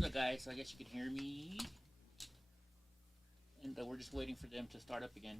What's up, guys? So I guess you can hear me. And we're just waiting for them to start up again.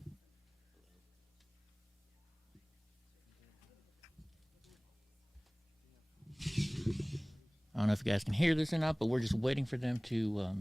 I don't know if you guys can hear this or not, but we're just waiting for them to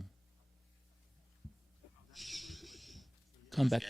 come back.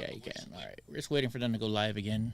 Yeah, you can. All right. We're just waiting for them to go live again.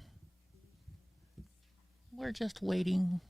We're just waiting.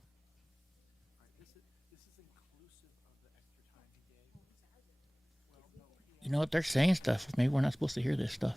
You know what? They're saying stuff. Maybe we're not supposed to hear this stuff.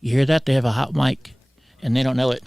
You hear that? They have a hot mic, and they don't know it.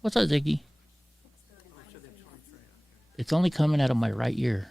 What's up, Ziggy? It's only coming out of my right ear.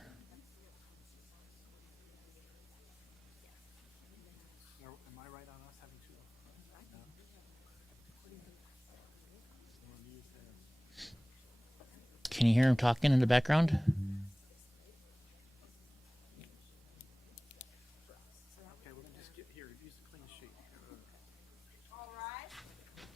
Can you hear him talking in the background?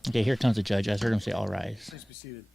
Okay, here comes the judge. I heard him say, "All rise." Please be seated.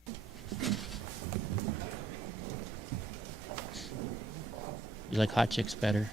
You like hot chicks better?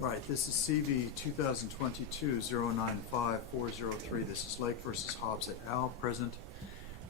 Right, this is CV 2022-095-403. This is Lake versus Hobbs et al. Present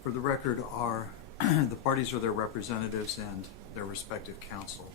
for the record are the parties or their representatives and their respective counsel.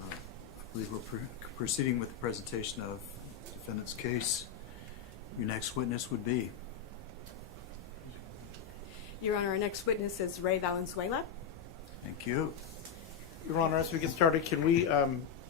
I believe we're proceeding with the presentation of the defendant's case. Your next witness would be? Your Honor, our next witness is Ray Valenzuela. Thank you. Your Honor, as we get started, can we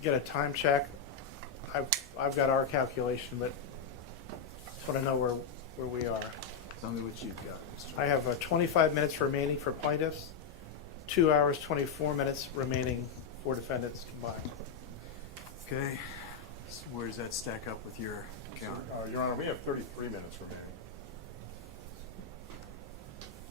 get a time check? I've got our calculation, but just want to know where we are. Tell me what you've got, Mr. I have 25 minutes remaining for plaintiffs, 2 hours, 24 minutes remaining for defendants combined. Okay, so where does that stack up with your count? Your Honor, we have 33 minutes remaining.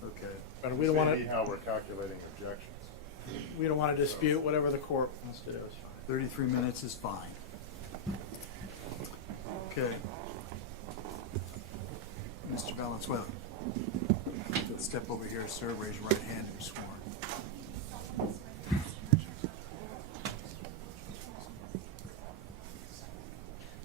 Okay. But we don't want See how we're calculating objections. We don't want to dispute whatever the court wants to do. 33 minutes is fine. Okay. Mr. Valenzuela, step over here, sir. Raise your right hand and be sworn.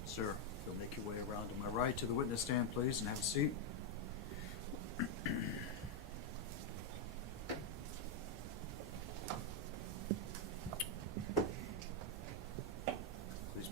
Sir, you'll make your way around to my right to the witness stand, please, and have a seat.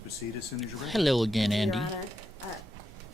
Proceed as soon as you're ready. Hello again, Andy. Your Honor.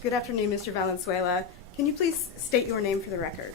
Good afternoon, Mr. Valenzuela. Can you please state your name for the record?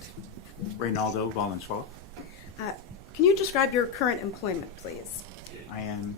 Reynaldo Valenzuela. Can you describe your current employment, please? I am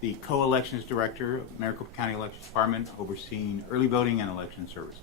the co-elections director of Maricopa County Elections Department, overseeing early voting and election services.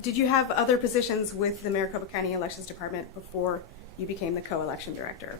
Did you have other positions with the Maricopa County Elections Department before you became the co-election director?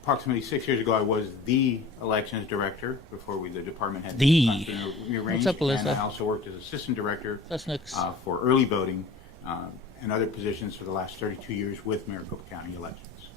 Approximately 6 years ago, I was the elections director before the department had The. rearranged. What's up, Alyssa? And I also worked as assistant director That's next. for early voting and other positions for the last 32 years with Maricopa County Elections.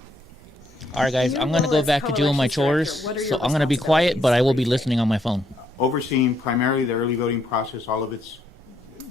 All right, guys, Your I'm going to role go as back to doing my co-elections director, chores, what are your so I'm going to be quiet, but I will be responsibilities? listening on my phone. Overseeing primarily the early voting process, all of its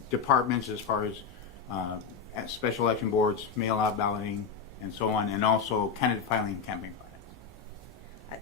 departments as far as special election boards, mail-out balloting, and so on, and also candidate filing and campaign filing.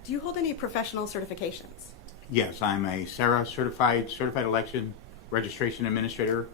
Do you hold any professional certifications? Yes, I'm a SARA certified election registration administrator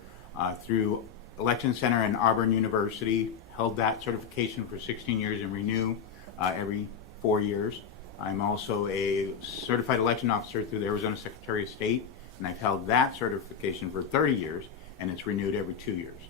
through Election Center and Auburn University. Held that certification for 16 years and renew every 4 years. I'm also a certified election officer through the Arizona Secretary of State, and I've held that certification for 30 years, and it's renewed every 2 years.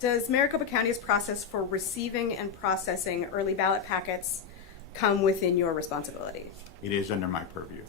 Does Maricopa County's process for receiving and processing early ballot packets come within your responsibility? It is under my purview.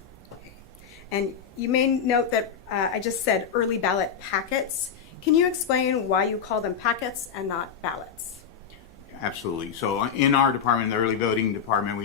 And you may note that I just said early ballot packets. Can you explain why you call them packets and not ballots? Absolutely. So in our department, the early voting department,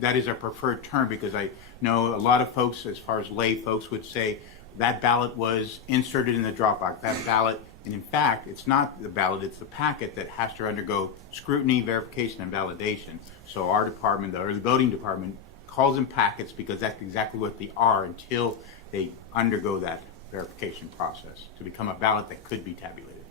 that is our preferred term, because I know a lot of folks, as far as lay folks, would say that ballot was inserted in the drop box. That ballot, and in fact, it's not the ballot, it's the packet that has to undergo scrutiny, verification, and validation. So our department, the early voting department, calls them packets because that's exactly what they are until they undergo that verification process to become a ballot that could be tabulated.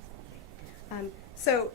So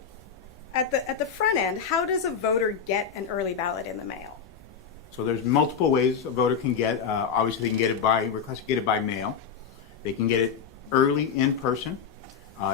at the front end, how does a voter get an early ballot in the mail? So there's multiple ways a voter can get. Obviously, they can get it by mail. They can get it early in person.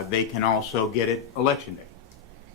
They can also get it election day.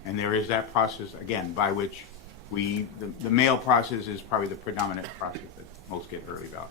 And there is that process, again, by which the mail process is probably the predominant process that most get early ballot.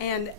And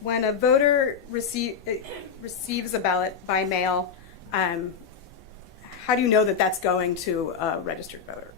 when a voter receives a ballot by mail, how do you know that that's going to a registered voter?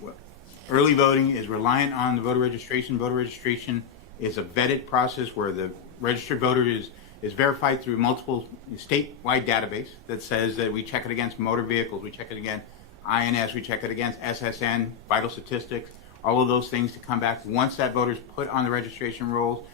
Well, early voting is reliant on the voter registration. Voter registration is a vetted process where the registered voter is verified through multiple statewide database that says that we check it against motor vehicles, we check it against INS, we check it against SSN, vital statistics, all of those things to come back. Once that voter is put on the registration rolls,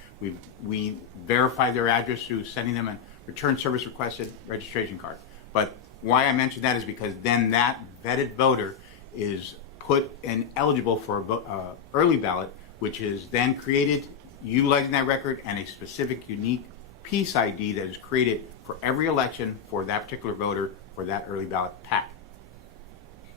we verify their address through sending them a return service requested registration card. But why I mentioned that is because then that vetted voter is put and eligible for a early ballot, which is then created utilizing that record and a specific unique piece ID that is created for every election for that particular voter for that early ballot pack.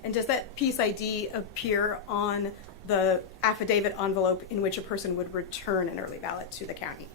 And does that piece ID appear on the affidavit envelope in which a person would return an early ballot to the county?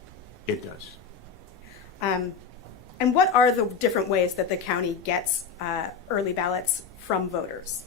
It does. And what are the different ways that the county gets early ballots from voters?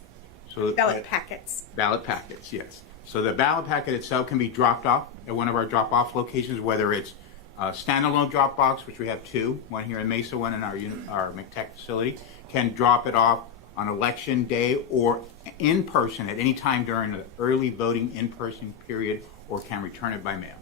So Ballot packets. Ballot packets, yes. So the ballot packet itself can be dropped off at one of our drop-off locations, whether it's a standalone drop box, which we have two, one here in Mesa, one in our McTech facility, can drop it off on election day or in person at any time during the early voting in-person period, or can return it by mail.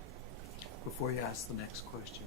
Before you ask the next question,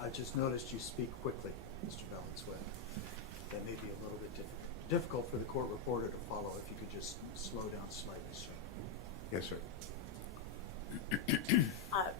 I just noticed you speak quickly, Mr. Valenzuela. That may be a little bit difficult for the court reporter to follow. If you could just slow down slightly, sir. Yes, sir.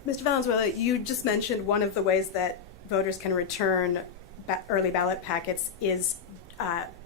Mr. Valenzuela, you just mentioned one of the ways that voters can return early ballot packets is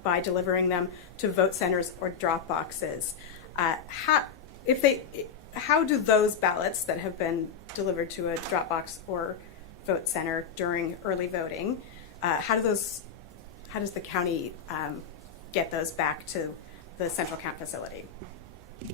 by delivering them to vote centers or drop boxes. How do those ballots that have been delivered to a drop box or vote center during early voting, how does the county get those back to the central count facility?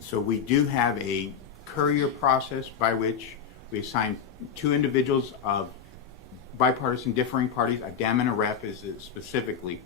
So we do have a courier process by which we assign two individuals of bipartisan differing parties, a DEM and a REP is specifically,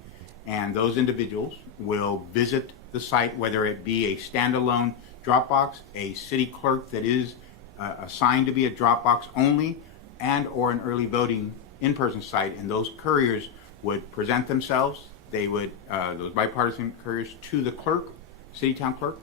and those individuals will visit the site, whether it be a standalone Dropbox, a city clerk that is assigned to be a Dropbox only, and or an early voting in-person site, and those couriers would present themselves. They would, those bipartisan couriers, to the clerk, city town clerk,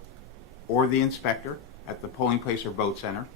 or the inspector at the polling place or vote center,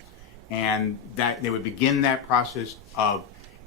and that they would begin that process of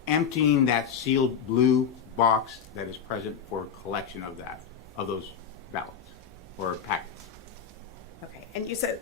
emptying that sealed blue box that is present for collection of those ballots or packets. Okay, and you said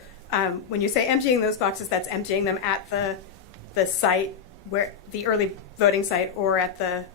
when you say emptying those boxes, that's emptying them at the site where the early voting site, or at the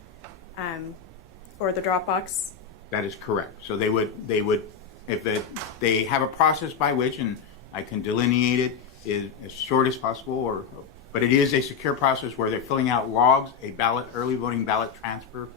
drop box. That is correct. So they would if they have a process by which, and I can delineate it as short as possible, but it is a secure process where they're filling out logs, a ballot, early voting ballot transfer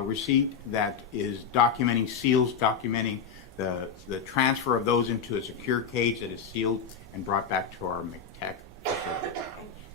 receipt that is documenting, seals documenting the transfer of those into a secure cage that is sealed and brought back to our McTech facility.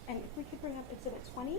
And if we could bring up Exhibit 20.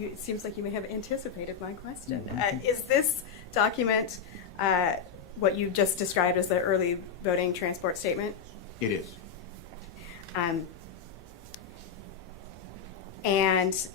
It seems like you may have anticipated my question. Is this document what you just described as the early voting transport statement? It is. And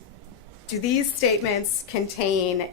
do these statements contain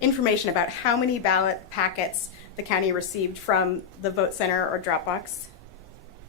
information about how many ballot packets the county received from the vote center or drop box?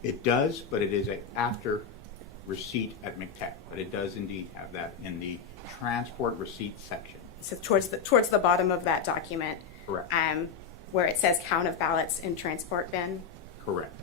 It does, but it is a after receipt at McTech. But it does indeed have that in the transport receipt section. So towards the bottom of that document, Correct. Where it says count of ballots in transport bin. Correct.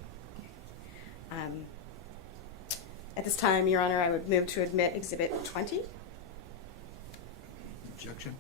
At this time, Your Honor, I would move to admit Exhibit 20. Objection?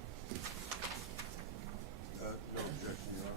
No objection, Your Honor.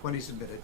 20 submitted.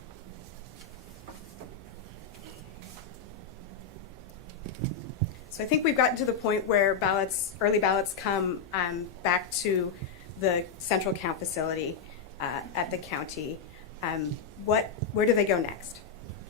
So I think we've gotten to the point where early ballots come back to the central count facility at the county. Where do they go next?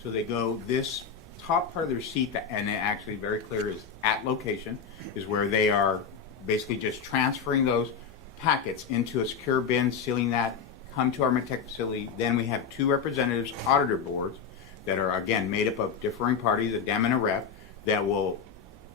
So they go, this top part of the receipt, and it actually very clear is at location, is where they are basically just transferring those packets into a secure bin, sealing that, come to our McTech facility. Then we have 2 representatives, auditor boards, that are again made up of differing parties, a dem and a rep, that will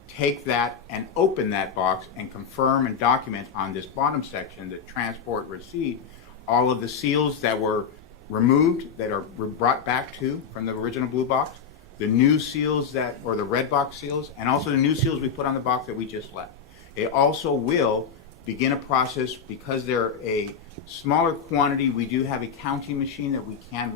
take that and open that box and confirm and document on this bottom section, the transport receipt, all of the seals that were removed that are brought back to from the original blue box, the new seals that, or the red box seals, and also the new seals we put on the box that we just left. It also will begin a process, because they're a smaller quantity, we do have a counting machine that we can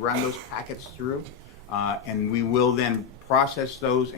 run those packets through, and we will then process those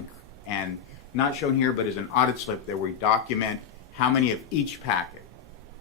and not shown here, but as an audit slip that we document how many of each packet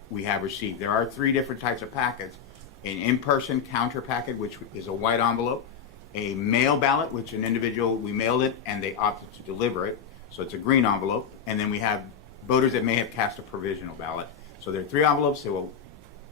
we have received. There are 3 different types of packets: an in-person counter packet, which is a white envelope; a mail ballot, which an individual, we mailed it and they opted to deliver it, so it's a green envelope; and then we have voters that may have cast a provisional ballot. So there are 3 envelopes. They will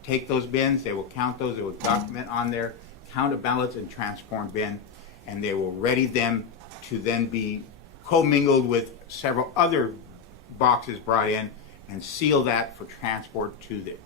take those bins, they will count those, they will document on there, count of ballots in transform bin, and they will ready them to then be commingled with several other boxes brought in and seal that for transport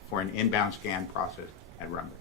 for an inbound scan process at Rumber.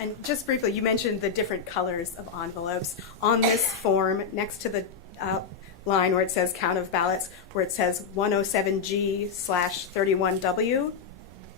And just briefly, you mentioned the different colors of envelopes. On this form, next to the line where it says count of ballots, where it says 107G/31W,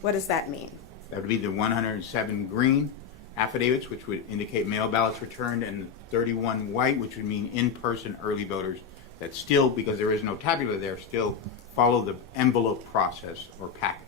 what does that mean? That would be the 107 green affidavits, which would indicate mail ballots returned, and the 31 white, which would mean in-person early voters that still, because there is no tabular there, still follow the envelope process or packet.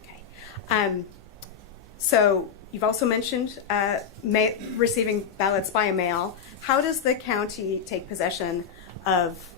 Okay. So you've also mentioned receiving ballots by mail. How does the county take possession of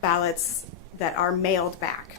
ballots that are mailed back?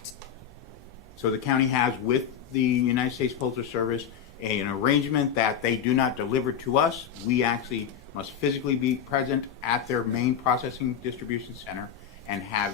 So the county has, with the United States Postal Service, an arrangement that they do not deliver to us. We actually must physically be present at their main processing distribution center and have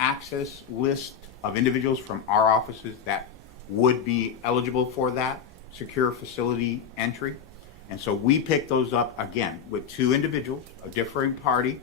access list of individuals from our offices that would be eligible for that secure facility entry. And so we pick those up again with 2 individuals, a differing party,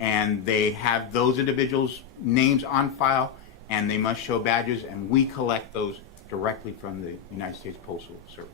and they have those individuals' names on file, and they must show badges, and we collect those directly from the United States Postal Service.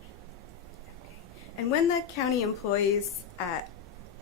And when the county employees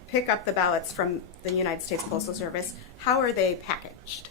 pick up the ballots from the United States Postal Service, how are they packaged?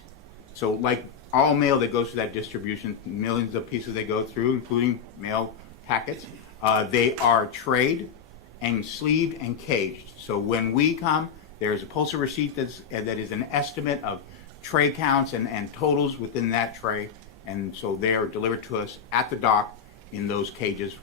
So like all mail that goes through that distribution, millions of pieces they go through, including mail packets, they are trayed and sleeved and caged. So when we come, there's a postal receipt that is an estimate of tray counts and totals within that tray, and so they are delivered to us at the dock in those cages,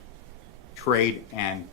trayed and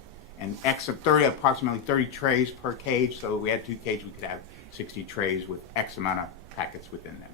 approximately 30 trays per cage. So if we had 2 cages, we could have 60 trays with X amount of packets within them.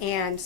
And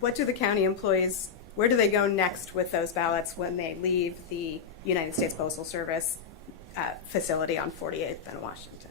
what do the county employees, where do they go next with those ballots when they leave the United States Postal Service facility on 48th and Washington?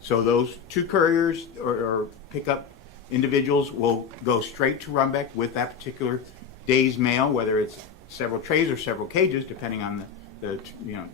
So those 2 couriers or pickup individuals will go straight to Rumbeck with that particular day's mail, whether it's several trays or several cages, depending on the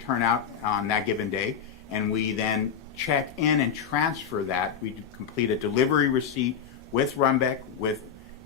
turnout on that given day. And we then check in and transfer that. We complete a delivery receipt with Rumbeck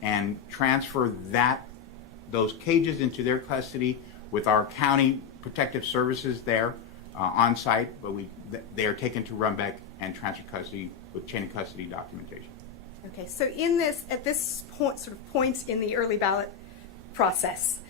and transfer those cages into their custody with our county protective services there on site, but they are taken to Rumbeck and transfer custody with chain of custody documentation. Okay, so at this point in the early ballot process,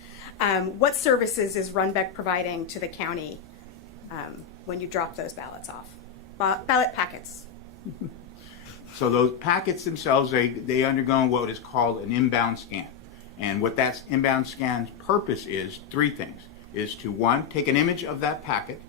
what services is Runbeck providing to the county when you drop those ballots off? Ballot packets. So those packets themselves, they undergo what is called an inbound scan. And what that inbound scan's purpose is, three things, is to, one, take an image of that packet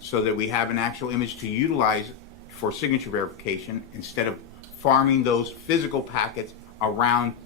so that we have an actual image to utilize for signature verification instead of farming those physical packets around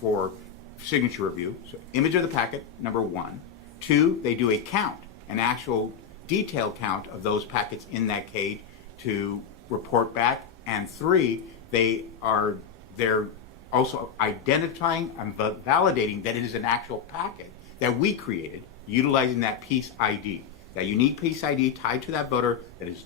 for signature review. So image of the packet, number one. Two, they do a count, an actual detailed count of those packets in that cage to report back. And three, they're also identifying and validating that it is an actual packet that we created utilizing that piece ID, that unique piece ID tied to that voter that is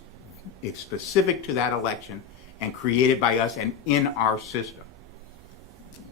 specific to that election and created by us and in our system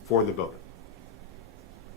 for the voter.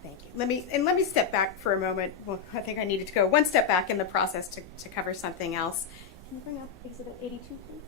Thank you. Let me step back for a moment. Well, I think I needed to go one step back in the process to cover something else. Can you bring up Exhibit 82, please?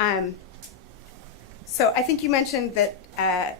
Okay. So I think you mentioned that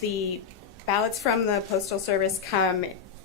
the ballots from the Postal Service come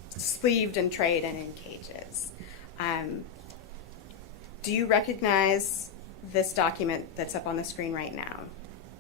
sleeved and trayed and in cages. Do you recognize this document that's up on the screen right now?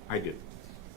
I do.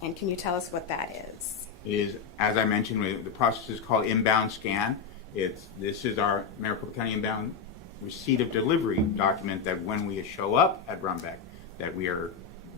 And can you tell us what that is? It is, as I mentioned, the process is called inbound scan. This is our Maricopa County inbound receipt of delivery document that when we show up at Runbeck, that we are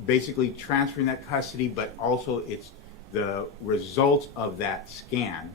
basically transferring that custody, but also it's the results of that scan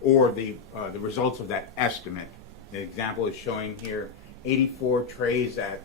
or the results of that estimate. The example is showing here 84 trays at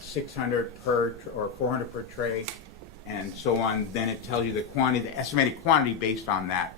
600 per or 400 per tray, and so on. Then it tells you the quantity, the estimated quantity based on that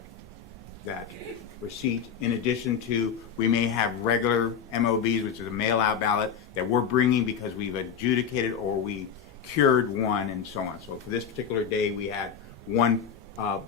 receipt. In addition to, we may have regular MOBs, which is a mail-out ballot that we're bringing because we've adjudicated or we cured one, and so on. So for this particular day, we had one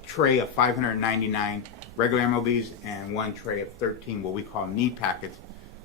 tray of 599 regular MOBs and one tray of 13 what we call need packets,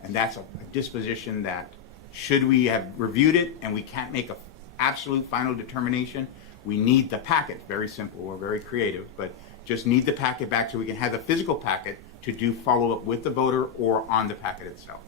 and that's a disposition that, should we have reviewed it and we can't make an absolute final determination, we need the packet. Very simple. We're very creative, but just need the packet back so we can have the physical packet to do follow-up with the voter or on the packet itself.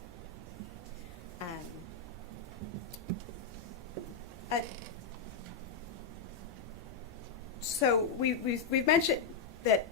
So we've mentioned that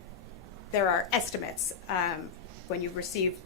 there are estimates when you receive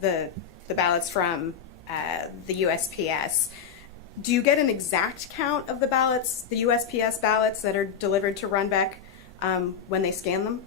the ballots from the USPS. Do you get an exact count of the ballots, the USPS ballots that are delivered to Runbeck when they scan them?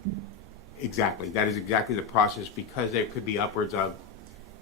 Exactly. That is exactly the process, because there could be upwards of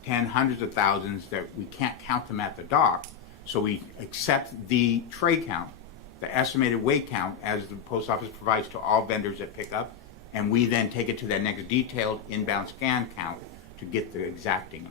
hundreds of thousands that we can't count them at the dock. So we accept the tray count, the estimated weight count, as the post office provides to all vendors that pick up, and we then take it to that next detailed inbound scan count to get the exacting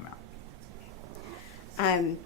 amount.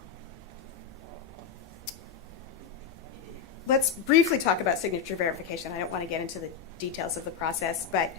Let's briefly talk about signature verification. I don't want to get into the details of the process, but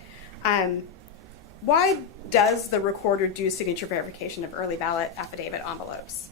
why does the recorder do signature verification of early ballot affidavit envelopes?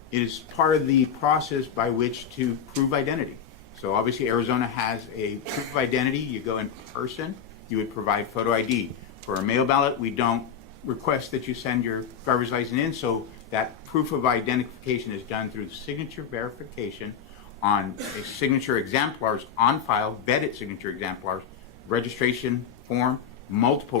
It is part of the process by which to prove identity. So obviously Arizona has a proof of identity. You go in person, you would provide photo ID. For a mail ballot, we don't request that you send your driver's license in, so that proof of identification is done through signature verification on a signature exemplars on file, vetted signature exemplars, registration form, multiple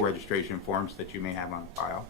registration forms that you may have on file.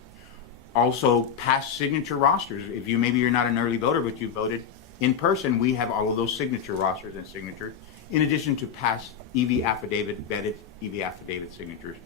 Also, past signature rosters. If maybe you're not an early voter, but you voted in person, we have all of those signature rosters and signatures, in addition to past EV affidavit, vetted EV affidavit signatures.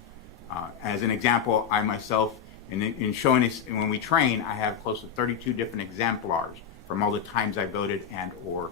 As an example, I myself, in showing this, when we train, I have close to 32 different exemplars from all the times I voted and or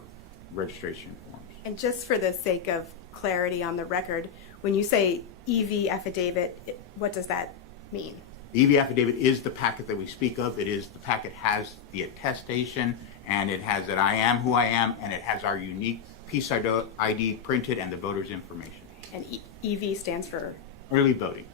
registration forms. And just for the sake of clarity on the record, when you say EV affidavit, what does that mean? The EV affidavit is the packet that we speak of. It is, the packet has the attestation, and it has that I am who I am, and it has our unique piece ID printed and the voter's information. And EV stands for? Early voting.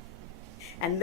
And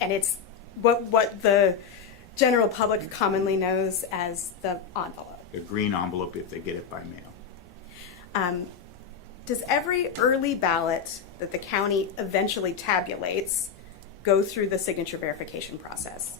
it's what the general public commonly knows as the envelope. The green envelope if they get it by mail. Does every early ballot that the county eventually tabulates go through the signature verification process?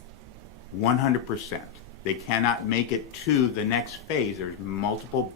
100%. They cannot make it to the next phase. There's multiple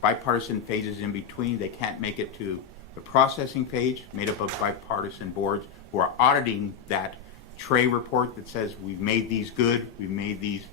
bipartisan phases in between. They can't make it to the processing phase, made up of bipartisan boards who are auditing that tray report that says we've made these good, we've made these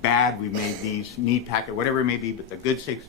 bad, we've made these need packet, whatever it may be, but the good six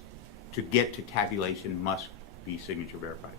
to get to tabulation must be signature verified.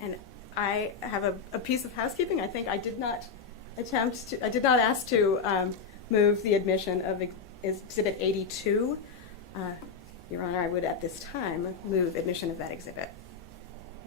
And I have a piece of housekeeping. I think I did not ask to move the admission of Exhibit 82. Your Honor, I would at this time move admission of that exhibit.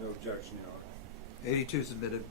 No objection, Your Honor. 82 submitted.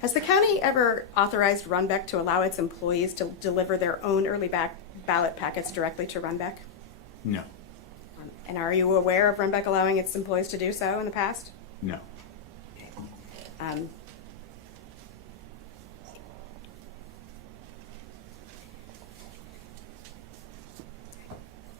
Has the county ever authorized Runbeck to allow its employees to deliver their own early ballot packets directly to Runbeck? No, And are you aware of Runbeck allowing its employees to do so in the past? no.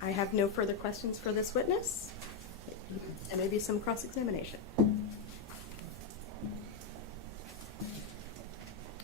I have no further questions for this witness. And maybe some cross-examination.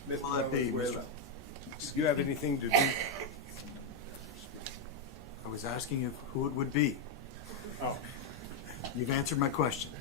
Mr. Will that be, Valenzuela, do you have anything to do? I was asking you who it would be. Oh, You've answered my question.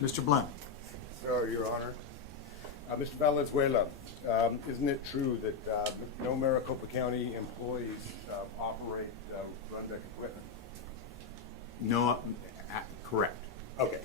Mr. Blunt. sorry, Your Honor. Mr. Valenzuela, isn't it true that no Maricopa County employees operate Runbeck equipment? No, correct. Okay.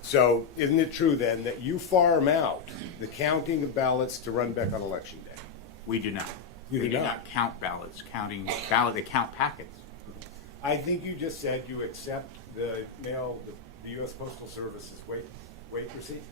So isn't it true then that you farm out the counting of ballots to Runbeck on election day? We do not. You We do do not? not count ballots. They count packets. I think you just said you accept the mail, the U.S. Postal Service's weight receipt?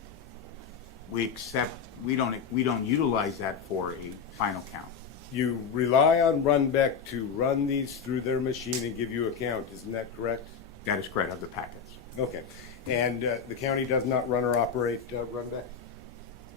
We don't utilize that for a final count. You rely on Runbeck to run these through their machine and give you a count, isn't that correct? That is correct, of the packets. Okay. And the county does not run or operate Runbeck?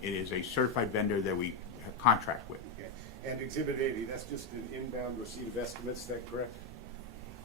It is a certified vendor that we have contract with. Okay. And Exhibit 80, that's just an inbound receipt of estimates, is that correct?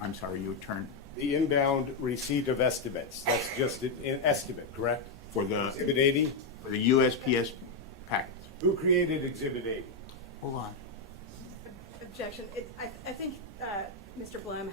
I'm sorry, you turn The inbound receipt of estimates, that's just an estimate, correct? for the Exhibit 80? USPS packets. Who created Exhibit 80? Hold on. Objection. I think Mr. Blum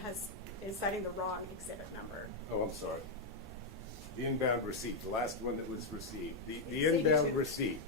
is citing the wrong exhibit number. Oh, I'm sorry. The inbound receipt, the last one that was received. The It's inbound 82. receipt,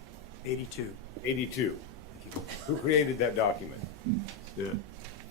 82. 82. Who created that document? The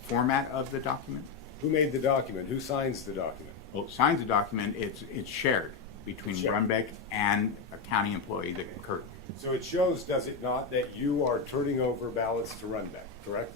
format of the document, Who made the document? Who signs the document? well, signs the document, it's shared between Shared. Runbeck and a county employee that concurred. So it shows, does it not, that you are turning over ballots to Runbeck, correct?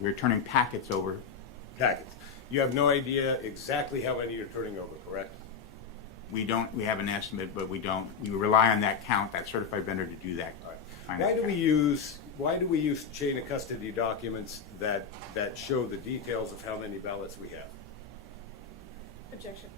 We're turning packets over. Packets. You have no idea exactly how many you're turning over, correct? We have an estimate, but we rely on that count, that certified vendor to do that. All right. kind of Why do we count. use chain of custody documents that show the details of how many ballots we have? Objection.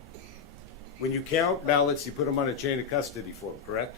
When you count ballots, you put them on a chain of custody form, correct?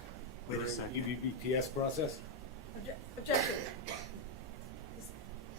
Wait a During second. EVBTS process? Objection. This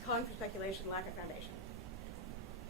calling for speculation, lack of foundation.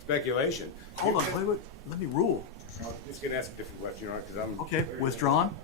Speculation. Hold on, wait. Let me rule. I'm just gonna ask a different question, all right, because I'm. Okay, withdrawn?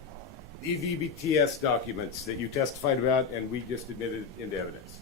EVBTS documents that you testified about and we just admitted into evidence.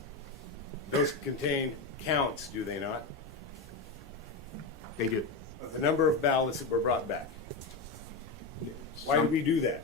Those contain counts, do they not? They do. Of the number of ballots that were brought back. Why do we do that?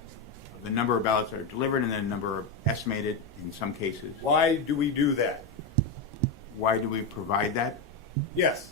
The number of ballots that are delivered and the number of estimated in some cases. Why do we do that? Why do we provide that? Yes.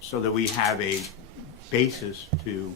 So that we have a basis to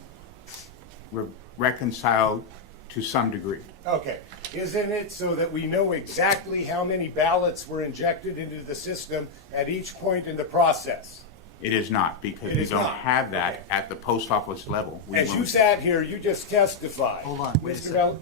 reconcile to some degree. Okay. Isn't it so that we know exactly how many ballots were injected into the system at each point in the process? It is not, because It we is don't not. have that Okay. at the post office level. We As you won't- sat here, you just testified. Hold on, wait a Mr. second. Val-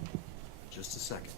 Just a second.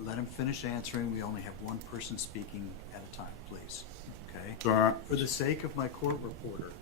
Let him finish answering. We only have one person speaking at a time, please. Okay? Sure. For the sake of my court reporter,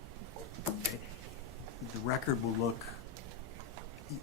okay, the record will look,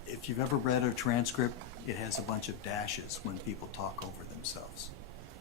if you've ever read a transcript, it has a bunch of dashes when people talk over themselves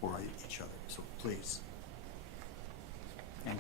or each other. So please. And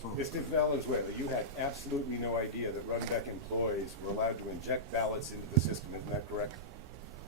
slowly. Mr. Valenzuela, you had absolutely no idea that Runbeck employees were allowed to inject ballots into the system, isn't that correct?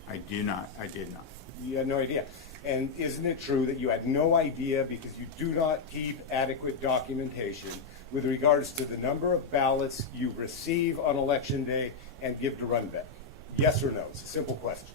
I do not. I did not. You had no idea. And isn't it true that you had no idea because you do not keep adequate documentation with regards to the number of ballots you receive on election day and give to Runbeck? Yes or no? It's a simple question.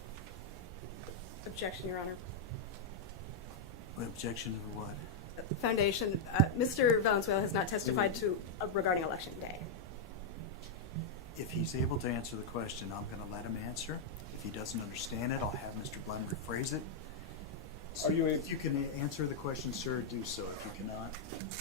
Objection, Your Honor. What objection to what? Foundation, Mr. Valenzuela has not testified to regarding Election Day. If he's able to answer the question, I'm going to let him answer. If he doesn't understand it, I'll have Mr. Blum rephrase it. So Are you if you can answer the question, sir, do so. If you cannot,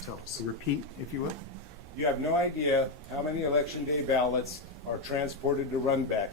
tell us. Repeat, if you will. You have no idea how many election day ballots are transported to Runbeck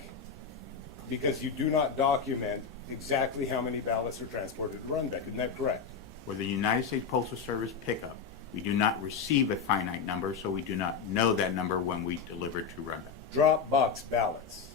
because you do not document exactly how many ballots are transported to Runbeck. Isn't that correct? For the United States Postal Service pickup, we do not receive a finite number, so we do not know that number when we deliver to Runbeck. Drop box ballots.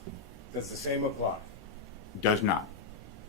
Does the same apply? Does not.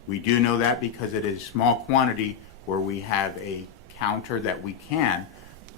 We do know that because it is small quantity where we have a counter that we can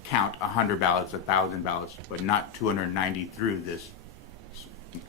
count 100 ballots, 1,000 ballots, but not 290 through this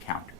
counter.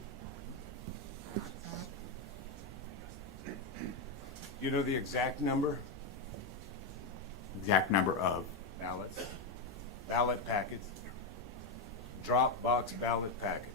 You know the exact number? Exact number of. Ballots, ballot packets, drop box ballot packets.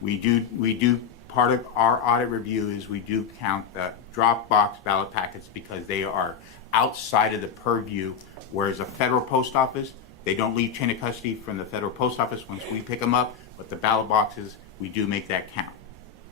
We do, part of our audit review is we do count the drop box ballot packets because they are outside of the purview, whereas a federal post office, they don't leave chain of custody from the federal post office once we pick them up, but the ballot boxes, we do make that count.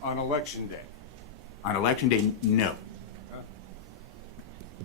On election day? On election day, no.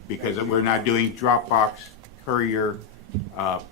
Because we're not doing drop box courier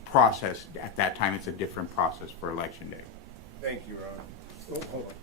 process. At that time, it's a different process for election day. Thank you, Your Honor. Oh, hold on.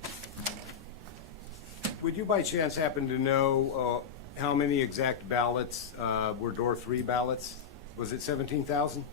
Would you by chance happen to know how many exact ballots were door 3 ballots? Was it 17,000?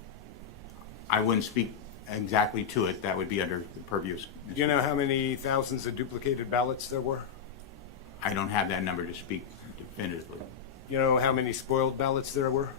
I wouldn't speak exactly to it. That would be under the purview. Do you know how many thousands of duplicated ballots there were? I don't have that number to speak definitively. You know how many spoiled ballots there were?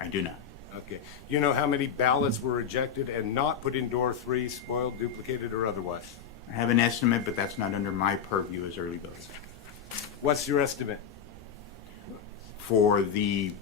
I do not. Okay. You know how many ballots were rejected and not put in door 3, spoiled, duplicated, or otherwise? I have an estimate, but that's not under my purview as early voting. What's your estimate? For the,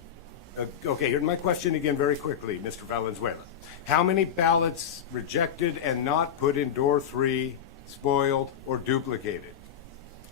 Okay, here's my question again very quickly, Mr. Valenzuela. How many ballots rejected and not put in door 3, spoiled, or duplicated?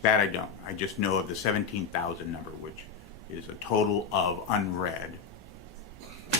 that I don't. I just know of the 17,000 number, which is a total of unread,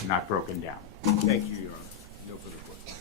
not broken down. Thank you, Your Honor. No further questions.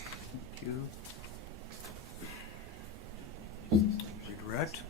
Thank you. Redirect.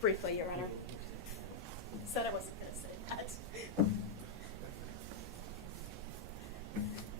Briefly, Your Honor. Said I wasn't going to say that.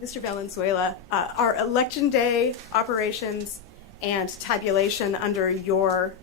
Mr. Valenzuela, are election day operations and tabulation under your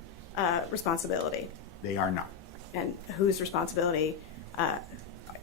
responsibility? They are not. And whose responsibility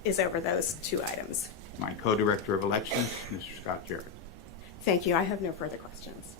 is over those two items? My co-director of elections, Mr. Scott Jarrett. Thank you. I have no further questions.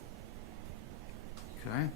Okay.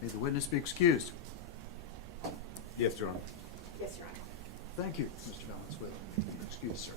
May the witness be excused. Yes, Your Honor. Yes, Your Honor. Thank you, Mr. Valenzuela. You're excused, sir.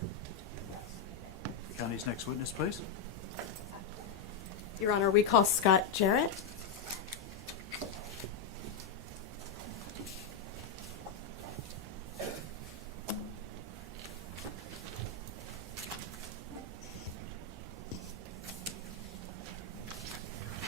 The county's next witness, please. Your Honor, we call Scott Jarrett. Go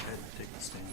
ahead and take the stand.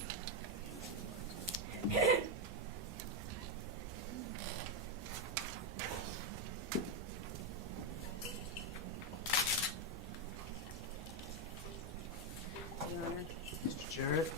Your Honor. Mr. Jarrett,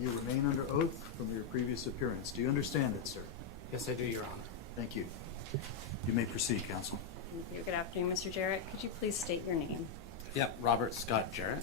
you remain under oath from your previous appearance. Do you understand it, sir? Yes, I do, Your Honor. Thank you. You may proceed, counsel. Thank you. Good afternoon, Mr. Jarrett. Could you please state your name? Yep, Robert Scott Jarrett.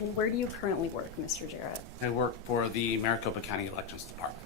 And where do you currently work, Mr. Jarrett? I work for the Maricopa County Elections Department.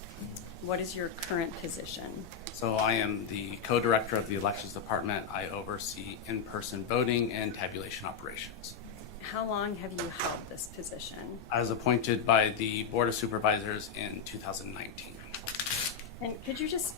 What is your current position? So I am the co-director of the Elections Department. I oversee in-person voting and tabulation operations. How long have you held this position? I was appointed by the Board of Supervisors in 2019. And could you just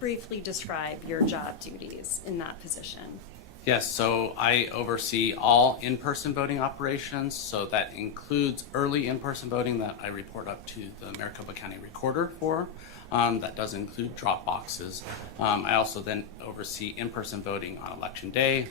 briefly describe your job duties in that position? Yes, so I oversee all in-person voting operations, so that includes early in-person voting that I report up to the Maricopa County Recorder for. That does include drop boxes. I also then oversee in-person voting on Election Day,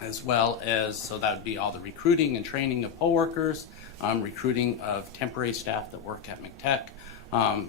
as well as, so that would be all the recruiting and training of poll workers, recruiting of temporary staff that work at MCTEC,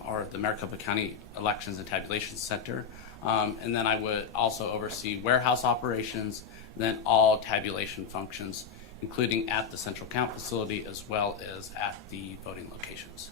or the Maricopa County Elections and Tabulation Center. And then I would also oversee warehouse operations, then all tabulation functions, including at the central count facility as well as at the voting locations.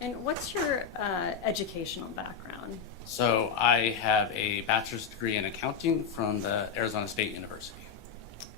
And what's your educational background? So I have a bachelor's degree in accounting from the Arizona State University.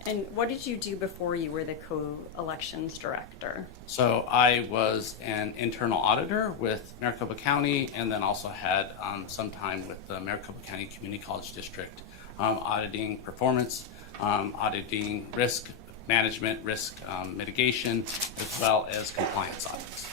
And what did you do before you were the co-elections director? So I was an internal auditor with Maricopa County, and then also had some time with the Maricopa County Community College District, auditing performance, auditing risk management, risk mitigation, as well as compliance audits.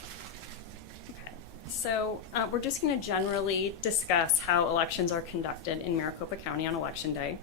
Okay. So we're just going to generally discuss how elections are conducted in Maricopa County on Election Day.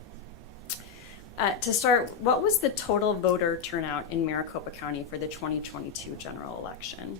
To start, what was the total voter turnout in Maricopa County for the 2022 general election?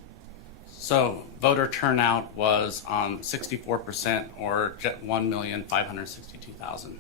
So voter turnout was 64%, or 1,562,000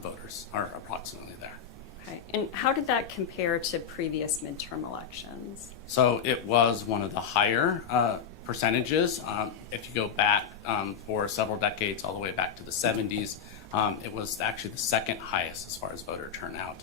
voters, are approximately there. Okay. And how did that compare to previous midterm elections? So it was one of the higher percentages. If you go back for several decades, all the way back to the 70s, it was actually the second highest as far as voter turnout.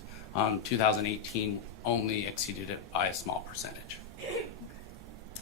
2018 only exceeded it by a small percentage.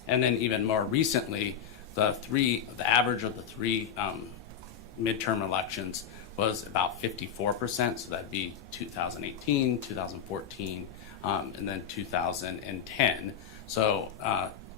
And then even more recently, the average of the three midterm elections was about 54%, so that'd be 2018, 2014, and then 2010. So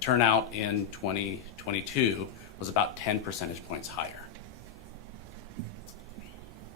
turnout in 2022 was about 10 percentage points higher.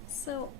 So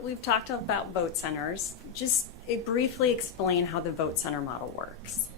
we've talked about vote centers. Just briefly explain how the vote center model works.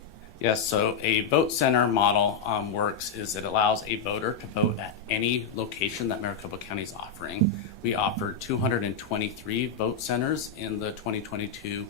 Yes, so a vote center model works is it allows a voter to vote at any location that Maricopa County is offering. We offered 223 vote centers in the 2022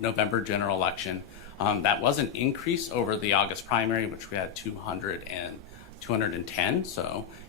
November general election. That was an increase over the August primary, which we had 210.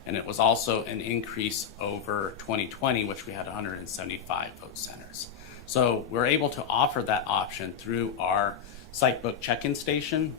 And it was also an increase over 2020, which we had 175 vote centers. So we're able to offer that option through our Sitebook check-in station.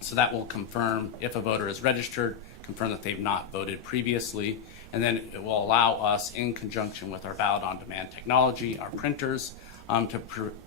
So that will confirm if a voter is registered, confirm that they've not voted previously, and then it will allow us, in conjunction with our ballot on demand technology, our printers, to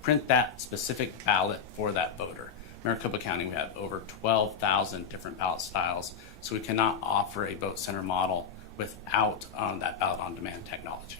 print that specific ballot for that voter. Maricopa County, we have over 12,000 different ballot styles, so we cannot offer a vote center model without that ballot on demand technology.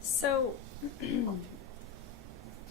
So,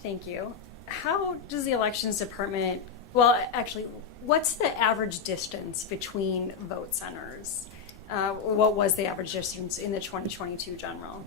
thank you. How does the elections department, well, actually, what's the average distance between vote centers? What was the average distance in the 2022 general?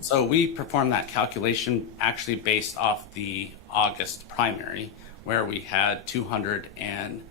So we performed that calculation actually based off the August primary, where we had 210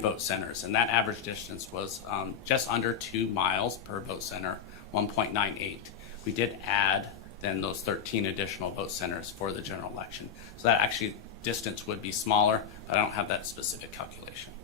vote centers, and that average distance was just under 2 miles per vote center, 1.98. We did add then those 13 additional vote centers for the general election. So that actually distance would be smaller, but I don't have that specific calculation.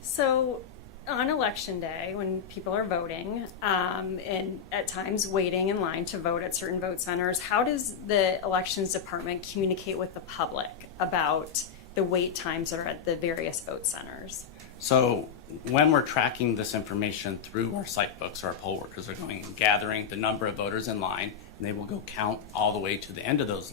So on election day, when people are voting, and at times waiting in line to vote at certain vote centers, how does the elections department communicate with the public about the wait times that are at the various vote centers? So when we're tracking this information through our site books, our poll workers are going and gathering the number of voters in line, and they will go count all the way to the end of those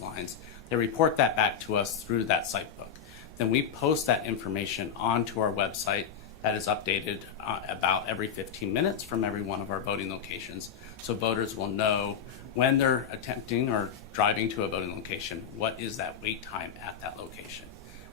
lines. They report that back to us through that site book. Then we post that information onto our website. That is updated about every 15 minutes from every one of our voting locations. So voters will know when they're attempting or driving to a voting location, what is that wait time at that location.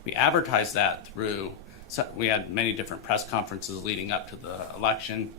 We advertise that through, so we had many different press conferences leading up to the election,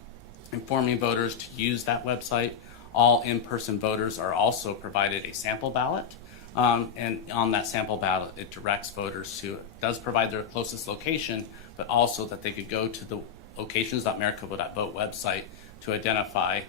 informing voters to use that website. All in-person voters are also provided a sample ballot. And on that sample ballot, it directs voters to, it does provide their closest location, but also that they could go to the locations.maricopa.vote website to identify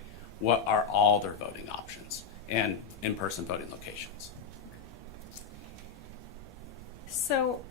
what are all their voting options and in-person voting locations. So,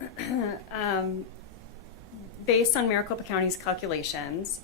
based on Maricopa County's calculations,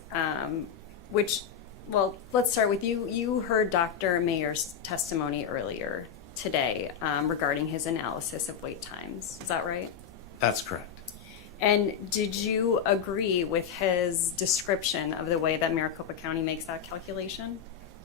well, let's start with you. You heard Dr. Mayer's testimony earlier today regarding his analysis of wait times. Is that right? That's correct. And did you agree with his description of the way that Maricopa County makes that calculation?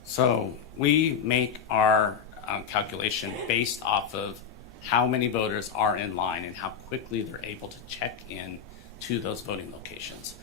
So we make our calculation based off of how many voters are in line and how quickly they're able to check in to those voting locations.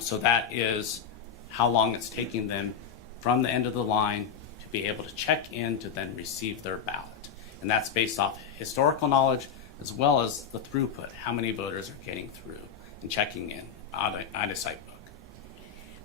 So that is how long it's taking them from the end of the line to be able to check in to then receive their ballot. And that's based off historical knowledge as well as the throughput, how many voters are getting through and checking in on a site book.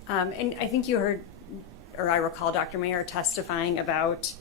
And I think you heard, or I recall Dr. Mayer testifying about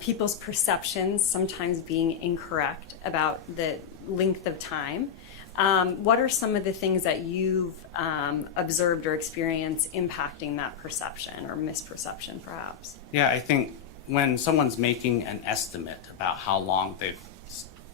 people's perceptions sometimes being incorrect about the length of time. What are some of the things that you've observed or experienced impacting that perception or misperception, perhaps? Yeah, I think when someone's making an estimate about how long they've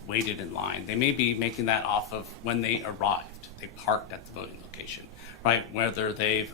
waited in line, they may be making that off of when they arrived. They parked at the voting location, right? Whether they've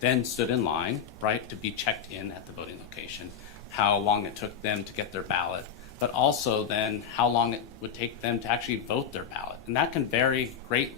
then stood in line, right, to be checked in at the voting location, how long it took them to get their ballot, but also then how long it would take them to actually vote their ballot. And that can vary greatly,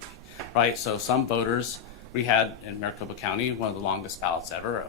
right? So some voters, we had in Maricopa County one of the longest ballots ever,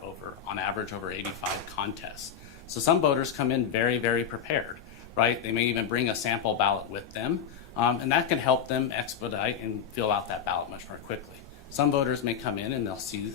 on average over 85 contests. So some voters come in very, very prepared, right? They may even bring a sample ballot with them, and that can help them expedite and fill out that ballot much more quickly. Some voters may come in and they'll see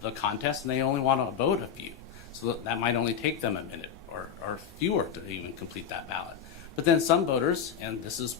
the contest and they only want to vote a few. So that might only take them a minute or fewer to even complete that ballot. But then some voters, and this is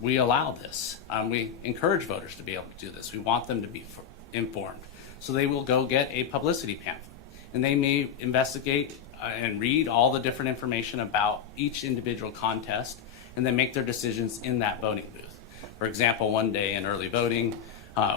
we allow this. We encourage voters to be able to do this. We want them to be informed. So they will go get a publicity pamphlet, and they may investigate and read all the different information about each individual contest, and then make their decisions in that voting booth. For example, one day in early voting,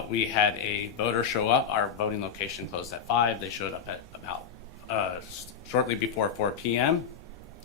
we had a voter show up. Our voting location closed at 5. They showed up at about shortly before 4 p.m.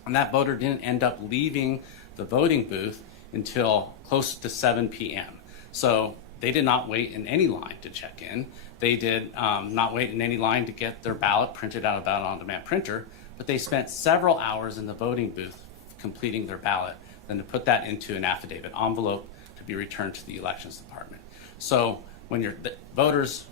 And that voter didn't end up leaving the voting booth until close to 7 p.m. So they did not wait in any line to check in. They did not wait in any line to get their ballot printed out of that on-demand printer, but they spent several hours in the voting booth completing their ballot, then to put that into an affidavit envelope to be returned to the elections department. So when the voters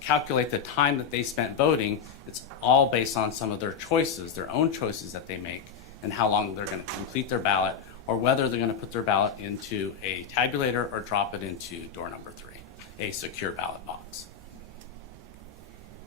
calculate the time that they spent voting, it's all based on some of their choices, their own choices that they make, and how long they're going to complete their ballot, or whether they're going to put their ballot into a tabulator or drop it into door number 3, a secure ballot box.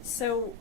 So,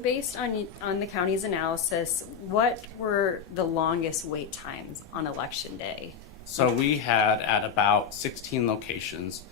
based on the county's analysis, what were the longest wait times on election day? So we had at about 16 locations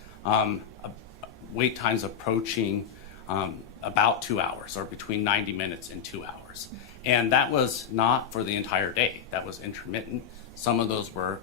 wait times approaching about 2 hours, or between 90 minutes and 2 hours. And that was not for the entire day. That was intermittent. Some of those were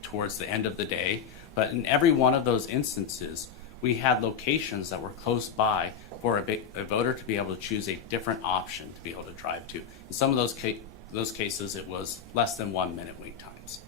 towards the end of the day. But in every one of those instances, we had locations that were close by for a voter to be able to choose a different option to be able to drive to. In some of those cases, it was less than 1 minute wait times.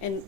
And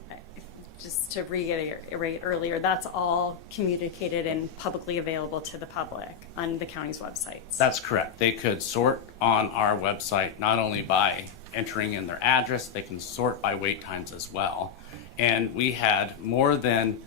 just to reiterate earlier, that's all communicated and publicly available to the public on the county's websites. That's correct. They could sort on our website not only by entering in their address, they can sort by wait times as well. And we had more than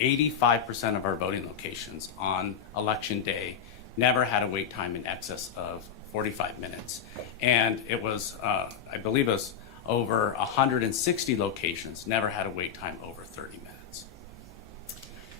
85% of our voting locations on election day never had a wait time in excess of 45 minutes. And it was, I believe it was over 160 locations never had a wait time over 30 minutes.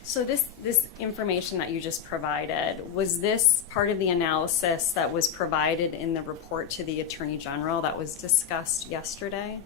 So this information that you just provided, was this part of the analysis that was provided in the report to the Attorney General that was discussed yesterday?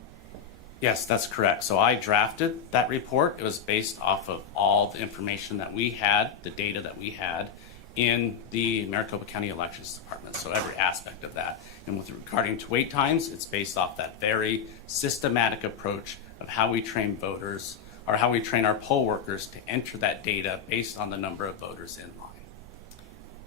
Yes, that's correct. So I drafted that report. It was based off of all the information that we had, the data that we had in the Maricopa County Elections Department, so every aspect of that. And with regarding to wait times, it's based off that very systematic approach of how we train voters, or how we train our poll workers to enter that data based on the number of voters in line.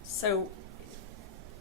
So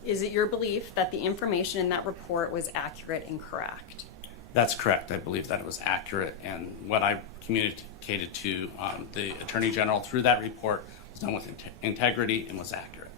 is it your belief that the information in that report was accurate and correct? That's correct. I believe that it was accurate, and what I communicated to the Attorney General through that report was done with integrity and was accurate.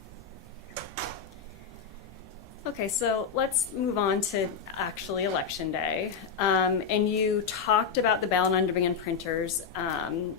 Okay, so let's move on to actually Election Day. And you talked about the ballot on demand printers, and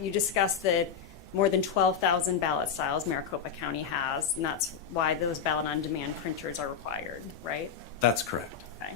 you discussed that more than 12,000 ballot styles Maricopa County has, and that's why those ballot on demand printers are required, right? That's correct. Okay.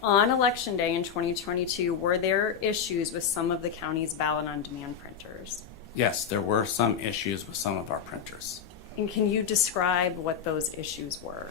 On Election Day in 2022, were there issues with some of the county's ballot on demand printers? Yes, there were some issues with some of our printers. And can you describe what those issues were?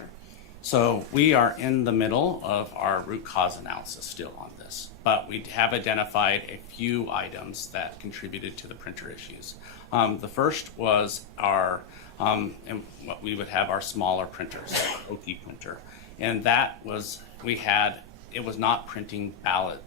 So we are in the middle of our root cause analysis still on this, but we have identified a few items that contributed to the printer issues. The first was our, and what we would have our smaller printers, OT printer, and that was, it was not printing ballot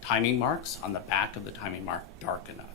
timing marks on the back of the timing mark dark enough,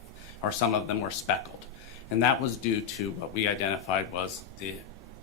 or some of them were speckled. And that was due to what we identified was the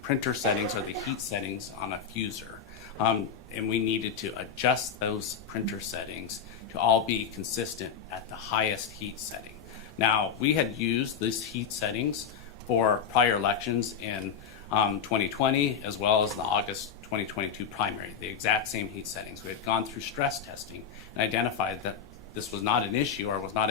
printer settings or the heat settings on a fuser. And we needed to adjust those printer settings to all be consistent at the highest heat setting. Now, we had used these heat settings for prior elections in 2020 as well as the August 2022 primary, the exact same heat settings. We had gone through stress testing and identified that this was not an issue or was not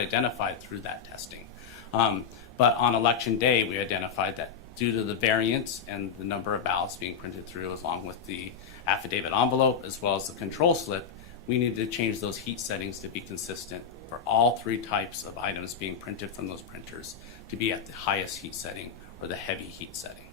identified through that testing. But on Election Day, we identified that due to the variance and the number of ballots being printed through, along with the affidavit envelope as well as the control slip, we needed to change those heat settings to be consistent for all three types of items being printed from those printers to be at the highest heat setting or the heavy heat setting.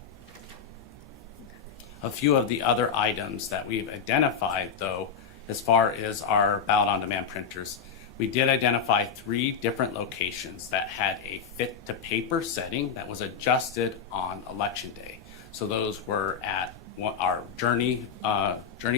A few of the other items that we've identified, though, as far as our ballot on demand printers, we did identify 3 different locations that had a fit to paper setting that was adjusted on Election Day. So those were at our Journey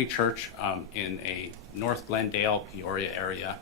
Church in a North Glendale, Peoria area.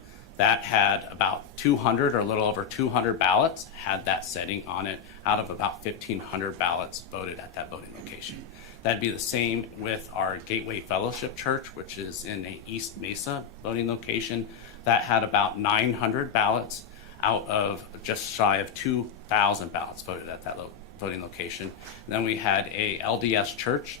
That had about 200 or a little over 200 ballots had that setting on it out of about 1,500 ballots voted at that voting location. That'd be the same with our Gateway Fellowship Church, which is in a East Mesa voting location. That had about 900 ballots out of just shy of 2,000 ballots voted at that voting location. And then we had a LDS Church,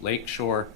Lakeshore,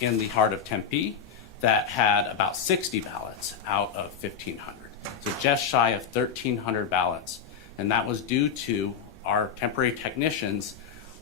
in the heart of Tempe, that had about 60 ballots out of 1,500. So just shy of 1,300 ballots. And that was due to our temporary technicians,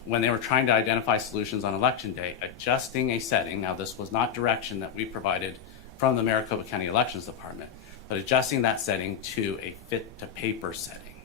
when they were trying to identify solutions on Election Day, adjusting a setting. Now, this was not direction that we provided from the Maricopa County Elections Department, but adjusting that setting to a fit-to-paper setting.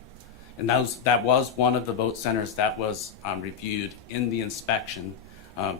And that was one of the vote centers that was reviewed in the inspection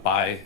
by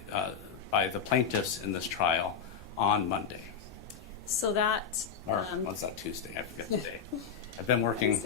the plaintiffs in this trial on Monday. So that... Or was that Tuesday? I forget the day. I've been working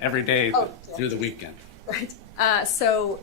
every day through the weekend. Right. So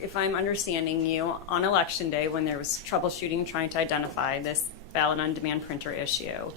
if I'm understanding you, on Election Day, when there was troubleshooting trying to identify this ballot on demand printer issue,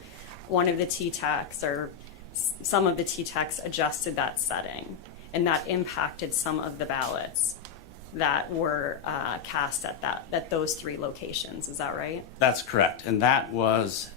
one of the T-Techs or some of the T-Techs adjusted that setting, and that impacted some of the ballots that were cast at those 3 locations. Is that right? That's correct, and that was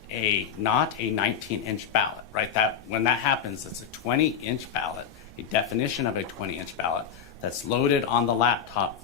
not a 19-inch ballot, right? When that happens, it's a 20-inch ballot, a definition of a 20-inch ballot that's loaded on the laptop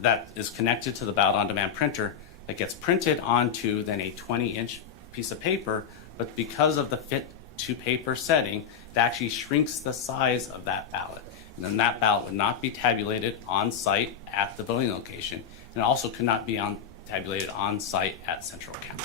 that is connected to the ballot on demand printer that gets printed onto then a 20-inch piece of paper, but because of the fit to paper setting, it actually shrinks the size of that ballot. And then that ballot would not be tabulated on site at the voting location, and it also could not be tabulated on site at Central County.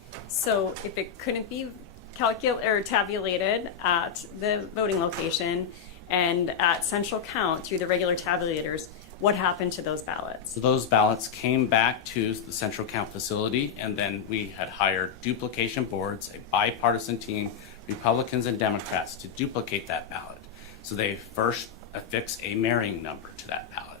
So if it couldn't be tabulated at the voting location and at Central Count through the regular tabulators, what happened to those ballots? So those ballots came back to the Central Count facility, and then we had hired duplication boards, a bipartisan team, Republicans and Democrats, to duplicate that ballot. So they first affix a marrying number to that ballot.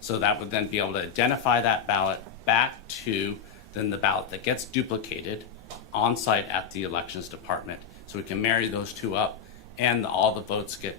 So that would then be able to identify that ballot back to then the ballot that gets duplicated on site at the elections department. So we can marry those two up, and all the votes get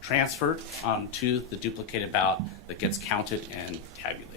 transferred to the duplicated ballot that gets counted and tabulated.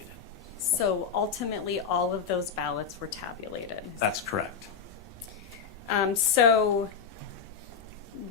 So ultimately, all of those ballots were tabulated. That's correct. So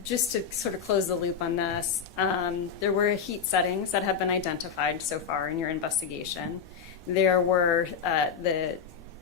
just to sort of close the loop on this, there were heat settings that have been identified so far in your investigation. There were the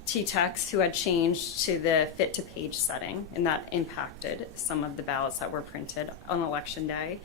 T-techs who had changed to the fit to page setting, and that impacted some of the ballots that were printed on election day.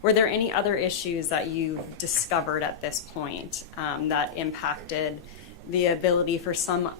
Were there any other issues that you discovered at this point that impacted the ability for some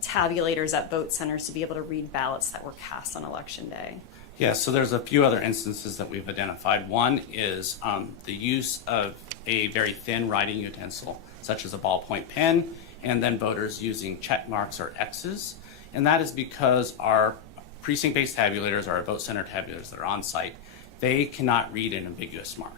tabulators at vote centers to be able to read ballots that were cast on election day? Yeah, so there's a few other instances that we've identified. One is the use of a very thin writing utensil, such as a ballpoint pen, and then voters using check marks or X's. And that is because our precinct-based tabulators, our vote center tabulators that are on site, they cannot read an ambiguous mark,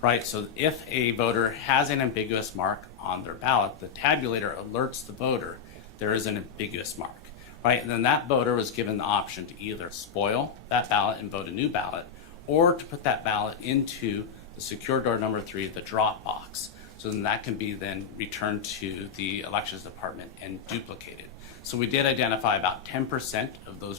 right? So if a voter has an ambiguous mark on their ballot, the tabulator alerts the voter there is an ambiguous mark, right? And then that voter was given the option to either spoil that ballot and vote a new ballot, or to put that ballot into the secure door number 3, the drop box. So then that can be then returned to the elections department and duplicated. So we did identify about 10% of those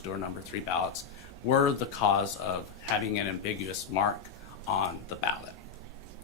door number 3 ballots were the cause of having an ambiguous mark on the ballot.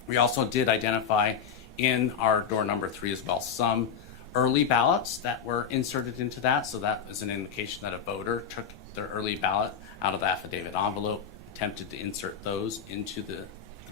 We also did identify in our door number 3 as well some early ballots that were inserted into that. So that is an indication that a voter took their early ballot out of the affidavit envelope, attempted to insert those into the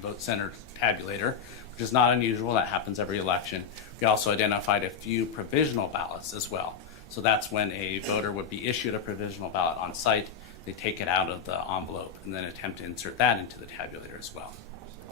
vote center tabulator, which is not unusual. That happens every election. We also identified a few provisional ballots as well. So that's when a voter would be issued a provisional ballot on site. They take it out of the envelope and then attempt to insert that into the tabulator as well.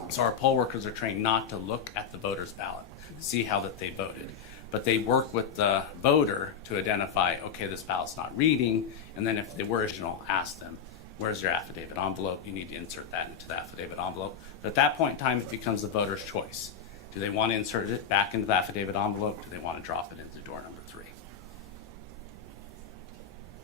So our poll workers are trained not to look at the voter's ballot, see how that they voted, but they work with the voter to identify, okay, this ballot's not reading, and then if they were original, ask them, where's your affidavit envelope? You need to insert that into the affidavit envelope. But at that point in time, it becomes the voter's choice. Do they want to insert it back into the affidavit envelope? Do they want to drop it into door number 3?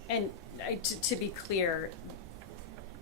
And to be clear,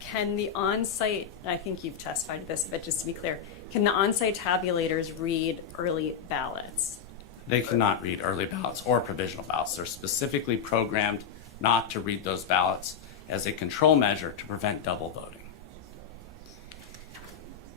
can the on-site, I think you've testified to this, but just to be clear, can the on-site tabulators read early ballots? They cannot read early ballots or provisional ballots. They're specifically programmed not to read those ballots as a control measure to prevent double voting.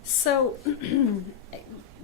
So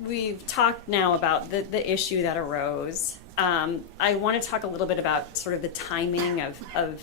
we've talked now about the issue that arose. I want to talk a little bit about sort of the timing of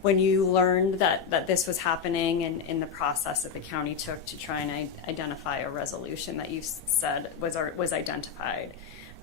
when you learned that this was happening and in the process that the county took to try and identify a resolution that you said was identified.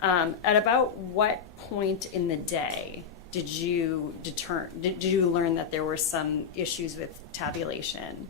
At about what point in the day did you learn that there were some issues with tabulation?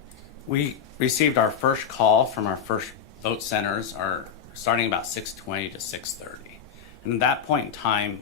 We received our first call from our first vote centers starting about 6:20 to 6:30. And at that point in time,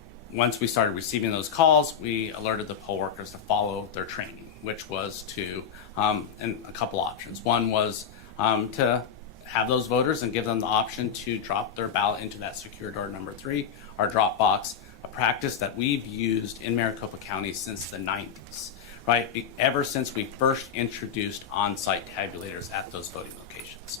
once we started receiving those calls, we alerted the poll workers to follow their training, which was to, and a couple options. One was to have those voters and give them the option to drop their ballot into that secure door number 3, our drop box, a practice that we've used in Maricopa County since the 90s, right? Ever since we first introduced on-site tabulators at those voting locations.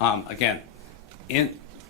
Again,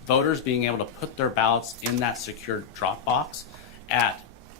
voters being able to put their ballots in that secure drop box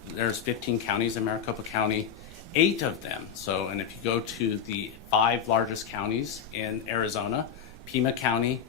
there's 15 counties in Maricopa County, 8 of them. So, and if you go to the 5 largest counties in Arizona, Pima County,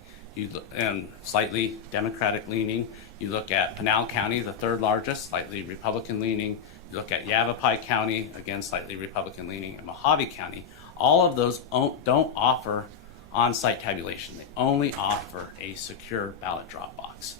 and slightly Democratic leaning. You look at Pinal County, the 3rd largest, slightly Republican leaning. You look at Yavapai County, again slightly Republican leaning, and Mojave County. All of those don't offer on-site tabulation. They only offer a secure ballot drop box.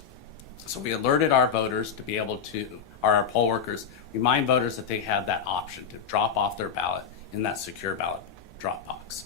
So we alerted our voters to be able to, or our poll workers, remind voters that they have that option to drop off their ballot in that secure ballot drop box.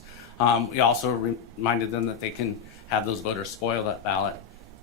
We also reminded them that they can have those voters spoil that ballot,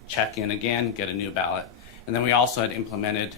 check in again, get a new ballot. And then we also had implemented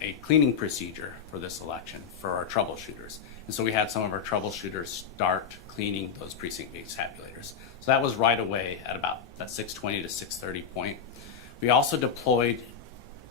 a cleaning procedure for this election for our troubleshooters. And so we had some of our troubleshooters start cleaning those precinct-based tabulators. So that was right away at about that 6:20 to 6:30 point. We also deployed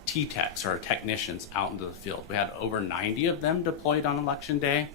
T-techs, or technicians, out into the field. We had over 90 of them deployed on election day,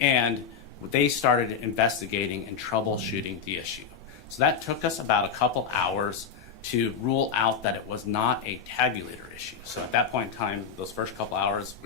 and they started investigating and troubleshooting the issue. So that took us about a couple hours to rule out that it was not a tabulator issue. So at that point in time, those first couple hours,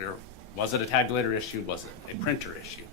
was it a tabulator issue? Was it a printer issue?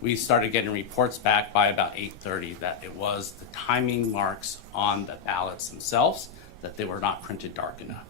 We started getting reports back by about 8:30 that it was the timing marks on the ballots themselves, that they were not printed dark enough.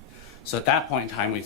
So at that point in time, we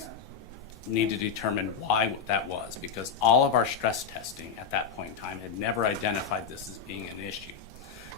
need to determine why that was, because all of our stress testing at that point in time had never identified this as being an issue.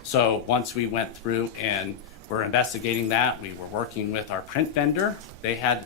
So once we went through and were investigating that, we were working with our print vendor. They had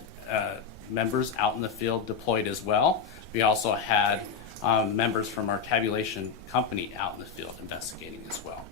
members out in the field deployed as well. We also had members from our tabulation company out in the field investigating as well.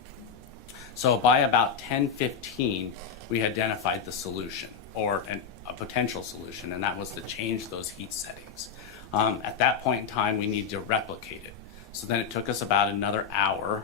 So by about 10:15, we identified the solution, or a potential solution, and that was to change those heat settings. At that point in time, we needed to replicate it. So then it took us about another hour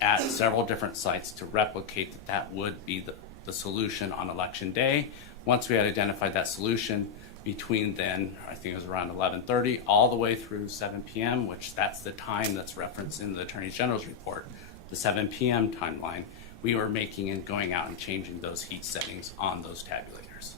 at several different sites to replicate that would be the solution on election day. Once we had identified that solution, between then, I think it was around 11:30, all the way through 7 p.m., which that's the time that's referenced in the Attorney General's report, the 7 p.m. timeline, we were making and going out and changing those heat settings on those tabulators.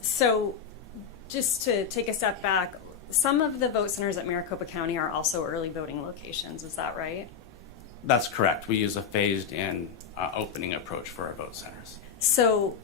So just to take a step back, some of the vote centers at Maricopa County are also early voting locations, is that right? That's correct. We use a phased in opening approach for our vote centers. So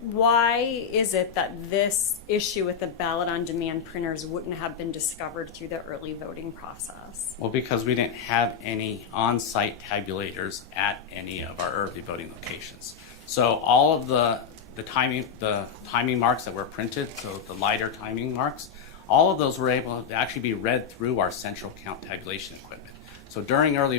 why is it that this issue with the ballot on demand printers wouldn't have been discovered through the early voting process? Well, because we didn't have any on-site tabulators at any of our early voting locations. So all of the timing marks that were printed, so the lighter timing marks, all of those were able to actually be read through our central count tabulation equipment. So during early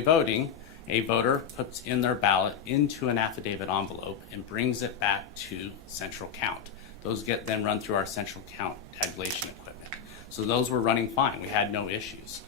voting, a voter puts in their ballot into an affidavit envelope and brings it back to central count. Those get then run through our central count tabulation equipment. So those were running fine. We had no issues.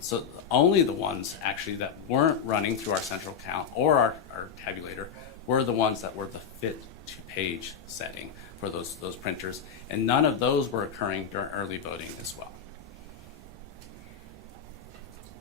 So only the ones actually that weren't running through our central count or our tabulator were the ones that were the fit to page setting for those printers, and none of those were occurring during early voting as well.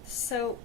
So,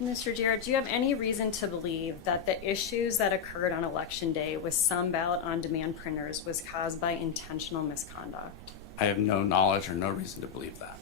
Mr. Jarrett, do you have any reason to believe that the issues that occurred on Election Day with some ballot on demand printers was caused by intentional misconduct? I have no knowledge or no reason to believe that.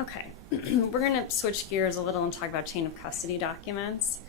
Okay, we're going to switch gears a little and talk about chain of custody documents.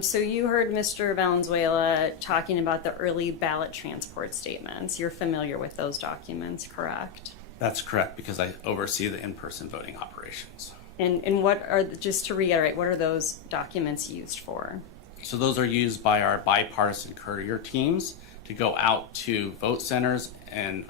So you heard Mr. Valenzuela talking about the early ballot transport statements. You're familiar with those documents, correct? That's correct, because I oversee the in-person voting operations. And what are, just to reiterate, what are those documents used for? So those are used by our bipartisan courier teams to go out to vote centers and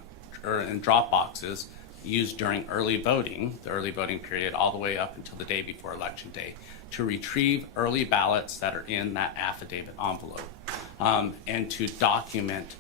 drop boxes used during early voting, the early voting period, all the way up until the day before Election Day, to retrieve early ballots that are in that affidavit envelope, and to document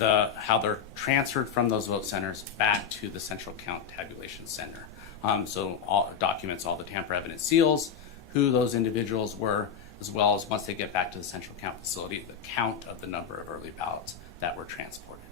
how they're transferred from those vote centers back to the central count tabulation center. So documents all the tamper evidence seals, who those individuals were, as well as once they get back to the central count facility, the count of the number of early ballots that were transported.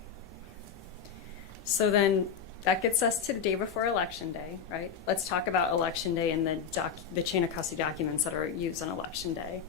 So then that gets us to the day before Election Day, right? Let's talk about Election Day and the chain of custody documents that are used on Election Day.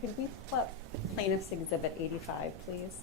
Could we pull up Plaintiff's Exhibit 85, please?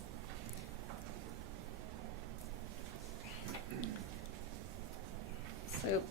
So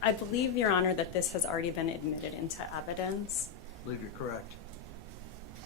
I believe, Your Honor, that this has already been admitted into evidence. I believe you're correct.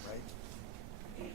Right?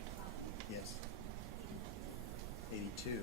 Yes. 82.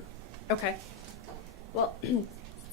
Okay. Well,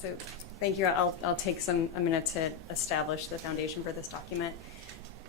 so thank you. I'll take a minute to establish the foundation for this document.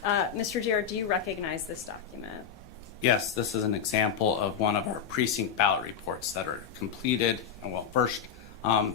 Mr. Jarrett, do you recognize this document? Yes, this is an example of one of our precinct ballot reports that are completed. And well, first, the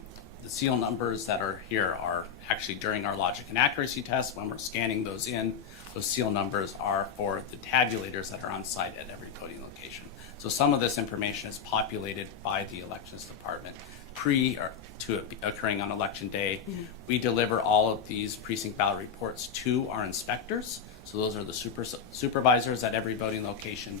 seal numbers that are here are actually during our logic and accuracy test. When we're scanning those in, those seal numbers are for the tabulators that are on site at every voting location. So some of this information is populated by the elections department to it occurring on Election Day. Mm-hmm. We deliver all of these precinct ballot reports to our inspectors. So those are the supervisors at every voting location.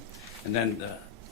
And then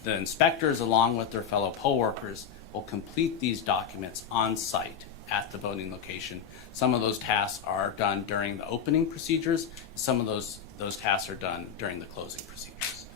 the inspectors, along with their fellow poll workers, will complete these documents on site at the voting location. Some of those tasks are done during the opening procedures. Some of those tasks are done during the closing procedures.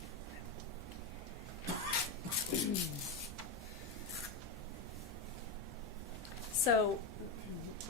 So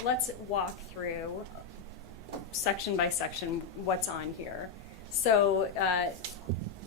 let's walk through section by section what's on here. So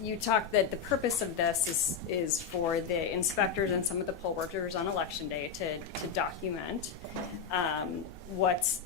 you talked that the purpose of this is for the inspectors and some of the poll workers on election day to document what's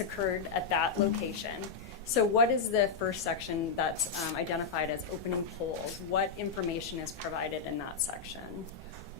occurred at that location. So what is the first section that's identified as opening polls? What information is provided in that section?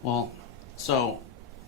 Well, so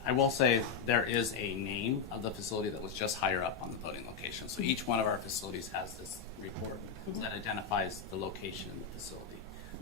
I will say there is a name of the facility that was just higher up on the voting location. So each one of our facilities has this report that identifies the location in the facility.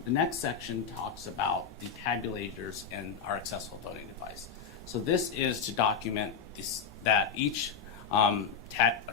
The next section talks about the tabulators in our accessible voting device. So this is to document that each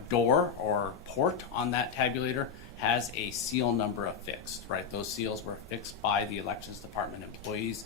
door or port on that tabulator has a seal number affixed, right? Those seals were affixed by the elections department employees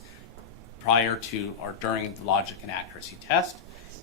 prior to or during the logic and accuracy test.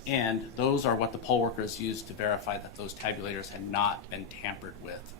And those are what the poll workers used to verify that those tabulators had not been tampered with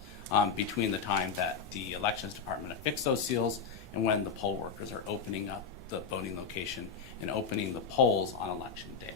between the time that the elections department affixed those seals and when the poll workers are opening up the voting location and opening the polls on election day.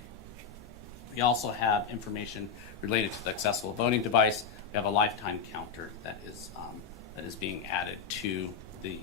We also have information related to the accessible voting device. We have a lifetime counter that is being added to the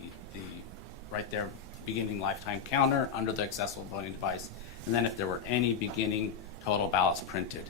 right there beginning lifetime counter under the accessible voting device. And then if there were any beginning total ballots printed,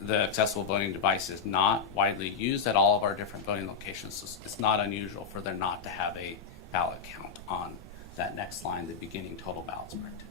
the accessible voting device is not widely used at all of our different voting locations. So it's not unusual for there not to have a ballot count on that next line, the beginning total ballots printed.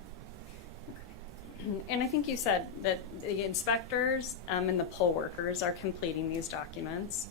And I think you said that the inspectors and the poll workers are completing these documents.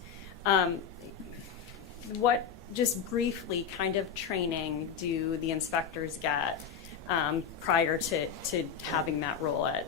What, just briefly, kind of training do the inspectors get prior to having that role at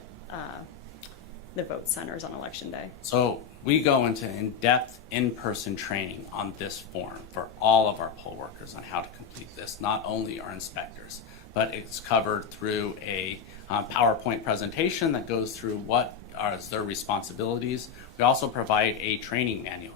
the vote centers on election day? So we go into in-depth, in-person training on this form for all of our poll workers on how to complete this, not only our inspectors, but it's covered through a PowerPoint presentation that goes through what are their responsibilities. We also provide a training manual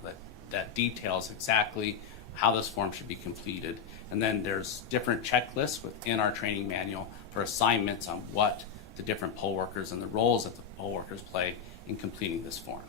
that details exactly how this form should be completed. And then there's different checklists within our training manual for assignments on what the different poll workers and the roles that the poll workers play in completing this form.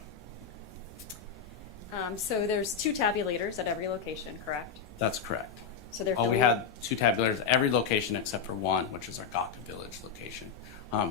So there's 2 tabulators at every location, correct? That's correct. So they're we had 2 tabulators at every location except for one, which is our Gawker Village location,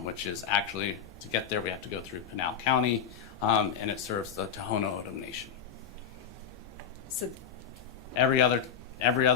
which is actually, to get there, we have to go through Pinal County, and it serves the Tohono O'odham Nation. So Every other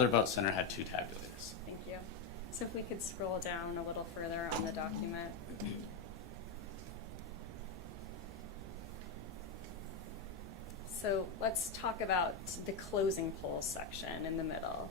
vote center had 2 tabulators. thank you. So if we could scroll down a little further on the document. So let's talk about the closing polls section in the middle.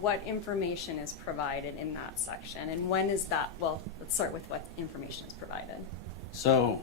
What information is provided in that section, and when is that? Well, let's start with what information is provided. So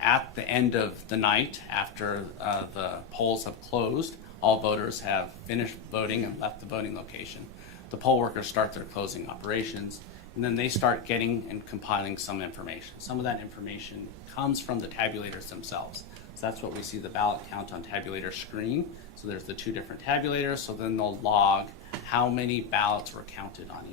at the end of the night, after the polls have closed, all voters have finished voting and left the voting location. The poll workers start their closing operations, and then they start getting and compiling some information. Some of that information comes from the tabulators themselves. So that's what we see the ballot count on tabulator screen. So there's the 2 different tabulators, so then they'll log how many ballots were counted on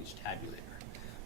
each tabulator.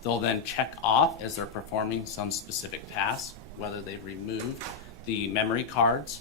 They'll then check off as they're performing some specific tasks, whether they've removed the memory cards.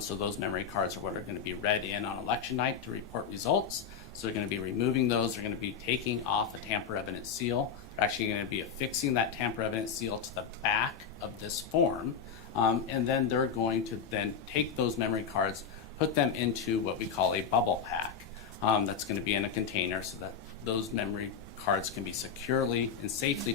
So those memory cards are what are going to be read in on election night to report results. So they're going to be removing those. They're going to be taking off a tamper evidence seal. They're actually going to be affixing that tamper evidence seal to the back of this form. And then they're going to then take those memory cards, put them into what we call a bubble pack. That's going to be in a container so that those memory cards can be securely and safely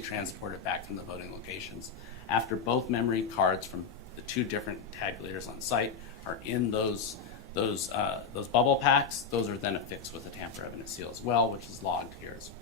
transported back from the voting locations. After both memory cards from the 2 different tabulators on site are in those bubble packs, those are then affixed with a tamper evidence seal as well, which is logged here as well.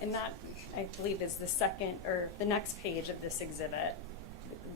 And that, I believe, is the second or the next page of this exhibit,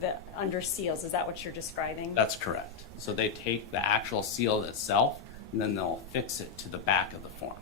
the under seals. Is that what you're describing? That's correct. So they take the actual seal itself and then they'll affix it to the back of the form.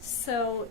So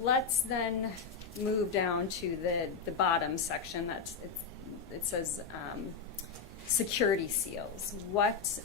let's then move down to the bottom section, it says security seals. What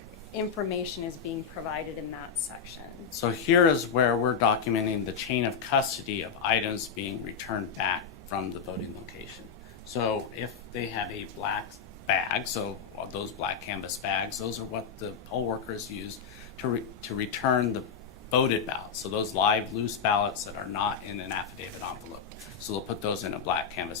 information is being provided in that section? So here is where we're documenting the chain of custody of items being returned back from the voting location. So if they have a black bag, so those black canvas bags, those are what the poll workers use to return the voted ballots. So those live loose ballots that are not in an affidavit envelope. So they'll put those in a black canvas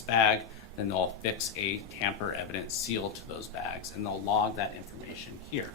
bag, then they'll affix a tamper evidence seal to those bags, and they'll log that information here.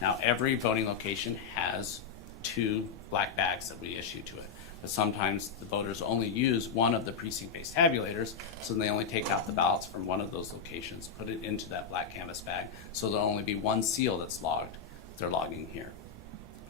Now, every voting location has 2 black bags that we issue to it. But sometimes the voters only use one of the precinct-based tabulators, so they only take out the ballots from one of those locations, put it into that black canvas bag, so there'll only be one seal that's logged. They're logging here.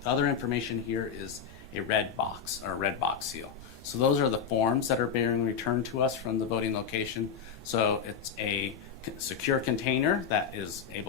The other information here is a red box, or a red box seal. So those are the forms that are being returned to us from the voting location. So it's a secure container that has a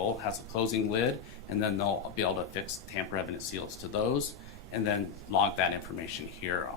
closing lid, and then they'll be able to affix tamper evidence seals to those, and then log that information here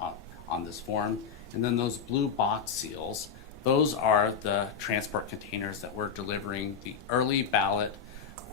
on this form. And then those blue box seals, those are the transport containers that we're delivering the early ballots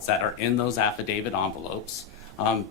that are in those affidavit envelopes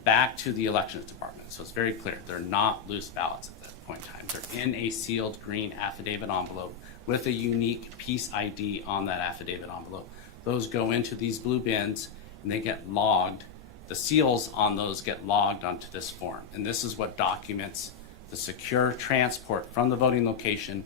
back to the elections department. So it's very clear, they're not loose ballots at that point in time. They're in a sealed green affidavit envelope with a unique piece ID on that affidavit envelope. Those go into these blue bins and they get logged. The seals on those get logged onto this form. And this is what documents the secure transport from the voting location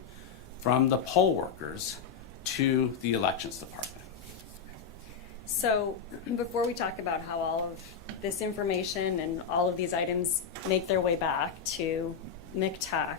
from the poll workers to the elections department. So before we talk about how all of this information and all of these items make their way back to MCTAC,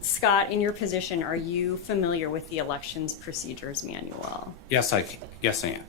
Scott, in your position, are you familiar with the elections procedures manual? Yes, I am.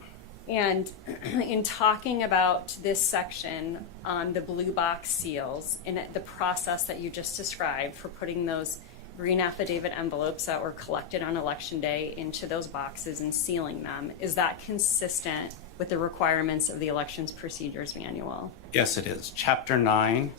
And in talking about this section on the blue box seals and the process that you just described for putting those green affidavit envelopes that were collected on election day into those boxes and sealing them, is that consistent with the requirements of the elections procedures manual? Yes, it is. Chapter 9,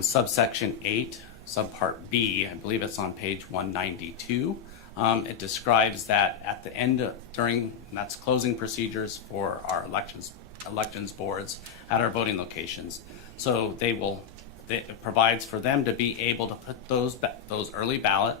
subsection 8, subpart B, I believe it's on page 192. It describes that at the end that's closing procedures for our elections boards at our voting locations. So it provides for them to be able to put those early ballot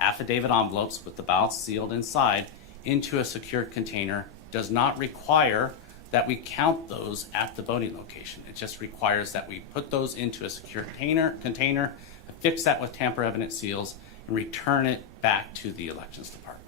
affidavit envelopes with the ballots sealed inside into a secure container. Does not require that we count those at the voting location. It just requires that we put those into a secure container, affix that with tamper evidence seals, and return it back to the elections department.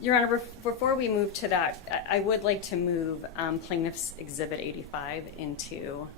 Your Honor, before we move to that, I would like to move Plaintiff's Exhibit 85 into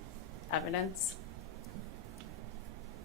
evidence.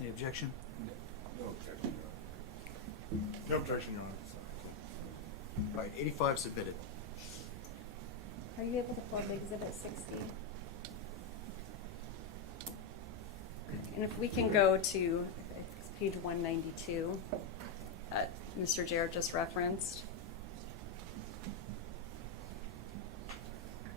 Any objection? No objection, Your Honor. No objection, Your Honor. All right, 85 submitted. Are you able to pull up Exhibit 60? And if we can go to page 192, Mr. Jarrett just referenced.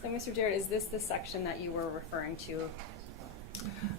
So, Mr. Jarrett, is this the section that you were referring to?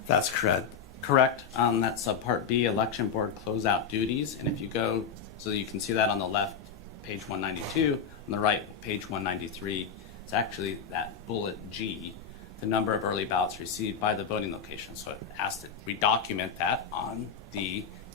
That's correct. On that subpart B, election board closeout duties. And if you go, so you can see that on the left, page 192, on the right, page 193, it's actually that bullet G, the number of early ballots received by the voting location. So it asked that we document that on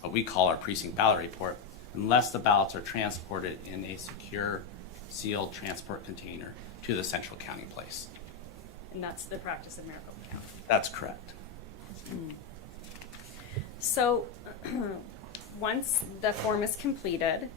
what we call our precinct ballot report, unless the ballots are transported in a secure, sealed transport container to the central counting place. And that's the practice of Maricopa County. That's correct. So once the form is completed,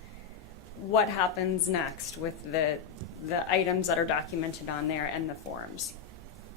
what happens next with the items that are documented on there and the forms?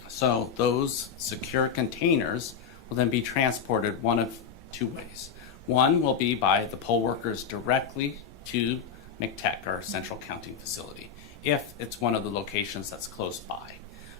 So those secure containers will then be transported one of 2 ways. One will be by the poll workers directly to MCTAC, our central counting facility, if it's one of the locations that's close by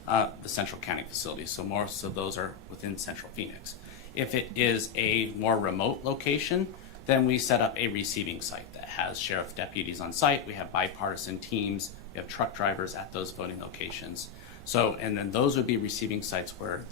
the central counting facility. So most of those are within central Phoenix. If it is a more remote location, then we set up a receiving site that has sheriff deputies on site. We have bipartisan teams. We have truck drivers at those voting locations So, and then those would be receiving sites where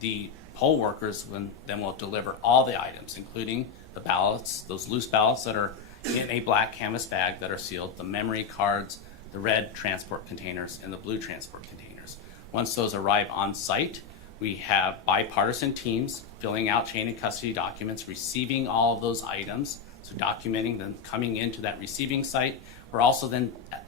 the poll workers then will deliver all the items, including the ballots, those loose ballots that are in a black canvas bag that are sealed, the memory cards, the red transport containers, and the blue transport containers. Once those arrive on site, we have bipartisan teams filling out chain of custody documents, receiving all of those items, so documenting them coming into that receiving site. We're also then,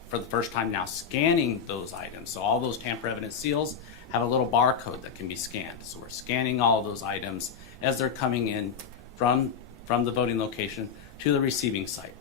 for the first time now, scanning those items. So all those tamper evidence seals have a little barcode that can be scanned. So we're scanning all of those items as they're coming in from the voting location to the receiving site.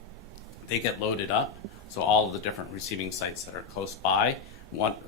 They get loaded up, so all of the different receiving sites that are close by.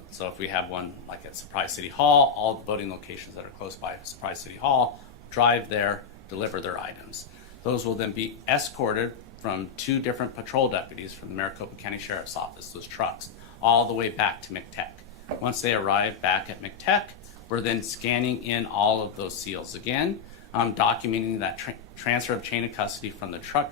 So if we have one like at Surprise City Hall, all the voting locations that are close by Surprise City Hall drive there, deliver their items. Those will then be escorted from 2 different patrol deputies from the Maricopa County Sheriff's Office, those trucks, all the way back to McTech. Once they arrive back at McTech, we're then scanning in all of those seals again, documenting that transfer of chain of custody from the truck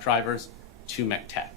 drivers to McTech.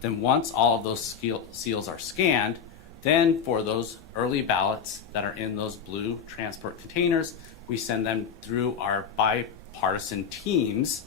Then once all of those seals are scanned, then for those early ballots that are in those blue transport containers, we send them through our bipartisan teams,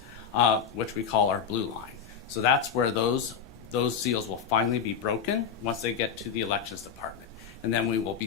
which we call our blue line. So that's where those seals will finally be broken once they get to the elections department. And then we will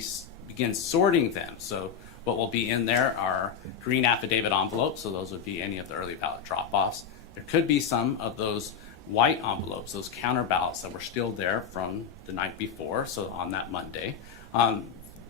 begin sorting them. So what will be in there are green affidavit envelopes, so those would be any of the early ballot drop-offs. There could be some of those white envelopes, those counter ballots that were still there from the night before, so on that Monday,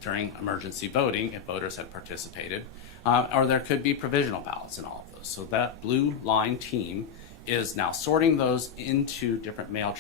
during emergency voting, if voters had participated. Or there could be provisional ballots in all of those. So that blue line team is now sorting those into different mail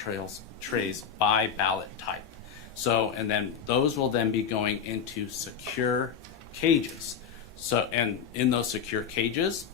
trays by ballot type. So, and then those will then be going into secure cages. So, and in those secure cages,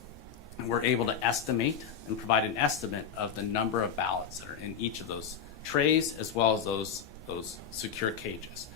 we're able to estimate and provide an estimate of the number of ballots that are in each of those trays, as well as those secure cages.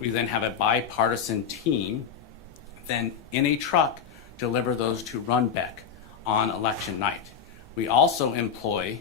We then have a bipartisan team then in a truck deliver those to Runbeck on election night. We also employ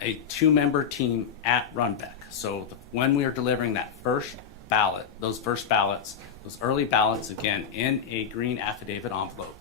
a 2-member team at Runbeck. So when we are delivering that first ballot, those first ballots, those early ballots, again, in a green affidavit envelope,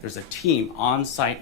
there's a team on site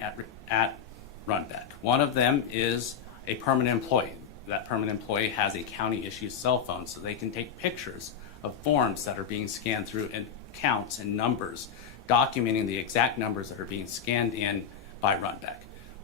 at Runbeck. One of them is a permanent employee. That permanent employee has a county-issued cell phone, so they can take pictures of forms that are being scanned through and counts and numbers, documenting the exact numbers that are being scanned in by Runbeck.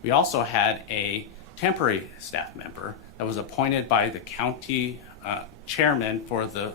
We also had a temporary staff member that was appointed by the county chairman for the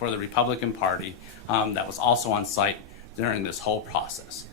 Republican Party that was also on site during this whole process.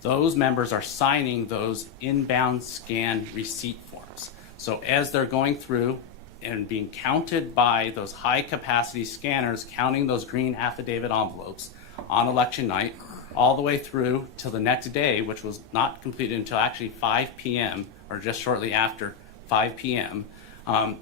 Those members are signing those inbound scan receipt forms. So as they're going through and being counted by those high capacity scanners, counting those green affidavit envelopes on election night, all the way through till the next day, which was not completed until actually 5 p.m. or just shortly after 5 p.m.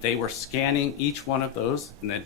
They were scanning each one of those, and then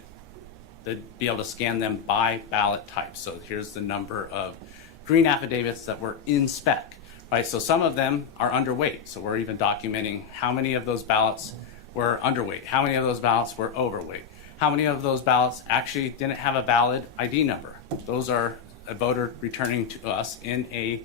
they'd be able to scan them by ballot type. So here's the number of green affidavits that were in spec, right? So some of them are underweight. So we're even documenting how many of those ballots were underweight, how many of those ballots were overweight, how many of those ballots actually didn't have a valid ID number. Those are a voter returning to us in a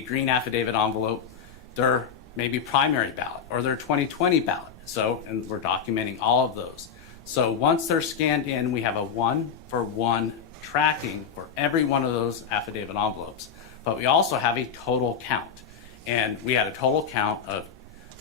green affidavit envelope their maybe primary ballot or their 2020 ballot. So, and we're documenting all of those. So once they're scanned in, we have a 1-for-1 tracking for every one of those affidavit envelopes. But we also have a total count. And we had a total count of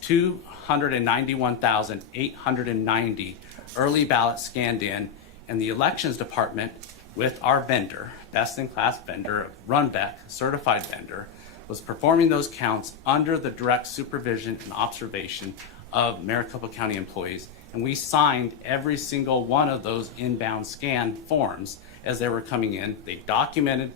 291,890 early ballots scanned in, and the elections department, with our vendor, best-in-class vendor, Runbeck, certified vendor, was performing those counts under the direct supervision and observation of Maricopa County employees. And we signed every single one of those inbound scan forms as they were coming in. They documented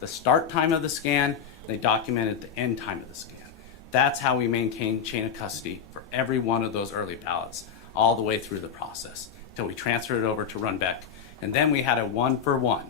the start time of the scan, they documented the end time of the scan. That's how we maintain chain of custody for every one of those early ballots all the way through the process until we transferred it over to Runbeck. And then we had a 1-for-1,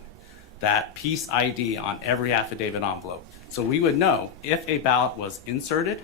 that piece ID on every affidavit envelope. So we would know if a ballot was inserted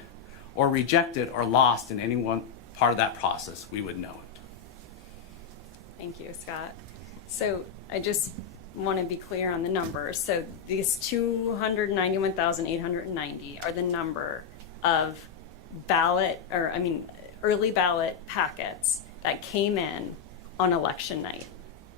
or rejected or lost in any one part of that process, we would know it. Thank you, Scott. So I just want to be clear on the numbers. So these 291,890 are the number of early ballot packets that came in on election night.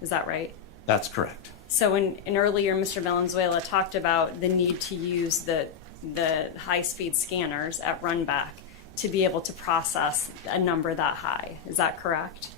Is that right? That's correct. So in earlier, Mr. Valenzuela talked about the need to use the high-speed scanners at Runback to be able to process a number that high. Is that correct?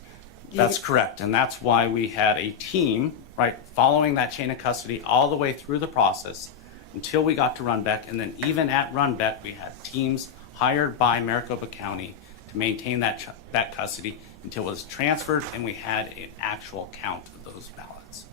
That's correct, and that's why we had a team, right, following that chain of custody all the way through the process until we got to Runbeck, and then even at Runbeck, we had teams hired by Maricopa County to maintain that custody until it was transferred and we had an actual count of those ballots.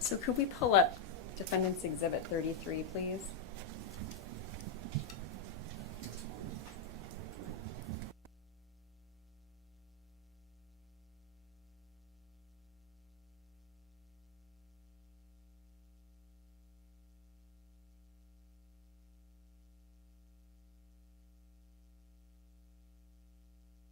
So could we pull up Defendant's Exhibit 33, please?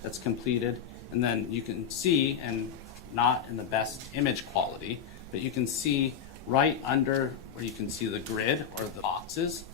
That's completed, and then you can see, and not in the best image quality, but you can see right under where you can see the grid or the boxes,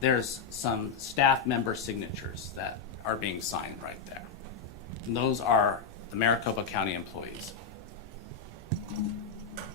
there's some staff member signatures that are being signed right there. And those are the Maricopa County employees.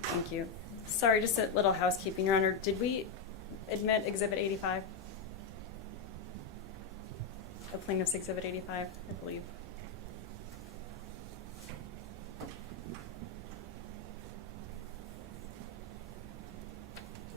Thank you. Sorry, just a little housekeeping, Your Honor. Did we admit Exhibit 85? The plaintiff's Exhibit 85, I believe.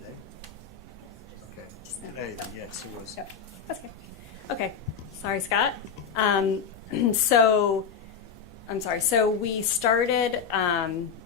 Today? Okay. Today, yes, it was. Yep, that's okay. Okay, sorry, Scott. So we started,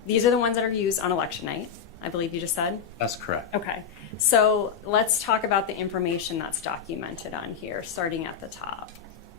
these are the ones that are used on election night, I believe you just said? That's correct. Okay, so let's talk about the information that's documented on here, starting at the top.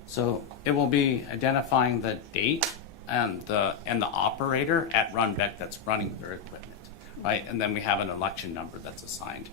So it will be identifying the date and the operator at Runbeck that's running their equipment, right? And then we have an election number that's assigned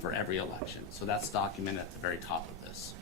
for every election. So that's documented at the very top of this.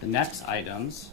The next items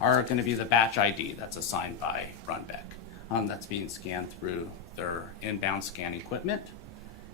are going to be the batch ID that's assigned by Runbeck. That's being scanned through their inbound scan equipment.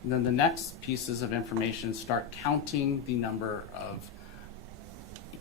And then the next pieces of information start counting the number of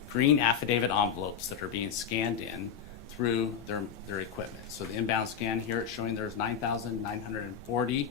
green affidavit envelopes that are being scanned in through their equipment. So the inbound scan here, it's showing there's 9,940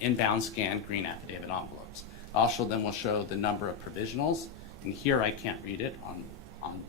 inbound scanned green affidavit envelopes. Also then we'll show the number of provisionals, and here I can't read it on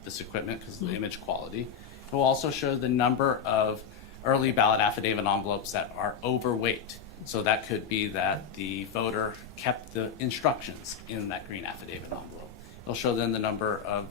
this equipment because of the image quality. It will also show the number of early ballot affidavit envelopes that are overweight. So that could be that the voter kept the instructions in that green affidavit envelope. It'll show then the number of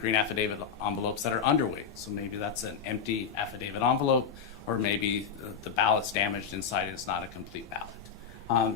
green affidavit envelopes that are underweight. So maybe that's an empty affidavit envelope, or maybe the ballot's damaged inside and it's not a complete ballot.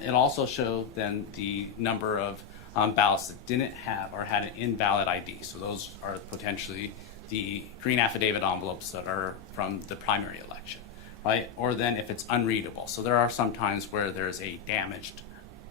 It also shows then the number of ballots that didn't have or had an invalid ID. So those are potentially the green affidavit envelopes that are from the primary election, right? Or then if it's unreadable. So there are some times where there's a damaged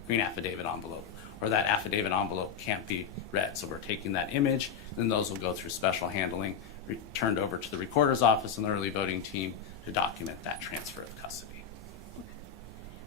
green affidavit envelope, or that affidavit envelope can't be read. So we're taking that image, then those will go through special handling, turned over to the recorder's office and the early voting team to document that transfer of custody.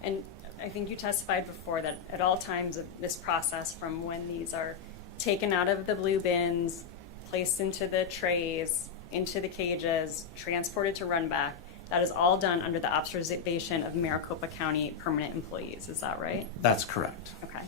And I think you testified before that at all times of this process, from when these are taken out of the blue bins, placed into the trays, into the cages, transported to Runback, that is all done under the observation of Maricopa County permanent employees. Is that right? That's correct. Okay.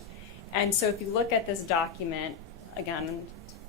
And so if you look at this document, again,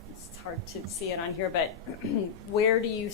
it's hard to see it on here, but where do you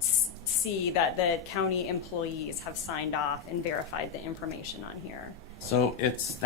see that the county employees have signed off and verified the information on here? So it's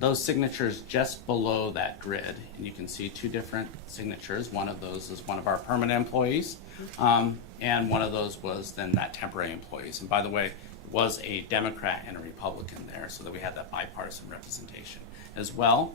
those signatures just below that grid, and you can see two different signatures. One of those is one of our permanent employees, and one of those was then that temporary employees. And by the way, it was a Democrat and a Republican there, so that we had that bipartisan representation as well.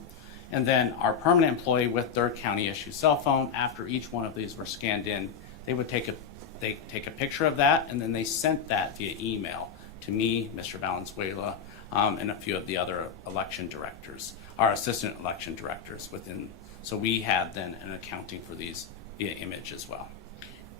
And then our permanent employee with their county issue cell phone, after each one of these were scanned in, they would take a picture of that, and then they sent that via email to me, Mr. Valenzuela, and a few of the other election directors, our assistant election directors within. So we had then an accounting for these via image as well.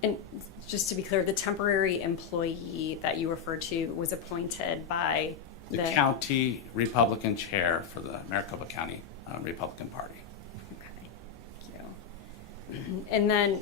And just to be clear, the temporary employee that you referred to was appointed by The county Republican chair for the Maricopa County Republican Party. Okay, thank you. And then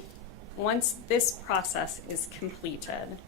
once this process is completed,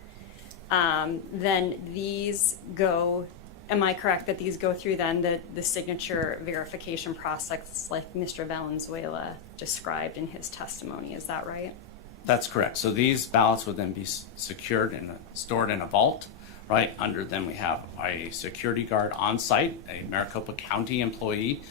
then these go, am I correct that these go through then the signature verification process like Mr. Valenzuela described in his testimony, is that right? That's correct. So these ballots would then be secured and stored in a vault, right? Under them we have a security guard on site, a Maricopa County employee,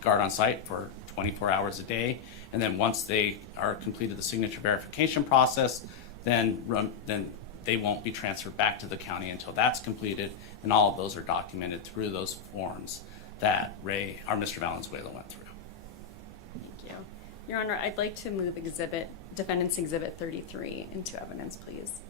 guard on site for 24 hours a day. And then once they are completed the signature verification process, then they won't be transferred back to the county until that's completed. And all of those are documented through those forms that Mr. Valenzuela went through. Thank you. Your Honor, I'd like to move Defendant's Exhibit 33 into evidence, please.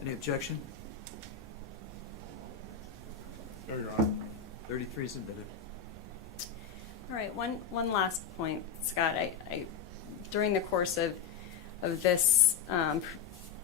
Any objection? No, Your Honor. 33 is admitted. All right, one last point, Scott. I during the course of this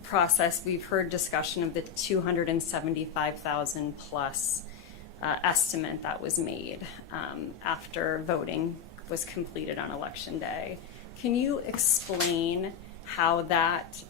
process, we've heard discussion of the 275,000 plus estimate that was made after voting was completed on Election Day. Can you explain how that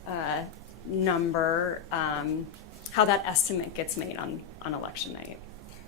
number, how that estimate gets made on Election night?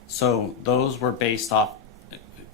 So those were based off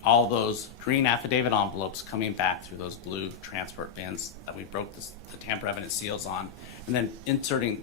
all those green affidavit envelopes coming back through those blue transport bins that we broke the tamper evidence seals on, and then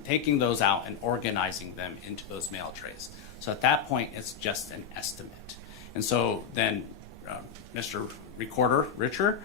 taking those out and organizing them into those mail trays. So at that point, it's just an estimate. And so then Mr. Recorder, Richard,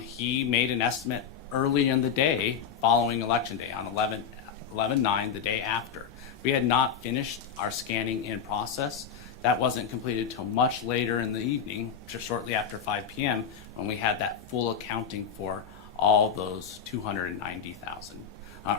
he made an estimate early in the day following Election Day on 11/9, the day after. We had not finished our scanning in process. That wasn't completed till much later in the evening, just shortly after 5 p.m., when we had that full accounting for all those 290,000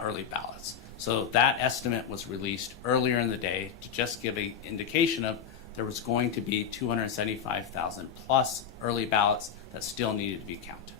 early ballots. So that estimate was released earlier in the day to just give an indication of there was going to be 275,000 plus early ballots that still needed to be counted.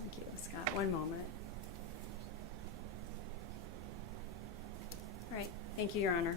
Thank you, Scott. One moment. All right. Thank you, Your Honor.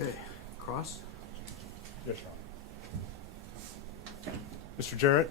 Okay, Cross? Yes, Your Honor. Mr. Jarrett,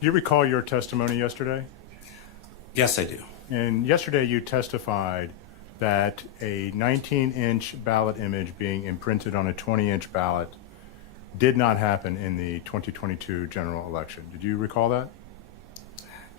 do you recall your testimony yesterday? Yes, I do. And yesterday you testified that a 19-inch ballot image being imprinted on a 20-inch ballot did not happen in the 2022 general election. Did you recall that?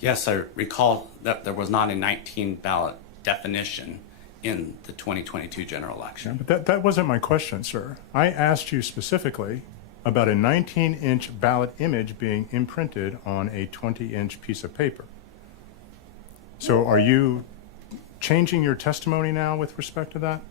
Yes, I recall that there was not a 19 ballot definition in the 2022 general election. But that wasn't my question, sir. I asked you specifically about a 19-inch ballot image being imprinted on a 20-inch piece of paper. So are you changing your testimony now with respect to that?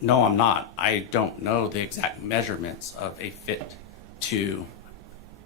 No, I'm not. I don't know the exact measurements of a fit to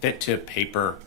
paper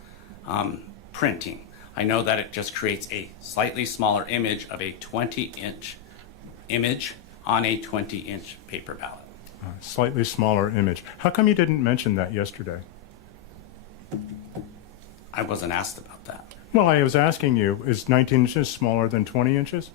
printing. I know that it just creates a slightly smaller image of a 20-inch image on a 20-inch paper ballot. Slightly smaller image. How come you didn't mention that yesterday? I wasn't asked about that. Well, I was asking you, is 19 inches smaller than 20 inches?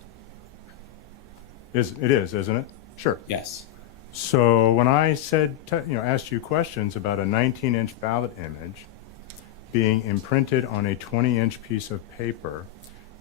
It is, isn't it? Sure. Yes. So when I said, asked you questions about a 19-inch ballot image being imprinted on a 20-inch piece of paper,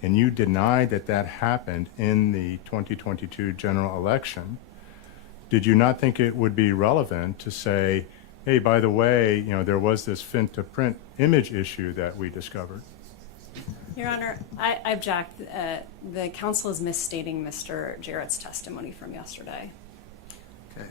and you denied that that happened in the 2022 general election, did you not think it would be relevant to say, hey, by the way, there was this print image issue that we discovered? Your Honor, I object. The counsel is misstating Mr. Jarrett's testimony from yesterday. Okay.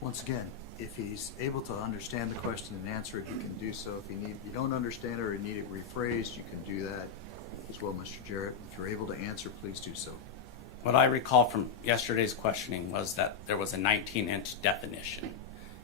Once again, if he's able to understand the question and answer it, he can do so. If you don't understand it or you need it rephrased, you can do that as well, Mr. Jarrett. If you're able to answer, please do so. What I recall from yesterday's questioning was that there was a 19-inch definition,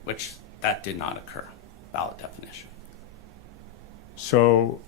which that did not occur, ballot definition. So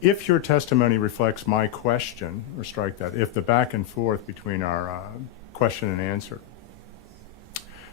if your testimony reflects my question, or strike that, if the back and forth between our question and answer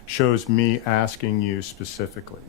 shows me asking you specifically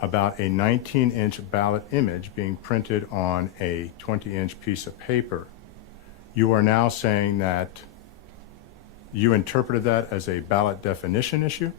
about a 19-inch ballot image being printed on a 20-inch piece of paper. You are now saying that you interpreted that as a ballot definition issue?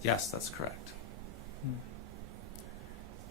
Yes, that's correct.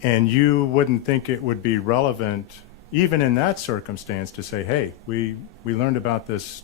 And you wouldn't think it would be relevant, even in that circumstance, to say, hey, we learned about this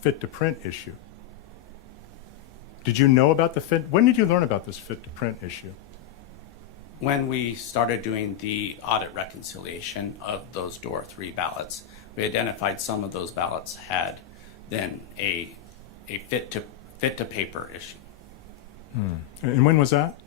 fit to print issue. Did you know about the fit? When did you learn about this fit to print issue? When we started doing the audit reconciliation of those door 3 ballots, we identified some of those ballots had then a fit to paper issue. And when was that?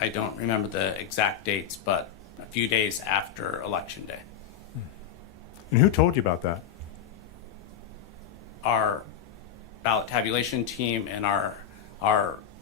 I don't remember the exact dates, but a few days after Election Day. And who told you about that? Our ballot tabulation team and our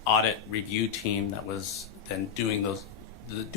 audit review team that was then doing the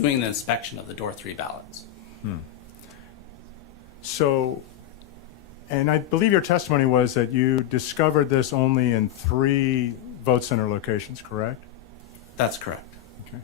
inspection of the door 3 ballots. So, and I believe your testimony was that you discovered this only in 3 vote center locations, correct? That's correct. Okay.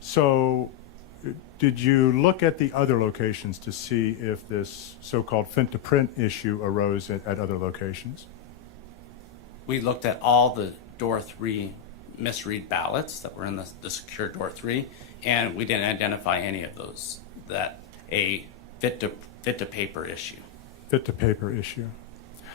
So, did you look at the other locations to see if this so-called fit to print issue arose at other locations? We looked at all the door 3 misread ballots that were in the secure door 3, and we didn't identify any of those that a fit to paper issue. Fit to paper issue.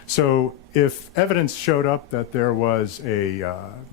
So if evidence showed up that there was a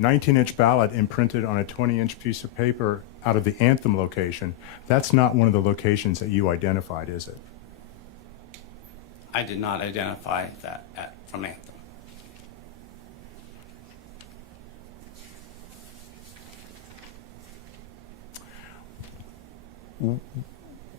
19-inch ballot imprinted on a 20-inch piece of paper out of the Anthem location, that's not one of the locations that you identified, is it? I did not identify that from Anthem.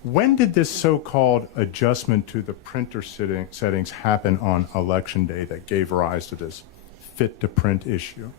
When did this so-called adjustment to the printer settings happen on Election Day that gave rise to this fit to print issue?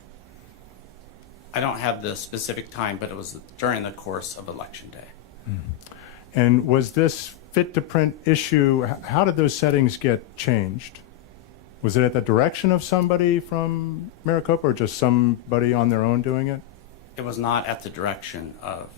I don't have the specific time, but it was during the course of Election Day. And was this fit to print issue, how did those settings get changed? Was it at the direction of somebody from Maricopa or just somebody on their own doing it? It was not at the direction of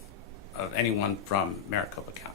anyone from Maricopa County.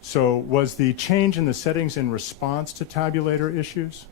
So was the change in the settings in response to tabulator issues?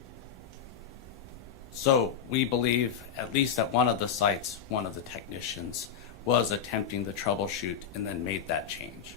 So we believe, at least at one of the sites, one of the technicians was attempting to troubleshoot and then made that change.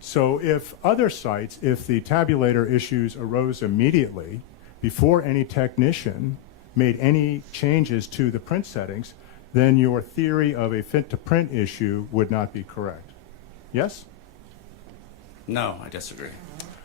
So if other sites, if the tabulator issues arose immediately before any technician made any changes to the print settings, then your theory of a fit to print issue would not be correct. Yes? No, I disagree.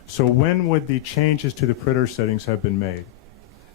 So when would the changes to the printer settings have been made?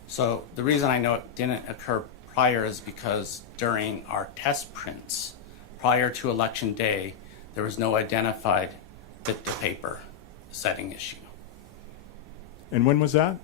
So the reason I know it didn't occur prior is because during our test prints, prior to Election Day, there was no identified fit to paper setting issue. And when was that?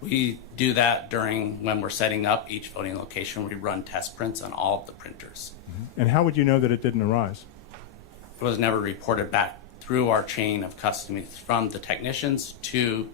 We do that when we're setting up each voting location. We run test prints on all of the printers. And how would you know that it didn't arise? It was never reported back through our chain of custody from the technicians to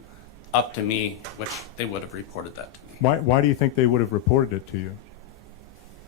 up to me, which they would have reported that to me. Why do you think they would have reported it to you?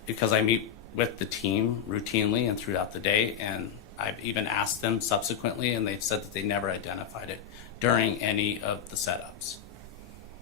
Because I meet with the team routinely and throughout the day, and I've even asked them subsequently, and they've said that they never identified it during any of the setups.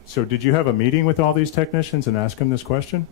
So did you have a meeting with all these technicians and ask them this question?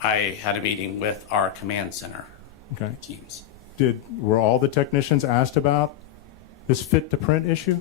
I had a meeting with our command center Okay. teams. Were all the technicians asked about this fit to print issue?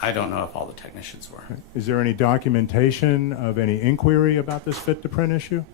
I don't know if all the technicians were. Is there any documentation of any inquiry about this fit to print issue?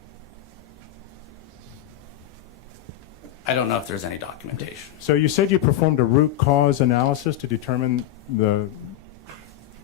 I don't know if there's any documentation. So you said you performed a root cause analysis to determine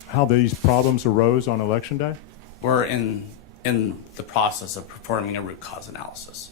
how these problems arose on Election Day? We're in the process of performing a root cause analysis.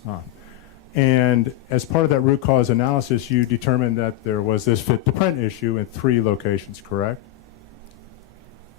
And as part of that root cause analysis, you determined that there was this fit to print issue in 3 locations, correct?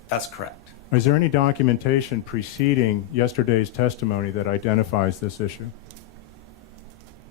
That's correct. Is there any documentation preceding yesterday's testimony that identifies this issue?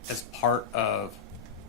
As part of,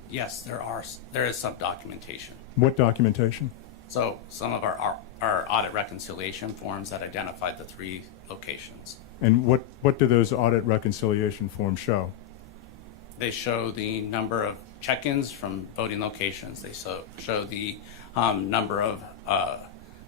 yes, there is some documentation. What documentation? So some of our our audit reconciliation forms that identified the 3 locations. And what do those audit reconciliation forms show? They show the number of check-ins from voting locations. They show the number of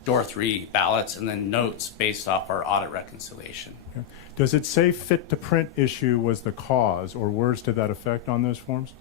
door 3 ballots, and then notes based off our audit reconciliation. Okay. Does it say fit to print issue was the cause, or words to that effect on those forms?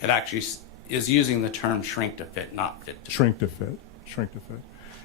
It actually is using the term shrink to fit, not fit to Shrink to fit. Shrink to fit.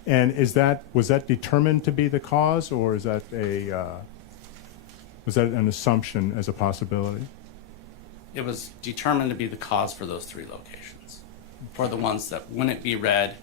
And was that determined to be the cause, or is that was that an assumption as a possibility? It was determined to be the cause for those 3 locations, for the ones that wouldn't be read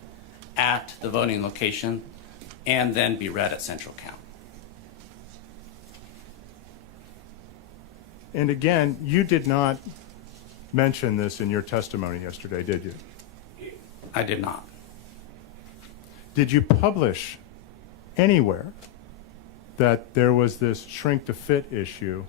at the voting location and then be read at central count. And again, you did not mention this in your testimony yesterday, did you? I did not. Did you publish anywhere that there was this shrink to fit issue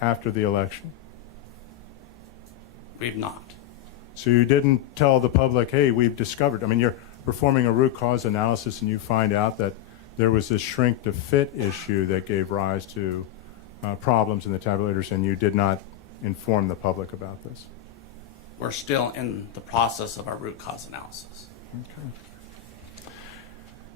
after the election? We've not. So you didn't tell the public, hey, we've discovered, I mean, you're performing a root cause analysis and you find out that there was this shrink to fit issue that gave rise to problems in the tabulators, and you did not inform the public about this. We're still in the process of our root cause analysis. Okay.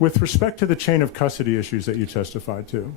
With respect to the chain of custody issues that you testified to,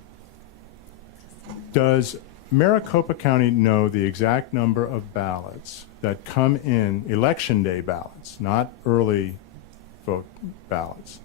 does Maricopa County know the exact number of ballots that come in, election day ballots, not early vote ballots?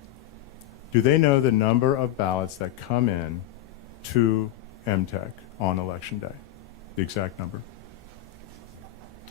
Do they know the number of ballots that come in to MTech on election day? The exact number?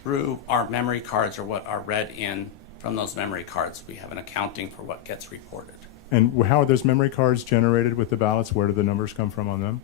Through our memory cards, or what are read in from those memory cards, we have an accounting for what gets reported. And how are those memory cards generated with the ballots? Where do the numbers come from on them?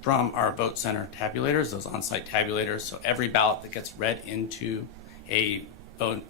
From our vote center tabulators, those on-site tabulators. So every ballot that gets read into a vote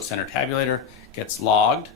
center tabulator gets logged,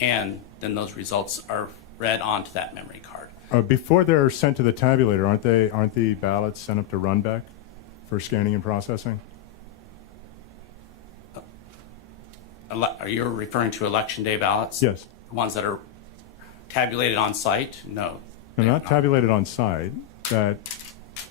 and then those results are read onto that memory card. Before they're sent to the tabulator, aren't the ballots sent up to Runback for scanning and processing? Are you referring to election day ballots? Yes. The ones that are tabulated on site? No. They're not tabulated on site.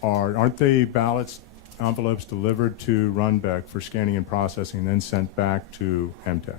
Aren't the ballots envelopes delivered to Runback for scanning and processing and then sent back to MTech?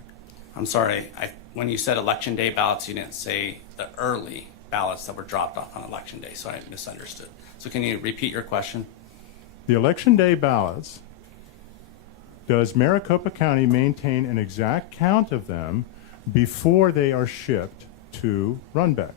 I'm sorry. When you said election day ballots, you didn't say the early ballots that were dropped off on election day, so I misunderstood. So can you repeat your question? The election day ballots, does Maricopa County maintain an exact count of them before they are shipped to Runback?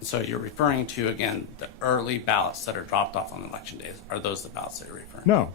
So you're referring to, again, the early ballots that are dropped off on election day. Are those the ballots that you're referring to? No.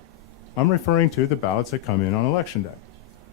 I'm referring to the ballots that come in on election day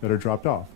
that are dropped off.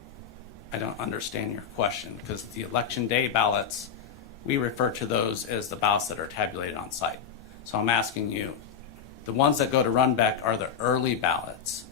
I don't understand your question, because the election day ballots, we refer to those as the ballots that are tabulated on site. So I'm asking you, the ones that go to Runback are the early ballots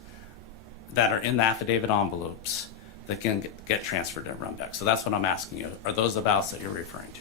that are in the affidavit envelopes that can get transferred to Runback. So that's what I'm asking you. Are those the ballots that you're referring to?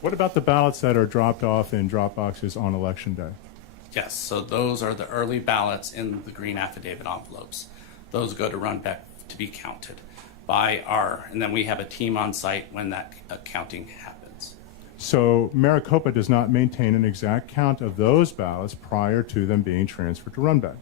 What about the ballots that are dropped off in drop boxes on election day? Yes, so those are the early ballots in the green affidavit envelopes. Those go to Runback to be counted by and then we have a team on site when that counting happens. So Maricopa does not maintain an exact count of those ballots prior to them being transferred to Runback?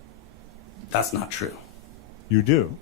That's not true. You do?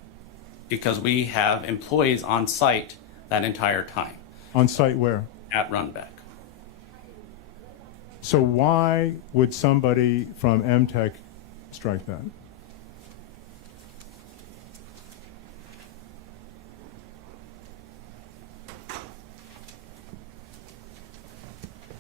Because we have employees on site that entire time. On site where? At Runback. So why would somebody from MTech strike that?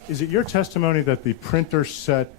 Is it your testimony that the printer set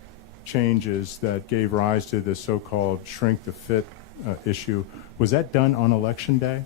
changes that gave rise to the so-called shrink to fit issue, was that done on election day?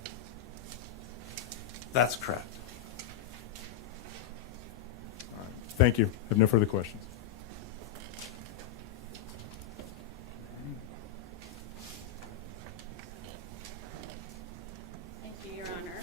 That's correct. Thank you. I have no further questions. Thank you, Your Honor.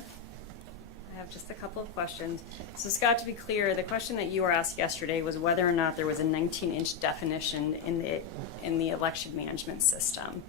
I have just a couple of questions. So Scott, to be clear, the question that you were asked yesterday was whether or not there was a 19-inch definition in the election management system.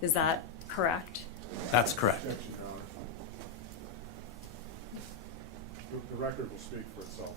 Is that correct? That's correct. The record will speak for itself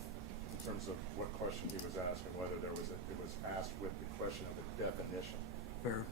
in terms of what question he was asked and whether it was asked with the question of the definition. Fair.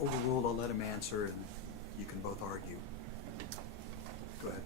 Overruled, I'll let him answer, and you can both argue. Go ahead.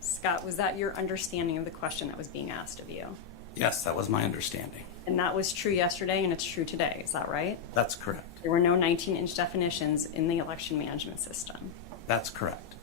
Scott, was that your understanding of the question that was being asked of you? Yes, that was my understanding. And that was true yesterday and it's true today, is that right? That's correct. There were no 19-inch definitions in the election management system. That's correct.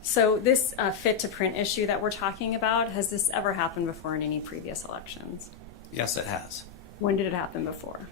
So this fit to print issue that we're talking about, has this ever happened before in any previous elections? Yes, it has. When did it happen before?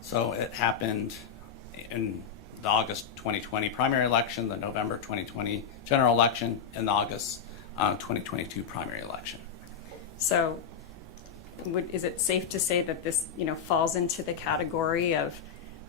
So it happened in the August 2020 primary election, the November 2020 general election, and the August 2022 primary election. So is it safe to say that this, falls into the category of,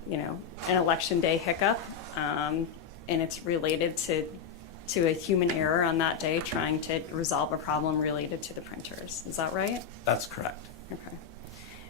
an election day hiccup, and it's related to a human error on that day trying to resolve a problem related to the printers? Is that right? That's correct. Okay.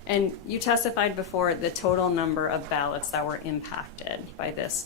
And you testified before the total number of ballots that were impacted by this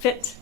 fit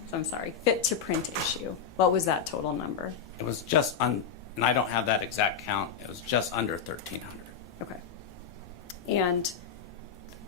to print issue. What was that total number? It was just and I don't have that exact count. It was just under 1,300. Okay. And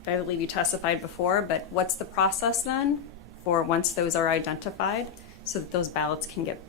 I believe you testified before, but what's the process then for once those are identified so that those ballots can get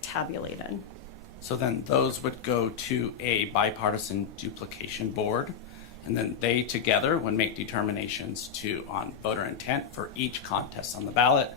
tabulated? So then those would go to a bipartisan duplication board, and then they together would make determinations on voter intent for each contest on the ballot.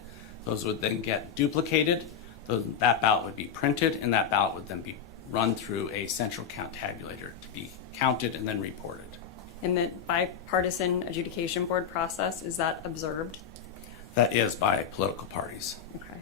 Those would then get duplicated. That ballot would be printed, and that ballot would then be run through a central count tabulator to be counted and then reported. And the bipartisan adjudication board process, is that observed? That is by political parties. Okay.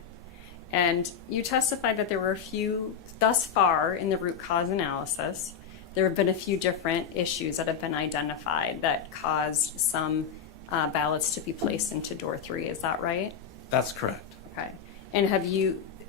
And you testified that there were a few, thus far in the root cause analysis, there have been a few different issues that have been identified that caused some ballots to be placed into door 3. Is that right? That's correct. Okay. And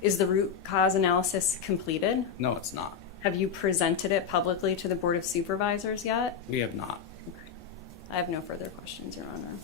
is the root cause analysis completed? No, it's not. Have you presented it publicly to the Board of Supervisors yet? We have not. Okay. I have no further questions, Your Honor.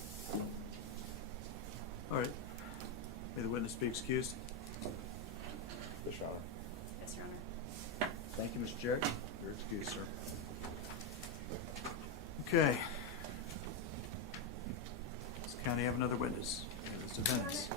All right. May the witness be excused. The shower. Yes, Your Honor. Thank you, Mr. Jarrett. You're excused, sir. Okay. Does the county have another witness? Mr. Venice.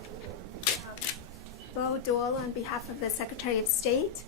Bo Dole on behalf of the Secretary of State.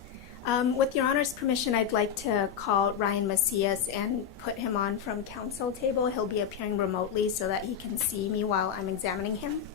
With Your Honor's permission, I'd like to call Ryan Macias and put him on from counsel table. He'll be appearing remotely so that he can see me while I'm examining him.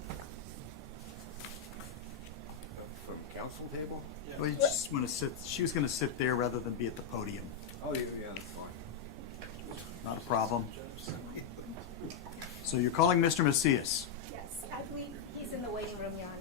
From council table? Well, you just want to sit, she was going to sit there rather than be at the podium. Oh, yeah, that's fine. Not a problem. So you're calling Mr. Macias? Yes, I believe he's in the waiting room, Your Honor.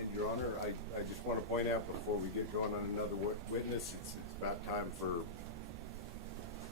And Your Honor, I just want to point out before we get going on another witness, it's about time for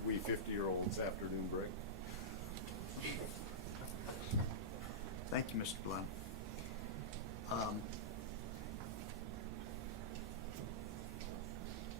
we 50-year-olds afternoon break. Thank you, Mr. Glenn.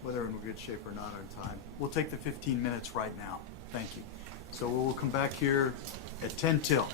Whether in good shape or not on time, we'll take the 15 minutes right now. Thank you. So we'll come back here at 10 till.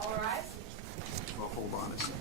All right. Well, hold on a second.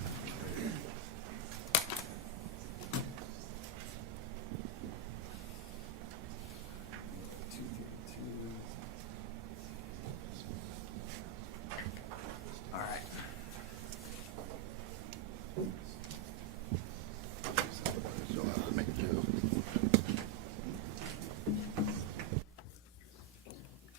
All right.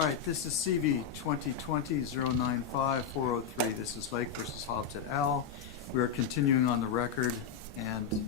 All right, this is CV 2020-095-403. This is Lake versus Hobbs et al. We are continuing on the record, and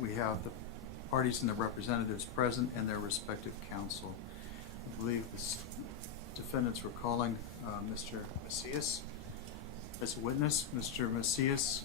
we have the parties and the representatives present and their respective counsel. I believe the defendants were calling Mr. Macias as a witness. Mr. Macias,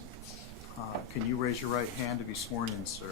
can you raise your right hand to be sworn in, sir?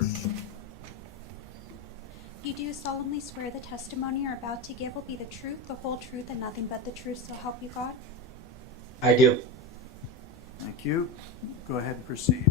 You do solemnly swear the testimony you're about to give will be the truth, the whole truth, and nothing but the truth, so help you God? I do. Thank you. Go ahead and proceed.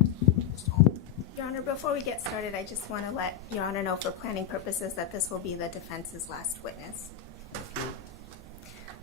Your Honor, before we get started, I just want to let Your Honor know for planning purposes that this will be the defense's last witness.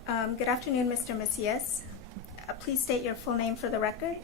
Good afternoon, Mr. Macias. Please state your full name for the record.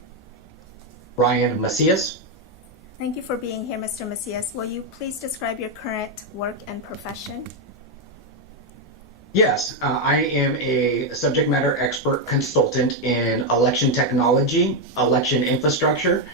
Ryan Macias. Thank you for being here, Mr. Macias. Will you please describe your current work and profession? Yes, I am a subject matter expert consultant in election technology, election infrastructure,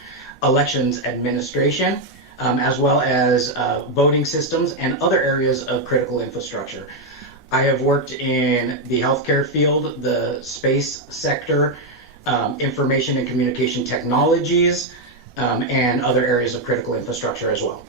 elections administration, as well as voting systems and other areas of critical infrastructure. I have worked in the healthcare field, the space sector, information and communication technologies, and other areas of critical infrastructure as well.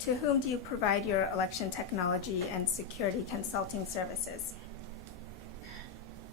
To whom do you provide your election technology and security consulting services?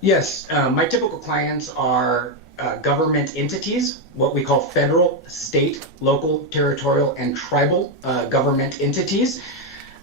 Yes, my typical clients are government entities, what we call federal, state, local, territorial, and tribal government entities.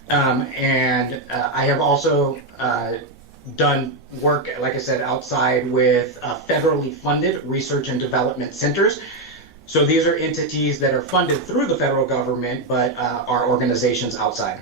And I have also done work, like I said, outside with federally funded research and development centers. So these are entities that are funded through the federal government, but are organizations outside.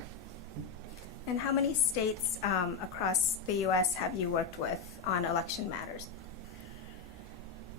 And how many states across the U.S. have you worked with on election matters?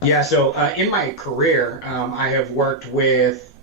Yeah, so in my career, I have worked with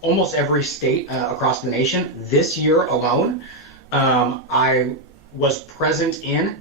almost every state across the nation. This year alone, I was present in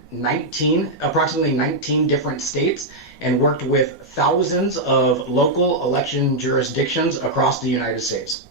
approximately 19 different states and worked with thousands of local election jurisdictions across the United States.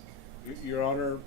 Your Honor,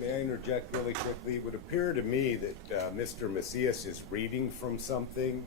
may I interject really quickly? It would appear to me that Mr. Macias is reading from something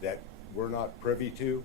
that we're not privy to.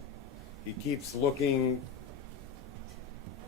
He keeps looking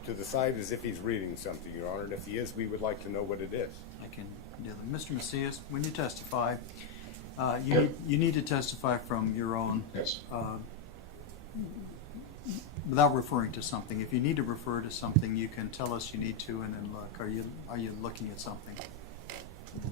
to the side as if he's reading something, Your Honor, and if he is, we would like to know what it is. I can deal with Mr. Macias. When you testify, you need to testify from your own, Yes. Without referring to something. If you need to refer to something, you can tell us you need to, and then look. Are you looking at something?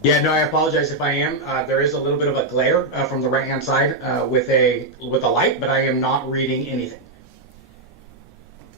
Yeah, no, I apologize if I am. There is a little bit of a glare from the right-hand side with a light, but I am not reading anything.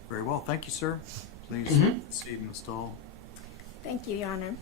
Very well. Thank you, sir. Please proceed, Ms. Stoll. Thank you, Your Honor.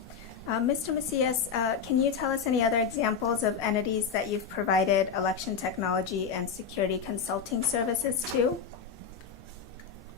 Mr. Macias, can you tell us any other examples of entities that you've provided election technology and security consulting services to?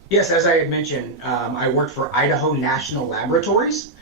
Yes, as I had mentioned, I worked for Idaho National Laboratories,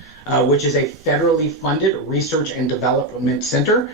which is a federally funded research and development center.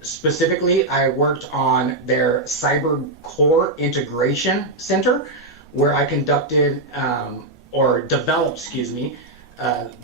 Specifically, I worked on their Cyber Core Integration Center, where I conducted developed,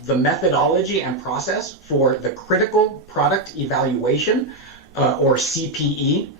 the methodology and process for the Critical Product Evaluation, or CPE,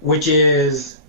which is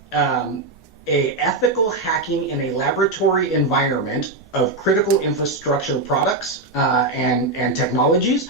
a ethical hacking in a laboratory environment of critical infrastructure products and technologies,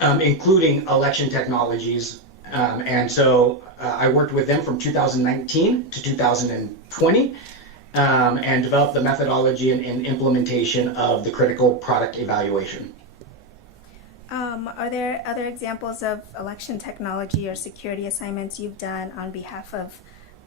including election technologies. And so I worked with them from 2019 to 2020 and developed the methodology and implementation of the critical product evaluation. Are there other examples of election technology or security assignments you've done on behalf of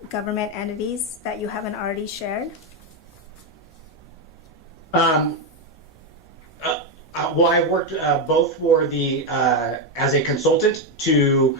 government entities that you haven't already shared? Well, I worked both for as a consultant to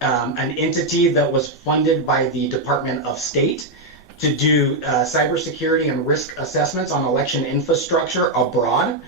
an entity that was funded by the Department of State to do cybersecurity and risk assessments on election infrastructure abroad,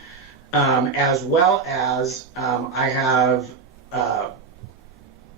as well as I have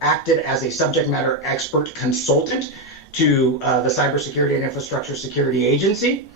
acted as a subject matter expert consultant to the Cybersecurity and Infrastructure Security Agency,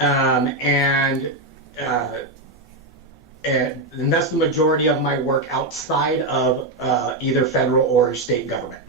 and and that's the majority of my work outside of either federal or state government.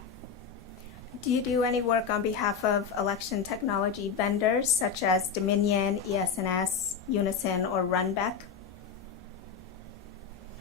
Do you do any work on behalf of election technology vendors such as Dominion, ESNS, Unison, or Runback?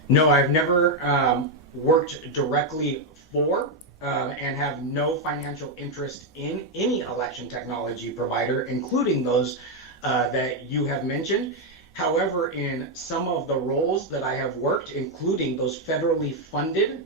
No, I've never worked directly for and have no financial interest in any election technology provider, including those that you have mentioned. However, in some of the roles that I have worked, including those federally funded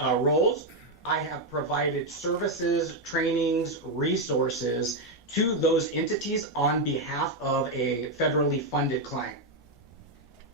roles, I have provided services, trainings, resources to those entities on behalf of a federally funded client.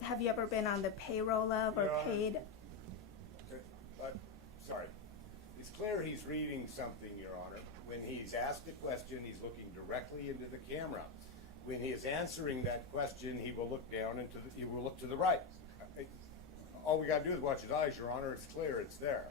Have you ever been on the payroll of or paid? Sorry. It's clear he's reading something, Your Honor. When he's asked a question, he's looking directly into the camera. When he is answering that question, he will look down and he will look to the right. All we got to do is watch his eyes, Your Honor. It's clear, it's there.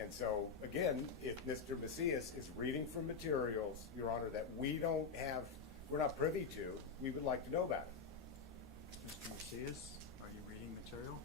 And so, again, if Mr. Macias is reading from materials, Your Honor, that we're not privy to, we would like to know about it. Mr. Macias, are you reading material?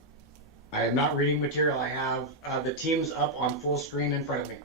I am not reading material. I have the teams up on full screen in front of me.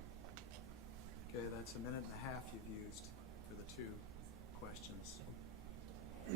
Okay, that's a minute and a half you've used for the two questions. So,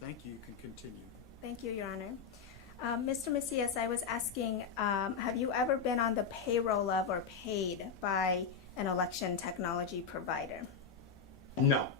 thank you. You can continue. Thank you, Your Honor. Mr. Macias, I was asking, have you ever been on the payroll of or paid by an election technology provider? No.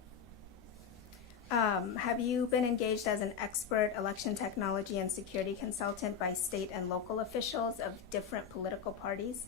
Have you been engaged as an expert election technology and security consultant by state and local officials of different political parties?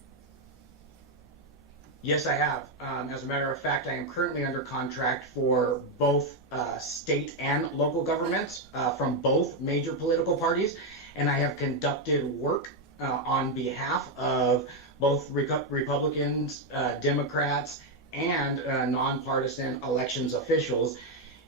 Yes, I have. As a matter of fact, I am currently under contract for both state and local governments from both major political parties, and I have conducted work on behalf of both Republicans, Democrats, and nonpartisan elections officials,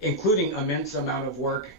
including immense amount of work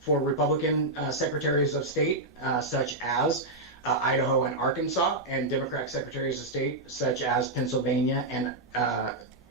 for Republican secretaries of state, such as Idaho and Arkansas, and Democratic secretaries of state, such as Pennsylvania and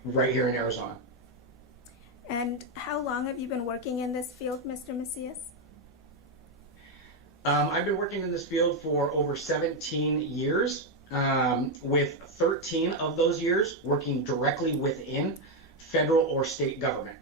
right here in Arizona. And how long have you been working in this field, Mr. Macias? I've been working in this field for over 17 years, with 13 of those years working directly within federal or state government.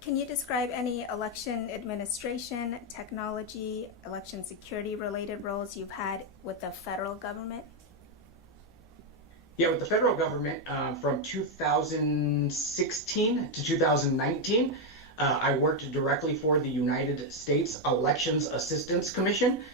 Can you describe any election administration, technology, election security related roles you've had with the federal government? Yeah, with the federal government, from 2016 to 2019, I worked directly for the United States Elections Assistance Commission.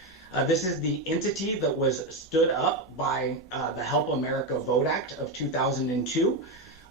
This is the entity that was stood up by the Help America Vote Act of 2002.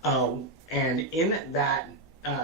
And in that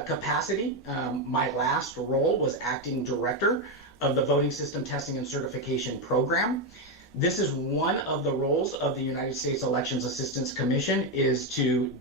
capacity, my last role was acting director of the Voting System Testing and Certification Program. This is one of the roles of the United States Elections Assistance Commission, is to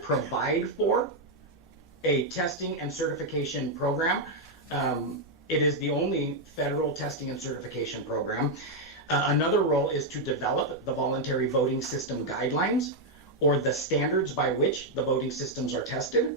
provide for a testing and certification program. It is the only federal testing and certification program. Another role is to develop the voluntary voting system guidelines, or the standards by which the voting systems are tested.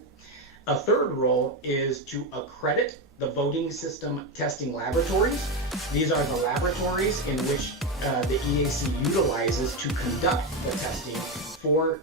A third role is to accredit the voting system testing laboratories. These are the laboratories in which the EAC utilizes to conduct the testing for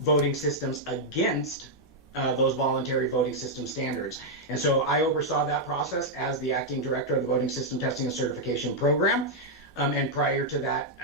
voting systems against those voluntary voting system standards. And so I oversaw that process as the acting director of the Voting System Testing and Certification Program. And prior to that,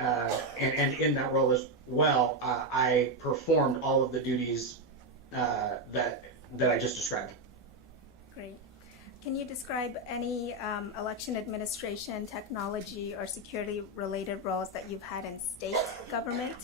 and in that role as well, I performed all of the duties that I just described. Great. Can you describe any election administration, technology, or security related roles that you've had in state government?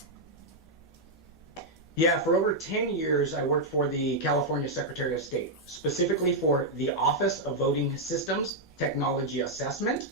Yeah, for over 10 years, I worked for the California Secretary of State, specifically for the Office of Voting Systems Technology Assessment.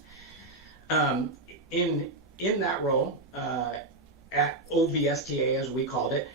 In that role, at OVSTA, as we called it,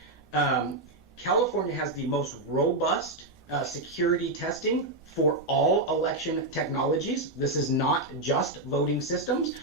California has the most robust security testing for all election technologies. This is not just voting systems,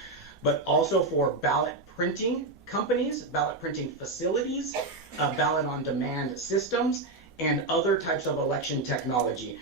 but also for ballot printing companies, ballot printing facilities, ballot on demand systems, and other types of election technology.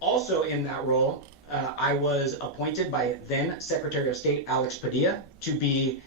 Also in that role, I was appointed by then Secretary of State Alex Padilla to be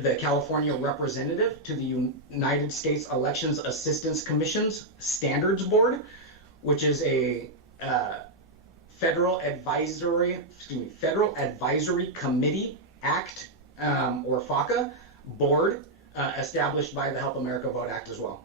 the California representative to the United States Elections Assistance Commission's Standards Board, which is a Federal Advisory Committee Act, or FACA, board established by the Help America Vote Act as well.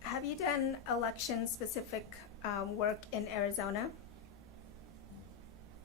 Have you done election-specific work in Arizona?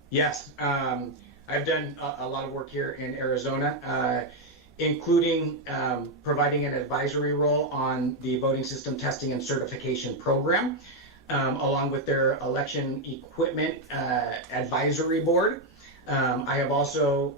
Yes, I've done a lot of work here in Arizona, including providing an advisory role on the voting system testing and certification program, along with their election equipment advisory board. I have also,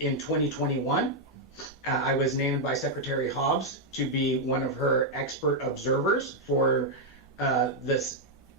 in 2021, I was named by Secretary Hobbs to be one of her expert observers for the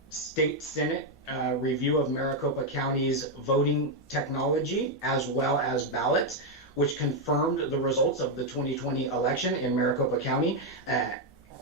State Senate review of Maricopa County's voting technology as well as ballots, which confirmed the results of the 2020 election in Maricopa County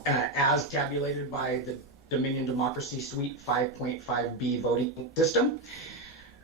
as tabulated by the Dominion Democracy Suite 5.5B voting system.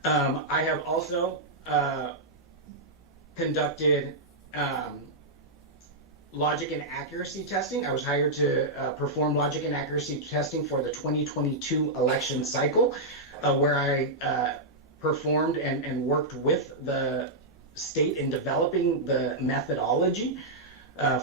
I have also conducted logic and accuracy testing. I was hired to perform logic and accuracy testing for the 2022 election cycle, where I performed and worked with the state in developing the methodology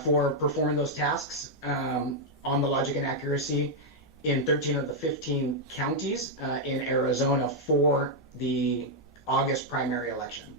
for performing those tasks on the logic and accuracy in 13 of the 15 counties in Arizona for the August primary election.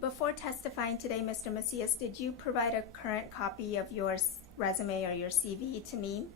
Before testifying today, Mr. Macias, did you provide a current copy of your resume or your CV to me?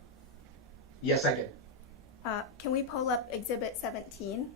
Yes, I did. Can we pull up Exhibit 17?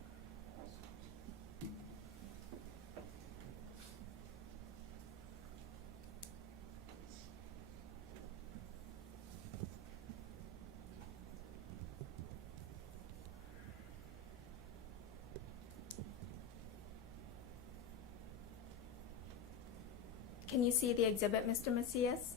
Can you see the exhibit, Mr. Macias?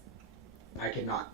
I cannot.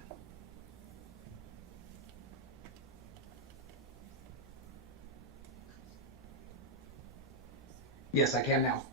Yes, I can now.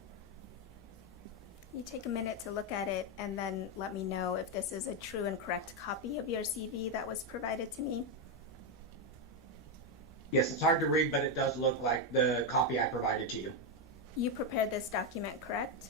You take a minute to look at it and then let me know if this is a true and correct copy of your CV that was provided to me. Yes, it's hard to read, but it does look like the copy I provided to you. You prepared this document, correct?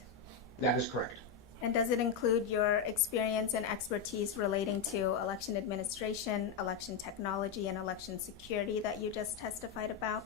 That is correct. And does it include your experience and expertise relating to election administration, election technology, and election security that you just testified about?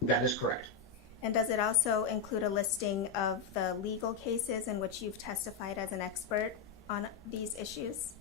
That is correct. And does it also include a listing of the legal cases in which you've testified as an expert on these issues?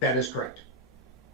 That is correct.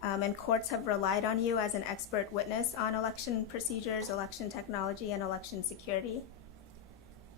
And courts have relied on you as an expert witness on election procedures, election technology, and election security?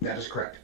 That is correct.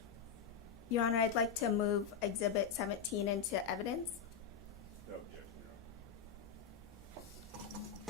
Your Honor, I'd like to move Exhibit 17 into evidence.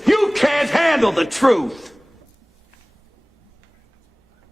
You can't handle the truth!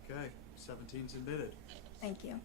Okay, 17's admitted. Thank you.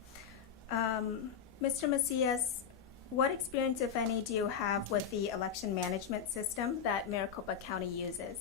Mr. Macias, what experience, if any, do you have with the election management system that Maricopa County uses?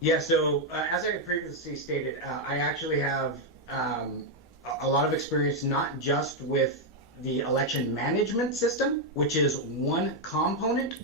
Yeah, so as I previously stated, I actually have a lot of experience not just with the election management system, which is one component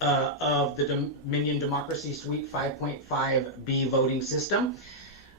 of the Dominion Democracy Suite 5.5B voting system,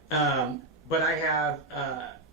but I have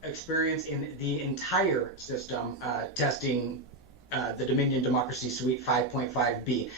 experience in the entire system testing the Dominion Democracy Suite 5.5B.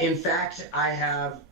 In fact, I have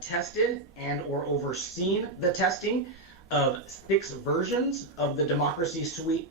tested and or overseen the testing of 6 versions of the Democracy Suite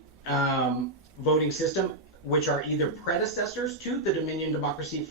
voting system, which are either predecessors to the Dominion Democracy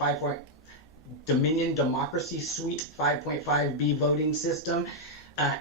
Suite 5.5B voting system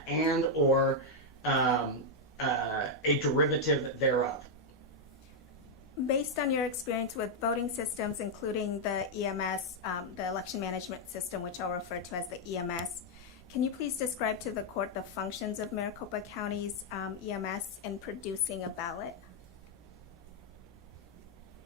and or a derivative thereof. Based on your experience with voting systems, including the EMS, the election management system, which I'll refer to as the EMS, can you please describe to the court the functions of Maricopa County's EMS in producing a ballot?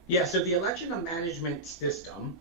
Yeah, so the election management system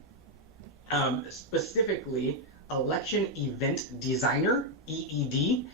specifically Election Event Designer, EED,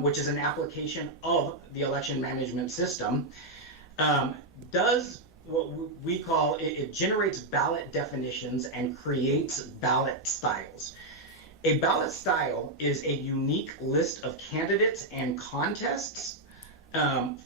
which is an application of the election management system, does what we call, it generates ballot definitions and creates ballot styles. A ballot style is a unique list of candidates and contests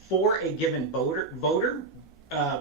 for a given voter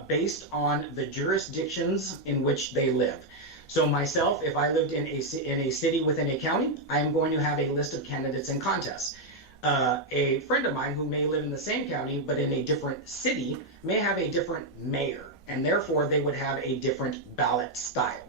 based on the jurisdictions in which they live. So myself, if I lived in a city within a county, I am going to have a list of candidates and contests. A friend of mine who may live in the same county but in a different city may have a different mayor, and therefore they would have a different ballot style.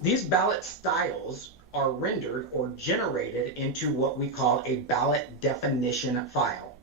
These ballot styles are rendered or generated into what we call a ballot definition file.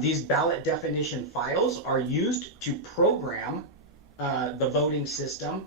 These ballot definition files are used to program the voting system,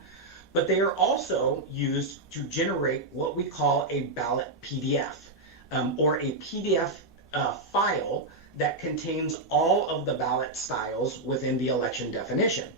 but they are also used to generate what we call a ballot PDF, or a PDF file that contains all of the ballot styles within the election definition.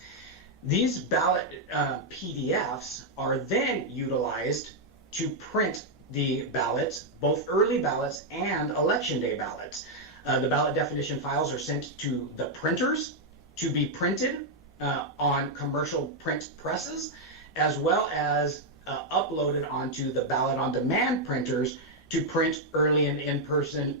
These ballot PDFs are then utilized to print the ballots, both early ballots and election day ballots. The ballot definition files are sent to the printers to be printed on commercial print presses, as well as uploaded onto the ballot on demand printers to print early and in-person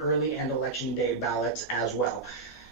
early and election day ballots as well.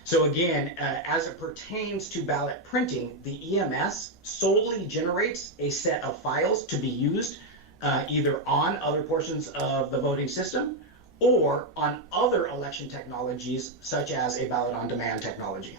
So again, as it pertains to ballot printing, the EMS solely generates a set of files to be used either on other portions of the voting system or on other election technologies such as a ballot on demand technology.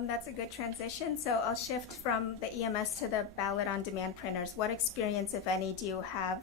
That's a good transition. So I'll shift from the EMS to the ballot on demand printers. What experience, if any, do you have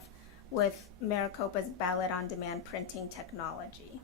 with Maricopa's ballot on demand printing technology?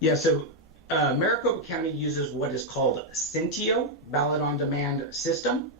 Yeah, so Maricopa County uses what is called Cintio ballot on demand system.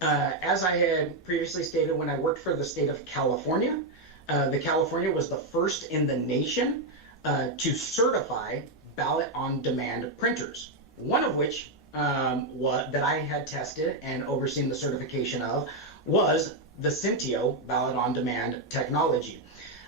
As I had previously stated, when I worked for the state of California, California was the first in the nation to certify ballot on demand printers. One of which that I had tested and overseen the certification of was the Cintio ballot on demand technology.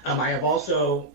I have also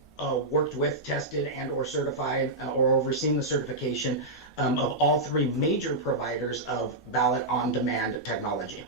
worked with, tested, and or certified or overseen the certification of all three major providers of ballot on demand technology.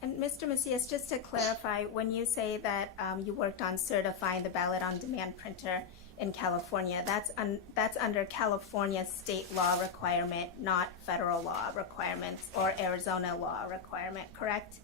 And Mr. Macias, just to clarify, when you say that you worked on certifying the ballot on demand printer in California, that's under California state law requirement, not federal law requirements or Arizona law requirement, correct?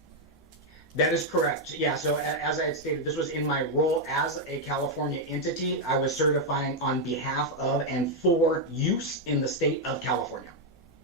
That is correct. Yeah, so as I had stated, this was in my role as a California entity. I was certifying on behalf of and for use in the state of California.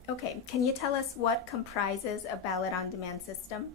Okay, can you tell us what comprises a ballot on demand system?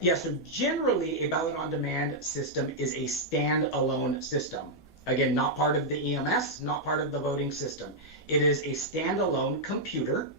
Yeah, so generally a ballot on demand system is a standalone system. Again, not part of the EMS, not part of the voting system. It is a standalone computer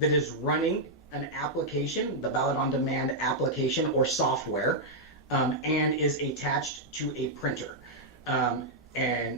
that is running an application, the ballot on demand application or software, and is attached to a printer. And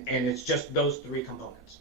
it's just those three components.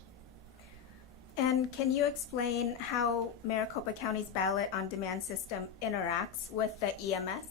And can you explain how Maricopa County's ballot on demand system interacts with the EMS?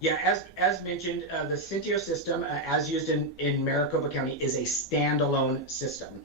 Yeah, as mentioned, the Cintio system, as used in Maricopa County, is a standalone system.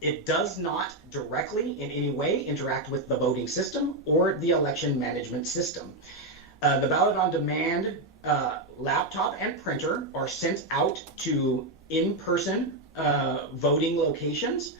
It does not directly in any way interact with the voting system or the election management system. The ballot on demand laptop and printer are sent out to in-person voting locations.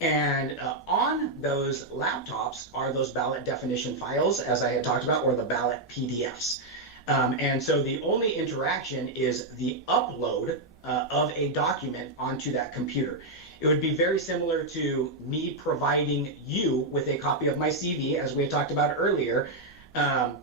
And on those laptops are those ballot definition files, as I had talked about, or the ballot PDFs. And so the only interaction is the upload of a document onto that computer. It would be very similar to me providing you with a copy of my CV, as we had talked about earlier, and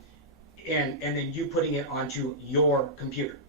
then you putting it onto your computer.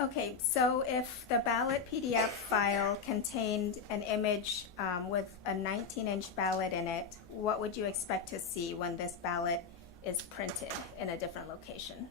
Okay, so if the ballot PDF file contained an image with a 19-inch ballot in it, what would you expect to see when this ballot is printed in a different location?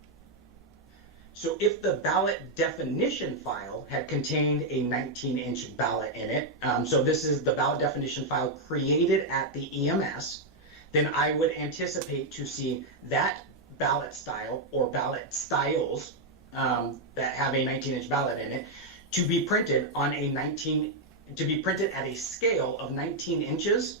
So if the ballot definition file had contained a 19-inch ballot in it, so this is the ballot definition file created at the EMS, then I would anticipate to see that ballot style or ballot styles that have a 19-inch ballot in it to be printed on to be printed at a scale of 19 inches,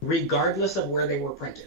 regardless of where they were printed.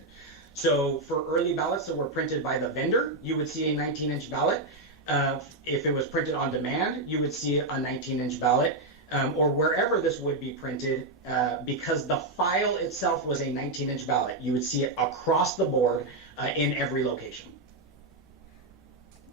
So for early ballots that were printed by the vendor, you would see a 19-inch ballot. If it was printed on demand, you would see a 19-inch ballot, or wherever this would be printed, because the file itself was a 19-inch ballot. You would see it across the board in every location.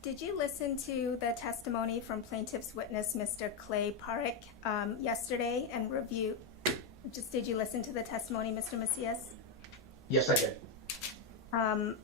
Did you listen to the testimony from plaintiff's witness, Mr. Clay Parrick, yesterday and review? Did you listen to the testimony, Mr. Macias? Yes, I did.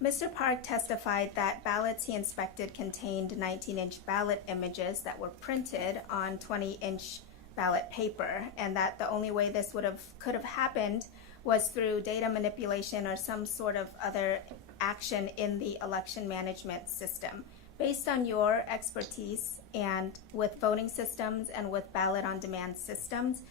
Mr. Park testified that ballots he inspected contained 19-inch ballot images that were printed on 20-inch ballot paper, and that the only way this could have happened was through data manipulation or some sort of other action in the election management system. Based on your expertise and with voting systems and with ballot on demand systems,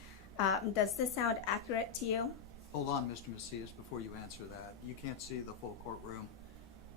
does this sound accurate to you? Hold on, Mr. Macias, before you answer that. You can't see the full courtroom.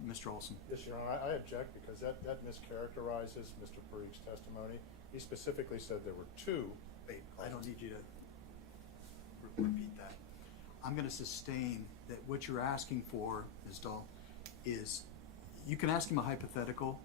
Mr. Olson. Yes, Your Honor, I object because that mischaracterizes Mr. Parik's testimony. He specifically said there were two. Wait, I don't need you to repeat that. I'm going to sustain that what you're asking for, Ms. Dahl, is you can ask him a hypothetical,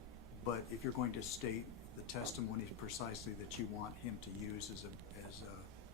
but if you're going to state the testimony precisely that you want him to use as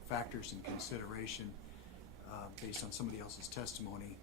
factors in consideration based on somebody else's testimony,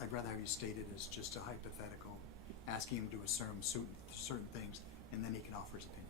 I'd rather have you state it as just a hypothetical, asking him to assume certain things, and then he can offer his opinion.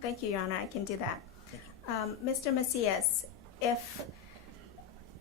Thank you, Your Honor. I can do that. Thank you. Mr. Macias, if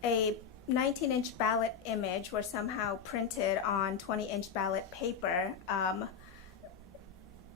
a 19-inch ballot image were somehow printed on 20-inch ballot paper,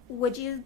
would you,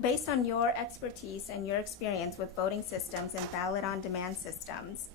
based on your expertise and your experience with voting systems and ballot on demand systems,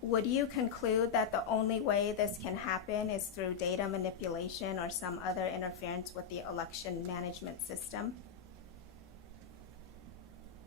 would you conclude that the only way this can happen is through data manipulation or some other interference with the election management system?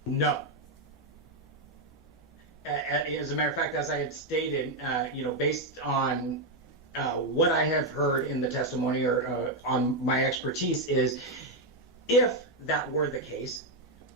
No. As a matter of fact, as I had stated, based on what I have heard in the testimony or on my expertise is, if that were the case,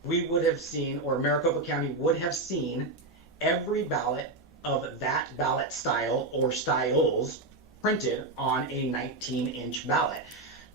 we would have seen, or Maricopa County would have seen, every ballot of that ballot style or styles printed on a 19-inch ballot.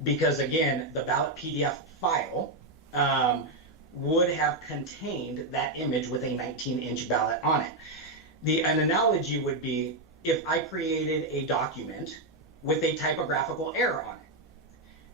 Because again, the ballot PDF file would have contained that image with a 19-inch ballot on it. An analogy would be if I created a document with a typographical error on it,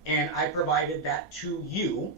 and I provided that to you,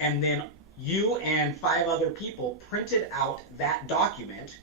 and then you and 5 other people printed out that document,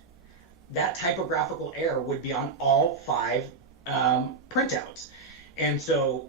that typographical error would be on all 5 printouts. And so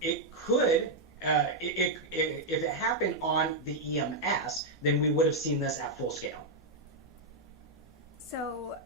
it could, if it happened on the EMS, then we would have seen this at full scale. So,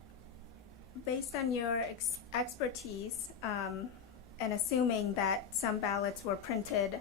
based on your expertise, and assuming that some ballots were printed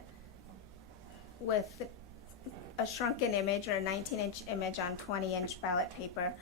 with a shrunken image or a 19-inch image on 20-inch ballot paper,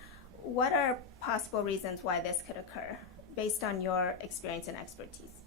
what are possible reasons why this could occur, based on your experience and expertise?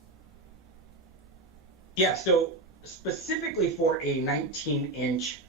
Yeah, so specifically for a 19-inch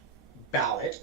ballot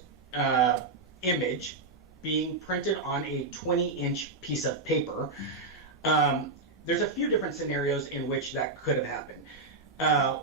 image being printed on a 20-inch piece of paper, there's a few different scenarios in which that could have happened.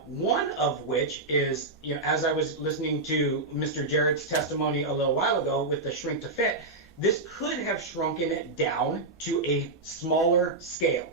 One of which is, as I was listening to Mr. Jarrett's testimony a little while ago with the shrink to fit, this could have shrunken it down to a smaller scale.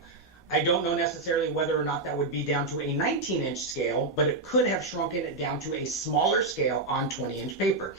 I don't know necessarily whether or not that would be down to a 19-inch scale, but it could have shrunken it down to a smaller scale on 20-inch paper.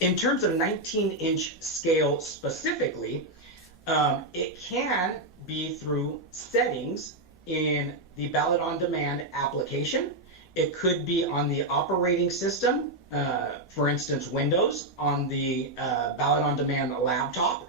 In terms of 19-inch scale specifically, it can be through settings in the ballot on demand application. It could be on the operating system, for instance, Windows, on the ballot on demand laptop.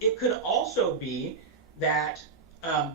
It could also be that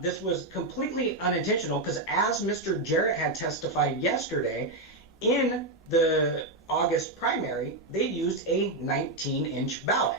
this was completely unintentional, because as Mr. Jarrett had testified yesterday, In the August primary, they used a 19-inch ballot.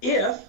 If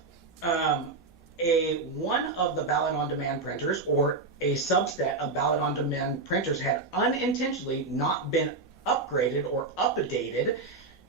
one of the ballot on demand printers or a subset of ballot on demand printers had unintentionally not been upgraded or updated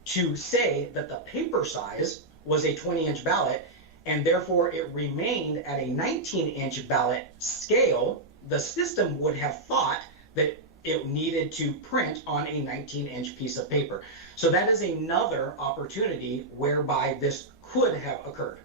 to say that the paper size was a 20-inch ballot, and therefore it remained at a 19-inch ballot scale, the system would have thought that it needed to print on a 19-inch piece of paper. So that is another opportunity whereby this could have occurred.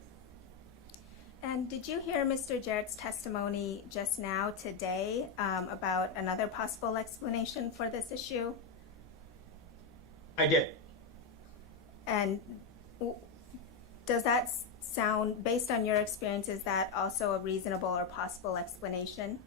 And did you hear Mr. Jarrett's testimony just now today about another possible explanation for this issue? I did. And does that sound, based on your experience, is that also a reasonable or possible explanation?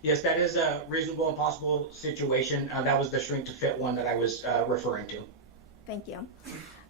Yes, that is a reasonable and possible situation. That was the shrink to fit one that I was referring to. Thank you.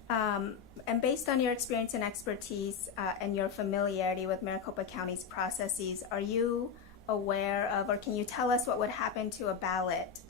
And based on your experience and expertise and your familiarity with Maricopa County's processes, are you aware of, or can you tell us what would happen to a ballot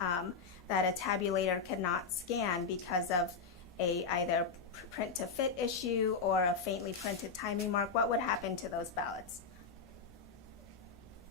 that a tabulator could not scan because of a either print to fit issue or a faintly printed timing mark? What would happen to those ballots?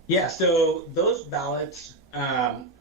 Yeah, so those ballots,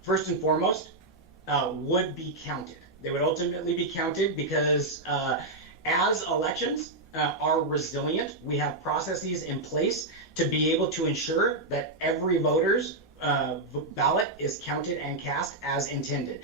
first and foremost, would be counted. They would ultimately be counted because as elections are resilient, we have processes in place to be able to ensure that every voter's ballot is counted and cast as intended.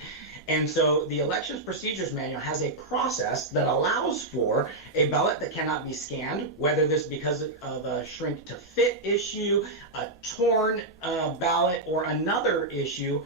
And so the Elections Procedures Manual has a process that allows for a ballot that cannot be scanned, whether this because of a shrink to fit issue, a torn ballot, or another issue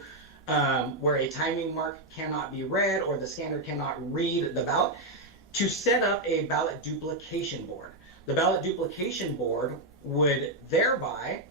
where a timing mark cannot be read or the scanner cannot read the ballot, to set up a ballot duplication board. The ballot duplication board would thereby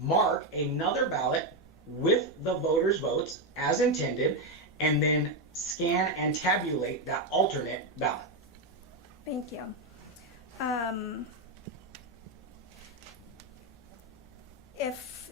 mark another ballot with the voters' votes as intended, and then scan and tabulate that alternate ballot. Thank you. If,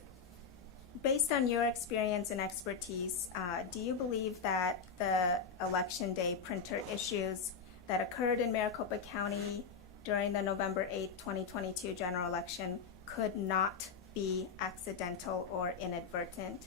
based on your experience and expertise, do you believe that the election day printer issues that occurred in Maricopa County during the November 8, 2022 general election could not be accidental or inadvertent?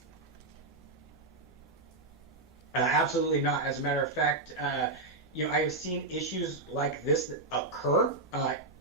Absolutely not. As a matter of fact, I have seen issues like this that occur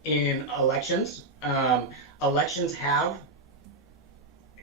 in elections. Elections have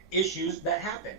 issues that happen,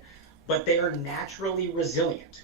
but they are naturally resilient.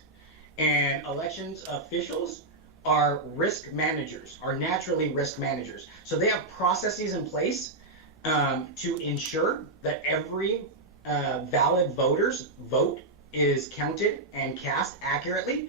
And elections officials are risk managers, are naturally risk managers. So they have processes in place to ensure that every valid voter's vote is counted and cast accurately.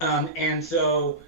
And so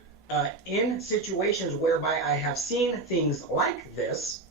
in situations whereby I have seen things like this,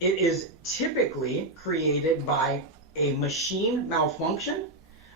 it is typically created by a machine malfunction.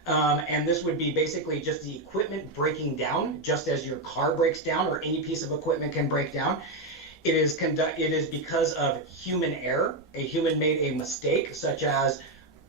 And this would be basically just the equipment breaking down, just as your car breaks down or any piece of equipment can break down. It is because of human error. A human made a mistake, such as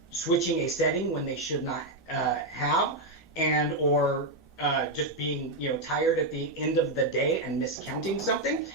switching a setting when they should not have, and or just being tired at the end of the day and miscounting something,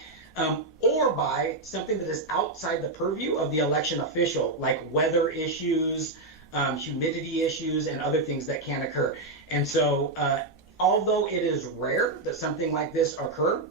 or by something that is outside the purview of the election official, like weather issues, humidity issues, and other things that can occur. And so, although it is rare that something like this occur,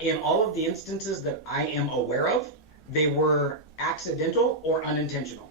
in all of the instances that I am aware of, they were accidental or unintentional.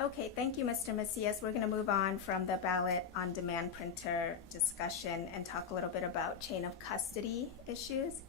Okay, thank you, Mr. Macias. We're going to move on from the ballot on demand printer discussion and talk a little bit about chain of custody issues.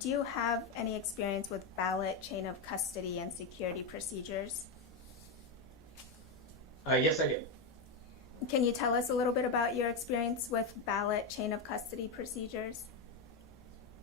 Do you have any experience with ballot chain of custody and security procedures? Yes, I do. Can you tell us a little bit about your experience with ballot chain of custody procedures?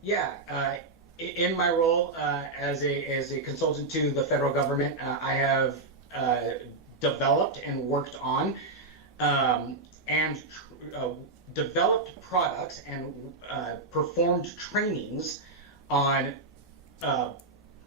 Yeah, in my role as a consultant to the federal government, I have developed and worked on and developed products and performed trainings on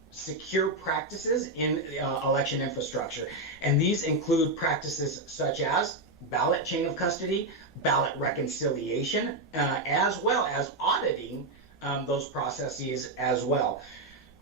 secure practices in election infrastructure. And these include practices such as ballot chain of custody, ballot reconciliation, as well as auditing those processes as well.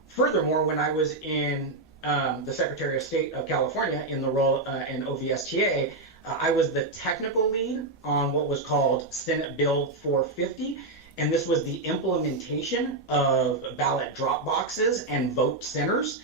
Furthermore, when I was in the Secretary of State of California in the role in OVSTA, I was the technical lead on what was called Senate Bill 450, and this was the implementation of ballot drop boxes and vote centers.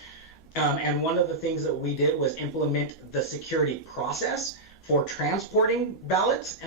And one of the things that we did was implement the security process for transporting ballots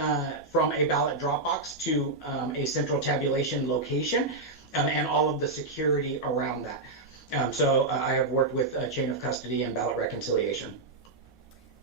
from a ballot drop box to a central tabulation location, and all of the security around that. So I have worked with chain of custody and ballot reconciliation.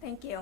Thank you.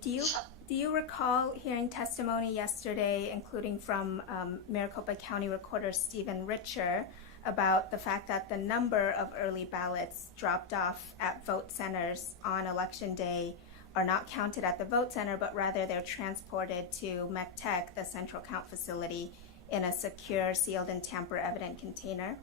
Do you recall hearing testimony yesterday, including from Maricopa County Recorder Stephen Richer, about the fact that the number of early ballots dropped off at vote centers on Election Day are not counted at the vote center, but rather they're transported to MECTEC, the central count facility, in a secure, sealed, and tamper-evident container?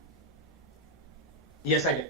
Yes, I did.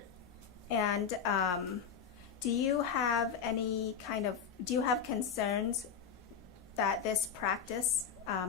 And do you have concerns that this practice,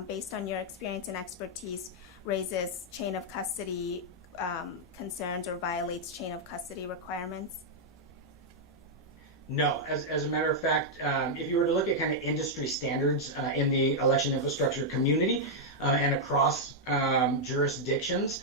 based on your experience and expertise, raises chain of custody concerns or violates chain of custody requirements? No, as a matter of fact, if you were to look at kind of industry standards in the election infrastructure community and across jurisdictions,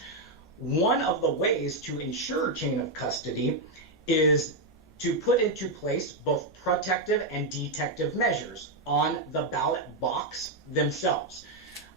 one of the ways to ensure chain of custody is to put into place both protective and detective measures on the ballot box themselves.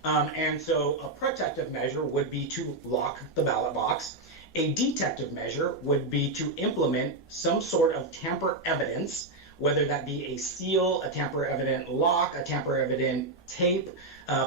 And so a protective measure would be to lock the ballot box. A detective measure would be to implement some sort of tamper evidence, whether that be a seal, a tamper evident lock, a tamper evident tape,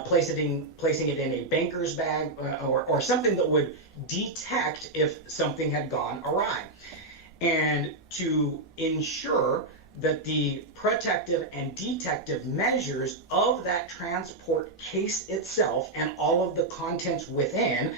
placing it in a banker's bag, or something that would detect if something had gone awry. And to ensure that the protective and detective measures of that transport case itself and all of the contents within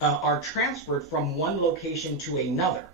are transferred from one location to another.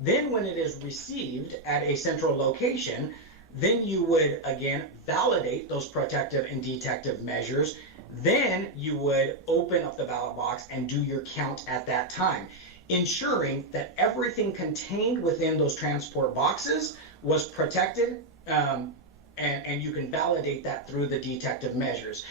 Then when it is received at a central location, then you would again validate those protective and detective measures. Then you would open up the ballot box and do your count at that time, ensuring that everything contained within those transport boxes was protected, and you can validate that through the detective measures.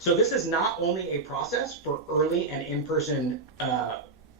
So this is not only a process for early and in-person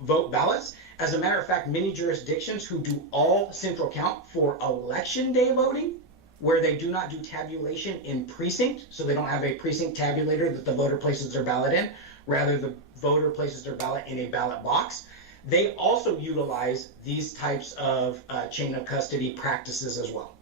vote ballots. As a matter of fact, many jurisdictions who do all central count for election day voting, where they do not do tabulation in precinct, so they don't have a precinct tabulator that the voter places their ballot in, rather the voter places their ballot in a ballot box, they also utilize these types of chain of custody practices as well.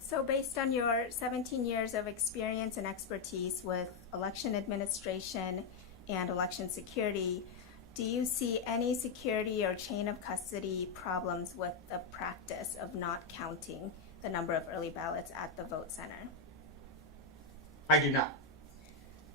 So based on your 17 years of experience and expertise with election administration and election security, do you see any security or chain of custody problems with the practice of not counting the number of early ballots at the vote center? I do not.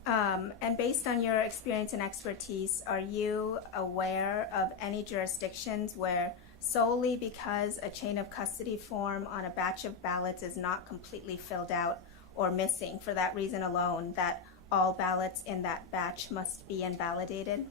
And based on your experience and expertise, are you aware of any jurisdictions where solely because a chain of custody form on a batch of ballots is not completely filled out or missing, for that reason alone, that all ballots in that batch must be invalidated?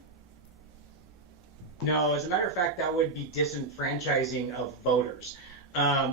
No, as a matter of fact, that would be disenfranchising of voters,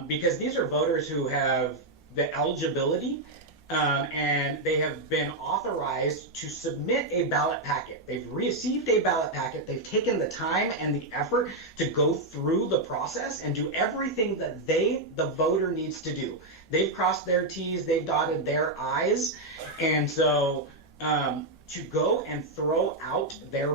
because these are voters who have the eligibility and they have been authorized to submit a ballot packet. They've received a ballot packet. They've taken the time and the effort to go through the process and do everything that the voter needs to do. They've crossed their T's, they've dotted their I's, and so to go and throw out their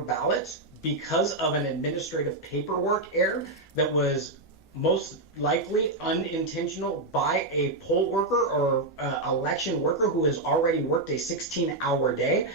ballots because of an administrative paperwork error that was most likely unintentional by a poll worker or election worker who has already worked a 16-hour day,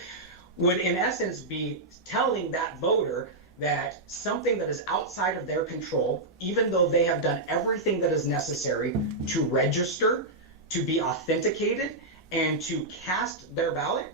would in essence be telling that voter that something that is outside of their control, even though they have done everything that is necessary to register, to be authenticated, and to cast their ballot,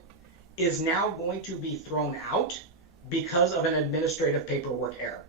is now going to be thrown out because of an administrative paperwork error.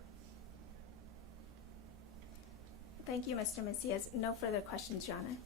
Thank you, Mr. Macias. No further questions, Jana.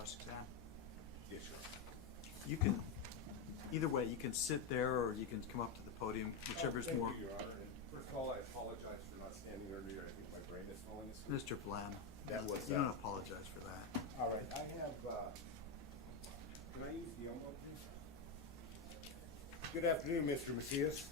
cross-exam? Yes, sir. You can, either way, you can sit there or you can come up to the podium, whichever's Thank more. you, Your Honor. And first of all, I apologize for not standing earlier. I think my brain is falling asleep. Mr. Blam, That was, you don't apologize for that. All right, I have, can I use the Elmo, please? Good afternoon, Mr. Macias.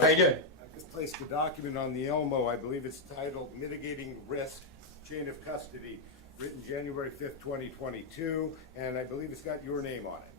How you doing? I've just placed a document on the Elmo. I believe it's titled Mitigating Risk, Chain of Custody, written January 5th, 2022, and I believe it's got your name on it.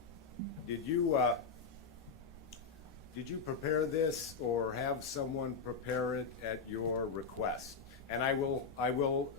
Did you prepare this or have someone prepare it at your request? And I will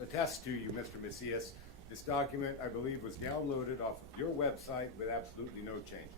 attest to you, Mr. Macias, this document, I believe, was downloaded off of your website with absolutely no changes.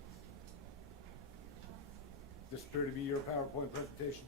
Does this appear to be your PowerPoint presentation?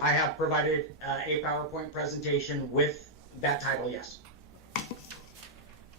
I have provided a PowerPoint presentation with that title, yes.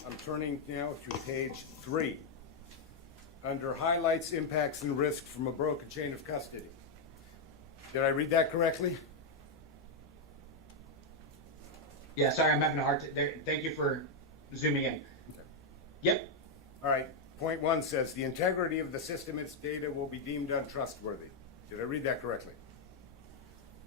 I'm turning now to page 3. Under highlights, impacts, and risks from a broken chain of custody. Did I read that correctly? Yeah, sorry, I'm having a hard time. Thank you for zooming in. Okay. Yep. All right. Point 1 says the integrity of the system and its data will be deemed untrustworthy. Did I read that correctly?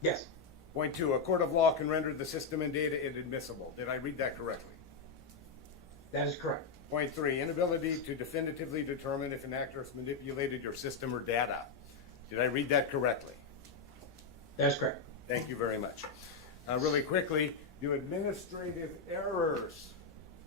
Yes. Point 2, a court of law can render the system and data inadmissible. Did I read that correctly? That is correct. Point 3, inability to definitively determine if an actor has manipulated your system or data. Did I read that correctly? That is correct. Thank you very much. Really quickly, do administrative errors,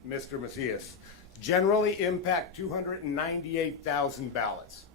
Mr. Macias, generally impact 298,000 ballots?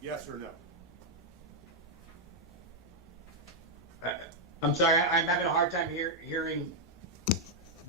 Yes or no? I'm sorry, I'm having a hard time hearing.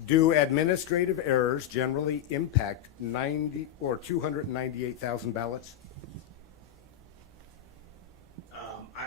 Do administrative errors generally impact 298,000 ballots?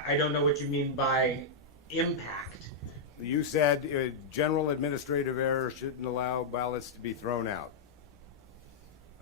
I don't know what you mean by impact. You said general administrative errors shouldn't allow ballots to be thrown out.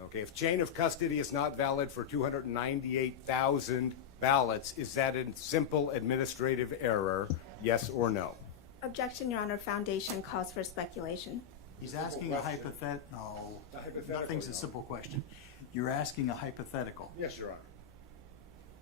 Okay, if chain of custody is not valid for 298,000 ballots, is that a simple administrative error, yes or no? Objection, Your Honor. Foundation calls for speculation. He's asking a hypothetical. No, A hypothetical, nothing's a no. simple question. You're asking a hypothetical. Yes, Your Honor.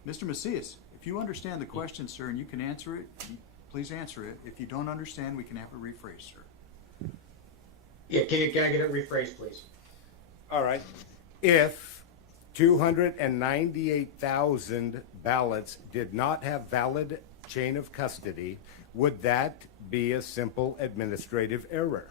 Mr. Macias, if you understand the question, sir, and you can answer it, please answer it. If you don't understand, we can have it rephrased, sir. Yeah, can I get it rephrased, please? All right. If 298,000 ballots did not have valid chain of custody, would that be a simple administrative error?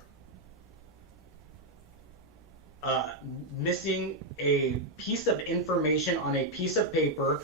Missing a piece of information on a piece of paper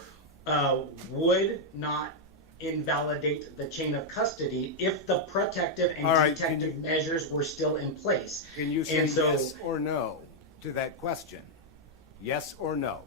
would not invalidate the chain of custody if the protective and detective measures were still in place. Can you say yes or no to that question? Yes or no?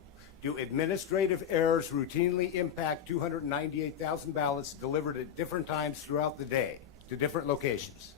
Do administrative errors routinely impact 298,000 ballots delivered at different times throughout the day to different locations?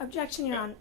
Objection, Your Honor.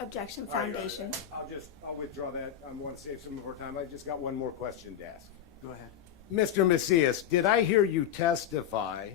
Objection, Foundation. I'll withdraw that. I want to save some of our time. I just got one more question to ask. Go ahead. Mr. Macias, did I hear you testify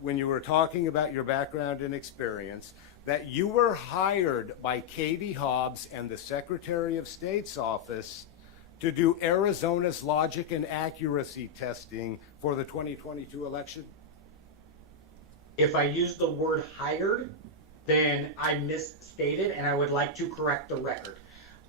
when you were talking about your background and experience that you were hired by Katie Hobbs and the Secretary of State's office to do Arizona's logic and accuracy testing for the 2022 election? If I use the word hired, then I misstated, and I would like to correct the record.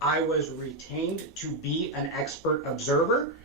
I was retained to be an expert observer,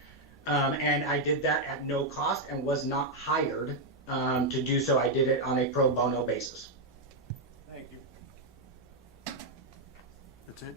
and I did that at no cost and was not hired to do so. I did it on a pro bono basis. Thank you. That's it?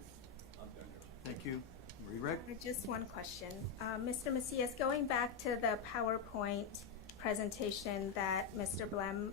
I'm done. Thank you. Re-rec? Just one question. Mr. Macias, going back to the PowerPoint presentation that Mr. Blem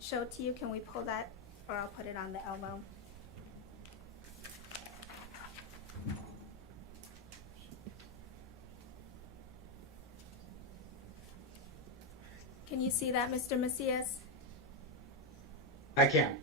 showed to you, can we pull that, or I'll put it on the elbow? Can you see that, Mr. Macias? I can.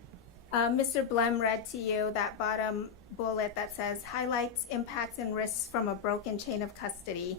Mr. Blem read to you that bottom bullet that says highlights impacts and risks from a broken chain of custody.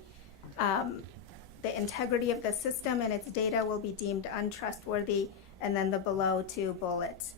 The integrity of the system and its data will be deemed untrustworthy, and then the below two bullets.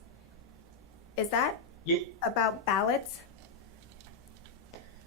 Is that About ballots?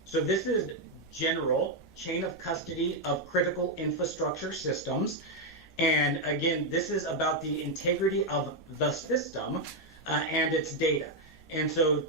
So this is general chain of custody of critical infrastructure systems. And again, this is about the integrity of the system and its data. And so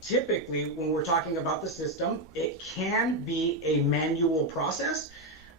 typically when we're talking about the system, it can be a manual process,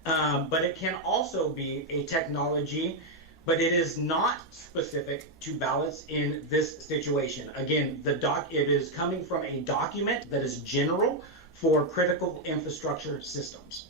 but it can also be a technology, but it is not specific to ballots in this situation. Again, it is coming from a document that is general for critical infrastructure systems.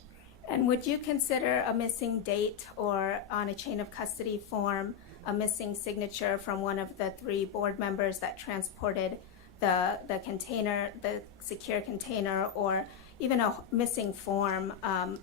And would you consider a missing date or on a chain of custody form, a missing signature from one of the 3 board members that transported the container, the secure container, or even a missing form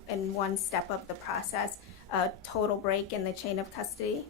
in one step of the process, a total break in the chain of custody?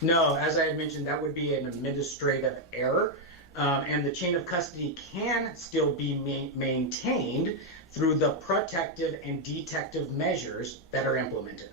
No, as I had mentioned, that would be an administrative error. And the chain of custody can still be maintained through the protective and detective measures that are implemented.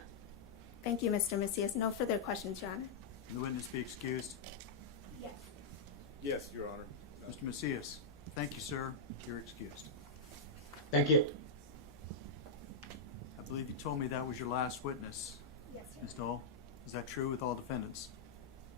Thank you, Mr. Macias. No further questions, Your Honor. Can the witness be excused? Yes. Yes, Your Honor. Mr. Macias, thank you, sir. You're excused. Thank you. I believe you told me that was your last witness. Yes, sir. Ms. Dole, is that true with all defendants?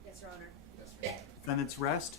Yes, Your Honor. Defendants rest?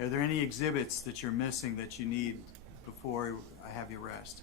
Are there any exhibits that you're missing that you need before I have you rest?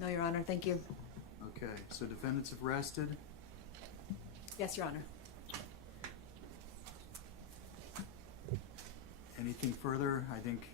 No, Your Honor. Thank you. Okay, so defendants have rested. Yes, Your Honor. Anything further? I think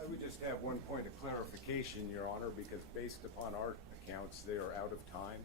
I would just have one point of clarification, Your Honor, because based upon our accounts, they are out of time.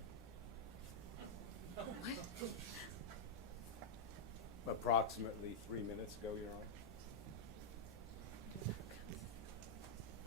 Approximately 3 minutes ago, Your Honor.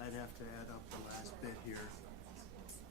I'd have to add up the last bit here.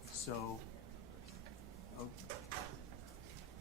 So, oh,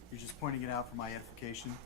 you're just pointing it out for my edification?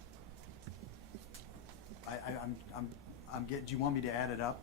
I'm getting, do you want me to add it up?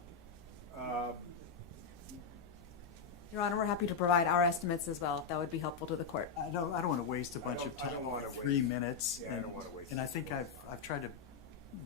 Your Honor, we're happy to provide our estimates as well. That would be helpful to the court. I don't want to waste a bunch of time. I don't wanna 3 waste- minutes. Yeah, I don't wanna waste And I think I've tried to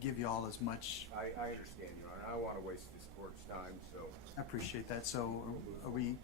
give you all as much. I understand, Your Honor. I don't want to waste this court's time, so. I appreciate that. So are we,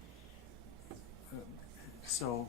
so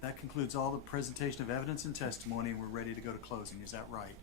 that concludes all the presentation of evidence and testimony, and we're ready to go to closing. Is that right?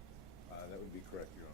That would be correct, Your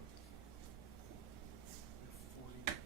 Honor.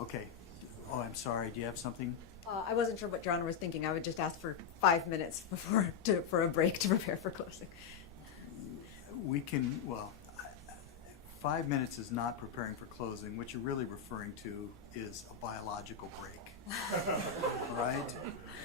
Okay. Oh, I'm sorry. Do you have something? I wasn't sure what Your Honor was thinking. I would just ask for 5 minutes for a break to prepare for closing. We can, well, 5 minutes is not preparing for closing. What you're really referring to is a biological break. All right?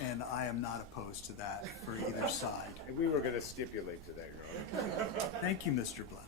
And I am not opposed to that for either side. And we were going to stipulate to that, Your Honor. Thank you, Mr. Blunt.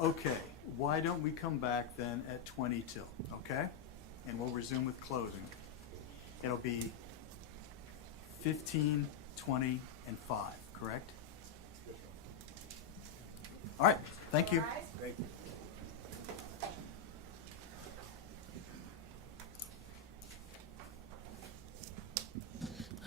Okay, why don't we come back then at 20 till, okay? And we'll resume with closing. It'll be 15, 20, and 5, correct? All right, thank you. Thank you.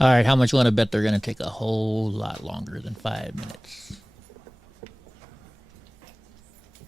All right, how much you want to bet they're going to take a whole lot longer than 5 minutes?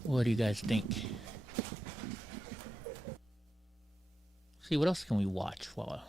What do you guys think? See, what else can we watch while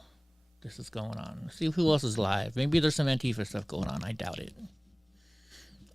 this is going on? See who else is live. Maybe there's some Antifa stuff going on. I doubt it.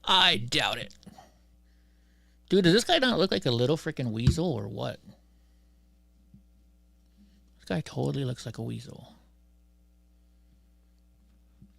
I doubt it. Dude, does this guy not look like a little freaking weasel or what? This guy totally looks like a weasel.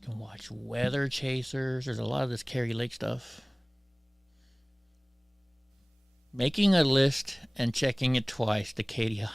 You can watch Weather Chasers. There's a lot of this Kari Lake stuff. Making a list and checking it twice. Decadia.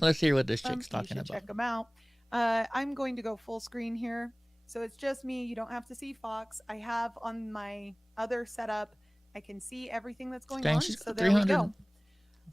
Let's hear what this chick's talking you should about. check them out. I'm going to go full screen here. So it's just me. You don't have to see Fox. I have on my other setup, I can see everything that's going Dang, on. she's So got there we go.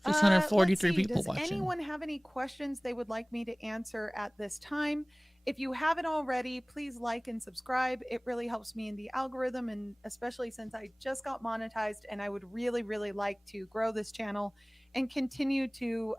643 Let's see, people does watching. anyone have any questions they would like me to answer at this time? If you haven't already, please like and subscribe. It really helps me in the algorithm, and especially since I just got monetized, and I would really, really like to grow this channel and continue to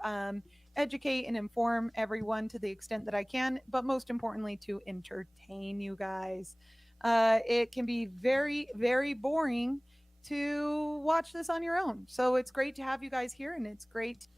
educate and inform everyone to the extent that I can, but most importantly to entertain you guys. It can be very, very boring to watch this on your own. So it's great to have you guys here, and it's great.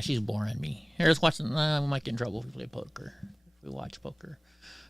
She's boring me. Here, let's watch. We might get in trouble if we play poker. If we watch poker.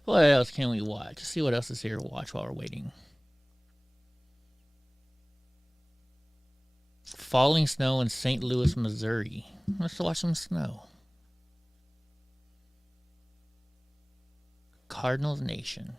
What else can we watch? Let's see what else is here to watch while we're waiting. Falling snow in St. Louis, Missouri. Let's watch some snow. Cardinals Nation.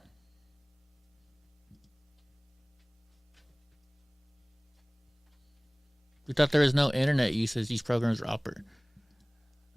We thought there was no internet usage. These programs were up.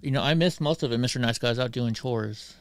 You know, I missed most of it. Mr. Nice Guy's out doing chores.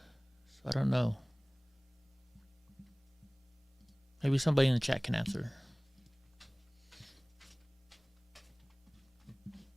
So I don't know. Maybe somebody in the chat can answer.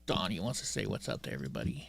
Donnie wants to say what's up to everybody.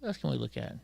What else can we look at?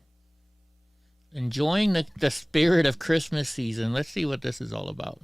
Enjoying the spirit of Christmas season. Let's see what this is all about.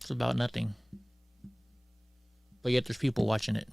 It's about nothing. But yet there's people watching it.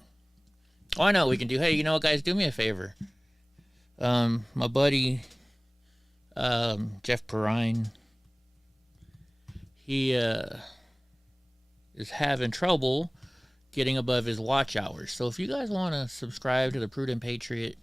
Oh, I know what we can do. Hey, you know what, guys? Do me a favor. My buddy, Jeff Perrine, he is having trouble getting above his watch hours. So if you guys want to subscribe to the Prudent Patriot,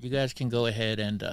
you guys can go ahead and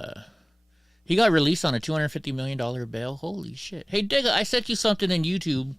he got released on a $250 million bail. Holy shit. Hey, Digga, I sent you something in YouTube.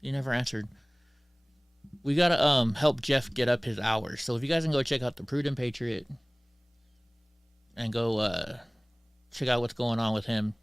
You never answered. We got to help Jeff get up his hours. So if you guys can go check out the Prudent Patriot and go check out what's going on with him.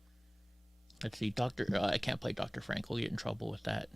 Let's see, I can't play Dr. Frank. We'll get in trouble with that.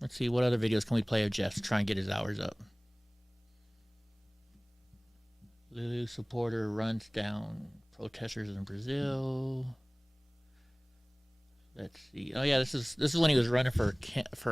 Let's see, what other videos can we play of Jeff to try and get his hours up? Lulu supporter runs down protesters in Brazil. Let's see. Oh yeah, this is when he was running for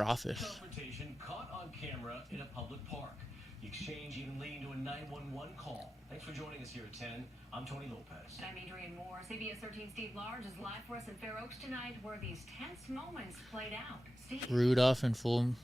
office. Confrontation caught on camera in a public park. The exchange even leading to a 911 call. Thanks for joining us here at 10. I'm Tony Lopez. I'm Adrian Moore. CBS 13 Steve Large is live for us in Fair Oaks tonight, where these tense moments played out. Steve. Rudolph and full.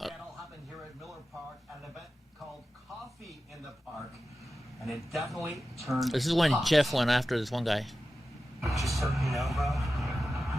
That all happened here at Miller Park at an event called Coffee in the Park, and it definitely turned. This is when Jeff went after this one guy. Just so you know, bro,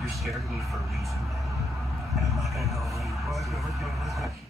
you're scared of me for a reason, and I'm not gonna go away.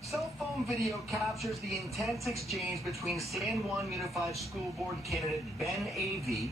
Cell phone video captures the intense exchange between San Juan Unified School Board candidate Ben Avey.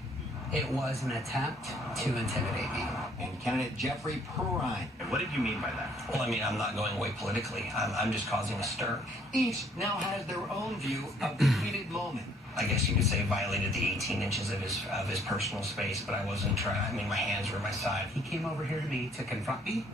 It was an attempt to intimidate me. And candidate Jeffrey Perrine. What did you mean by that? Well, I mean, I'm not going away politically. I'm just causing a stir. Each now has their own view of the heated moment. I guess you could say violated the 18 inches of his personal space, but I wasn't trying. I mean, my hands were at my side. He came over here to me to confront me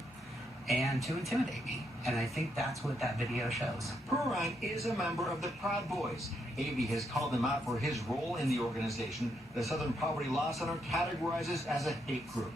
and to intimidate me. And I think that's what that video shows. Perrine is a member of the Proud Boys. Avey has called him out for his role in the organization the Southern Poverty Law Center categorizes as a hate group.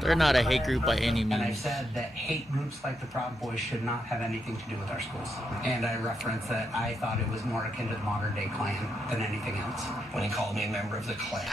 They're not a hate group by any means. And I said that hate groups like the Proud Boys should not have anything to do with our schools. And I referenced that I thought it was more akin to the modern day Klan than anything else. When he called me a member of the Klan,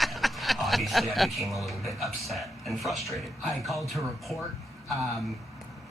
obviously I became a little bit upset and frustrated. I called to report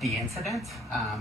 the incident.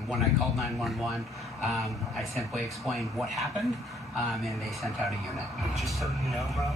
When I called 911, I simply explained what happened, and they sent out a unit. Just so you know, bro,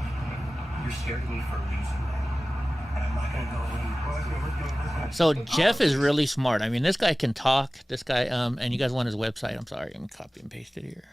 you're scared of me for a reason. And I'm not gonna go away. So Jeff is really smart. I mean, this guy can talk. This guy, and you guys want his website. I'm sorry, I'm copy and paste it here.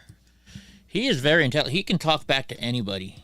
He is very intelligent. He can talk back to anybody.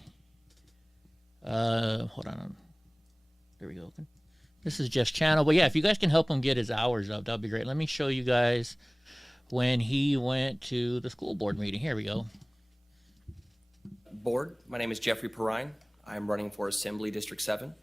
Hold on. There we go. This is Jeff's channel. But yeah, if you guys can help him get his hours up, that'd be great. Let me show you guys when he went to the school board meeting. Here we go. Board, my name is Jeffrey Perrine. I'm running for Assembly District 7.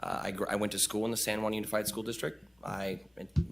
I went to school in the San Juan Unified School District. My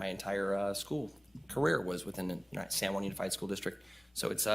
entire school career was within the San Juan Unified School District. So it's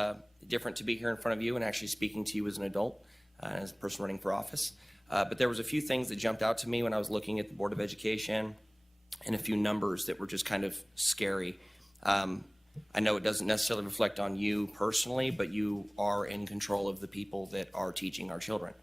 different to be here in front of you and actually speaking to you as an adult, as a person running for office. But there was a few things that jumped out to me when I was looking at the Board of Education and a few numbers that were just kind of scary. I know it doesn't necessarily reflect on you personally, but you are in control of the people that are teaching our children.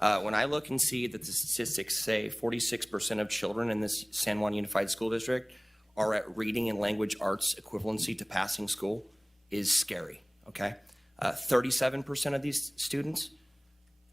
When I look and see that the statistics say 46% of children in this San Juan Unified School District are at reading and language arts equivalency to passing school is scary, okay? 37% of these students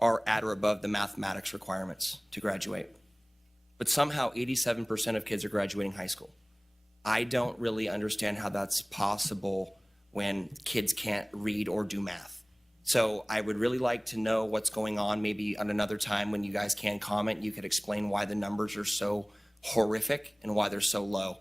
are at or above the mathematics requirements to graduate. but somehow 87% of kids are graduating high school. I don't really understand how that's possible when kids can't read or do math. So I would really like to know what's going on. Maybe on another time when you guys can comment, you could explain why the numbers are so horrific and why they're so low.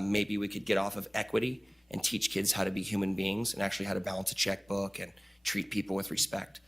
Maybe we could get off of equity and teach kids how to be human beings and actually how to balance a checkbook and treat people with respect.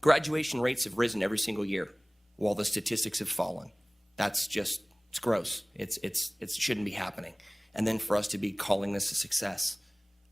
Graduation rates have risen every single year while the statistics have fallen. That's just, it's gross. It shouldn't be happening. And then for us to be calling this a success.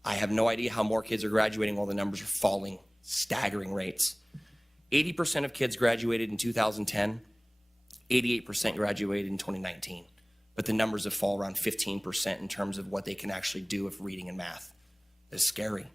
I have no idea how more kids are graduating while the numbers are falling, staggering rates. 80% of kids graduated in 2010, 88% graduated in 2019. But the numbers have fallen around 15% in terms of what they can actually do with reading and math. It's scary.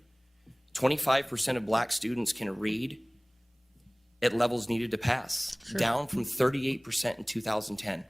25% of black students can read at levels needed to pass, down from 38% in 2010.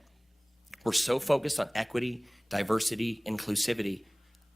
We're so focused on equity, diversity, inclusivity.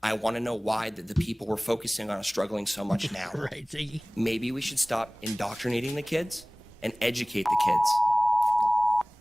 I want to know why the people we're focusing on are struggling so much now. Right, Ziggy. Maybe we should stop indoctrinating the kids and educate the kids.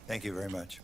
Thank you very much.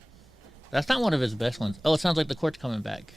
That's not one of his best ones. Oh, it sounds like the court's coming back.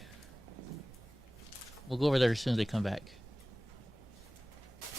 We'll go over there as soon as they come back.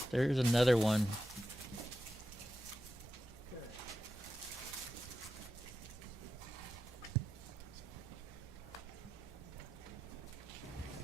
There's another one.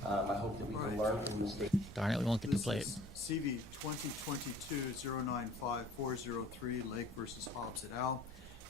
I hope that we can learn from mistakes. Darn it, we won't get to play it. CV 2022-095-403, Lake versus Hobbs et al.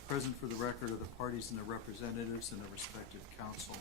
Present for the record are the parties and their representatives and their respective counsel.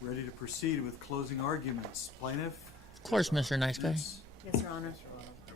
Ready to proceed with closing arguments. Plaintiff? Of course, Mr. Nice Guy. Yes. Yes, Your Honor.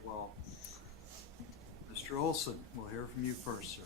Well, Mr. Olson, we'll hear from you first, sir.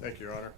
Thank you, Your Honor.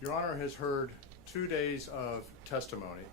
Your Honor has heard 2 days of testimony,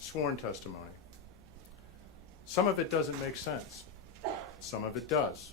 sworn testimony. Some of it doesn't make sense. Some of it does.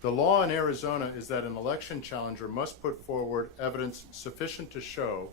The law in Arizona is that an election challenger must put forward evidence sufficient to show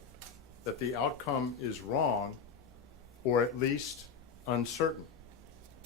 that the outcome is wrong or at least uncertain.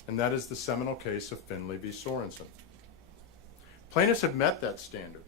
And that is the seminal case of Finley v. Sorensen. Plaintiffs have met that standard.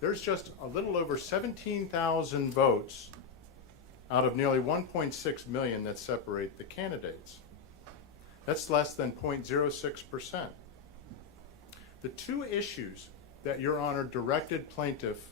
There's just a little over 17,000 votes out of nearly 1.6 million that separate the candidates. That's less than 0.06%. The two issues that Your Honor directed plaintiff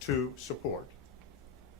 to support,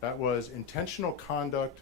that was intentional conduct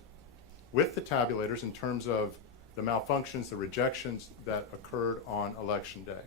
with the tabulators in terms of the malfunctions, the rejections that occurred on election day,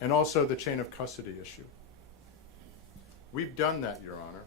and also the chain of custody issue. We've done that, Your Honor.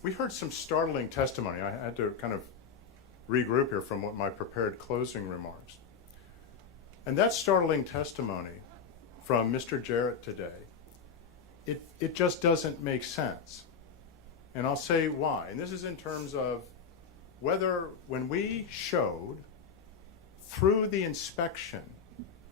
We heard some startling testimony. I had to kind of regroup here from what my prepared closing remarks. And that startling testimony from Mr. Jarrett today, it just doesn't make sense. And I'll say why. And this is in terms of whether when we showed through the inspection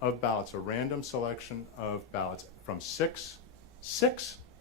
of ballots, a random selection of ballots from six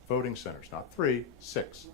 voting centers, not 3, 6.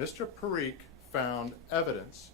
Mr. Parikh found evidence,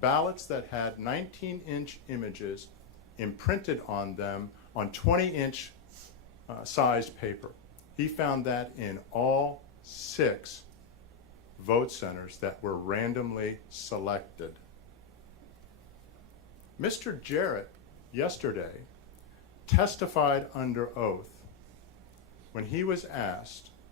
ballots that had 19-inch images imprinted on them on 20-inch sized paper. He found that in all 6 vote centers that were randomly selected. Mr. Jarrett yesterday testified under oath when he was asked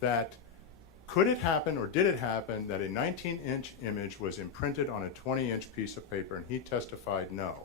that could it happen or did it happen that a 19-inch image was imprinted on a 20-inch piece of paper, and he testified no.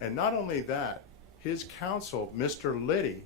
And not only that, his counsel, Mr. Liddy,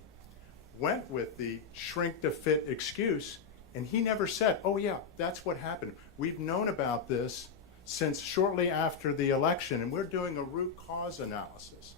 went with the shrink to fit excuse, and he never said, oh yeah, that's what happened. We've known about this since shortly after the election, and we're doing a root cause analysis.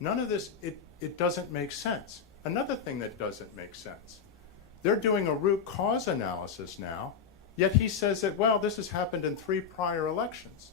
None of this, it doesn't make sense. Another thing that doesn't make sense, they're doing a root cause analysis now, yet he says that, well, this has happened in 3 prior elections.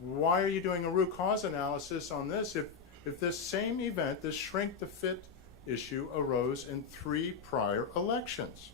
Why are you doing a root cause analysis on this if this same event, this shrink to fit issue, arose in 3 prior elections?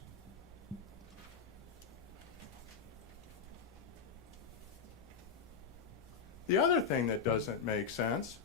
The other thing that doesn't make sense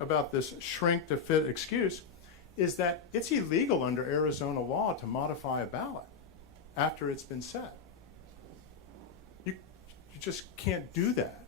about this shrink to fit excuse is that it's illegal under Arizona law to modify a ballot after it's been set. You just can't do that.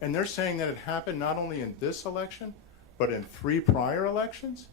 And they're saying that it happened not only in this election, but in 3 prior elections?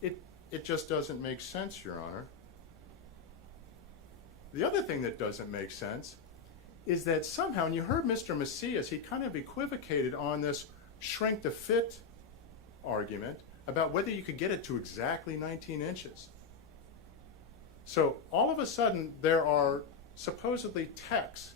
It just doesn't make sense, Your Honor. The other thing that doesn't make sense is that somehow, and you heard Mr. Macias, he kind of equivocated on this shrink to fit argument about whether you could get it to exactly 19 inches. So all of a sudden, there are supposedly techs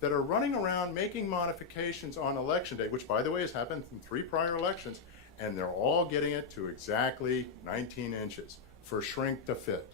that are running around making modifications on election day, which, by the way, has happened in 3 prior elections, and they're all getting it to exactly 19 inches for shrink to fit.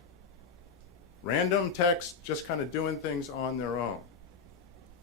Random techs just kind of doing things on their own.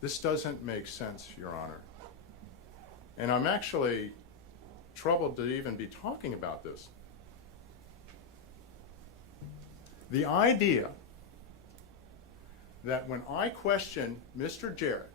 This doesn't make sense, Your Honor. And I'm actually troubled to even be talking about this. The idea that when I questioned Mr. Jarrett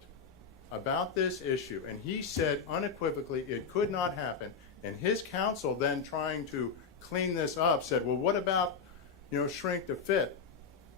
about this issue, and he said unequivocally it could not happen, and his counsel then trying to clean this up said, well, what about, shrink to fit?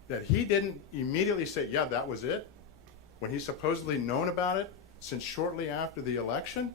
That he didn't immediately say, yeah, that was it, when he's supposedly known about it since shortly after the election?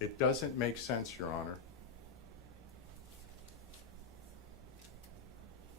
It doesn't make sense, Your Honor.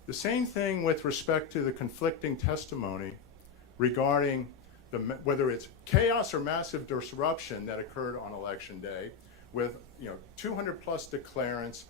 The same thing with respect to the conflicting testimony regarding whether it's chaos or massive disruption that occurred on Election Day with 200 plus declarants.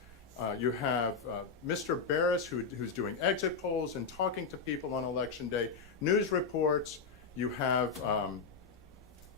You have Mr. Barris who's doing exit polls and talking to people on Election Day, news reports. You have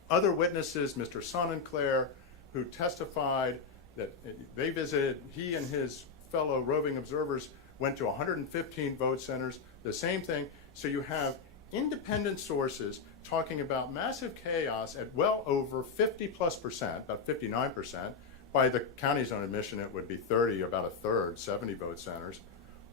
other witnesses, Mr. Sonnenclair, who testified that they visited, he and his fellow roving observers went to 115 vote centers, the same thing. So you have independent sources talking about massive chaos at well over 50+%, about 59%. By the county's own admission, it would be 30, about a third, 70 vote centers.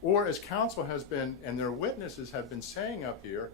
Or as counsel has been, and their witnesses have been saying up here,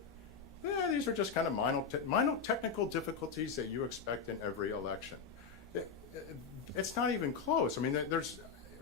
these are just kind of minor technical difficulties that you expect in every election. It's not even close. I mean,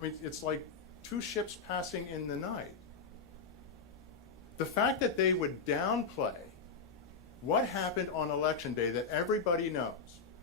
it's like 2 ships passing in the night. The fact that they would downplay what happened on Election Day that everybody knows.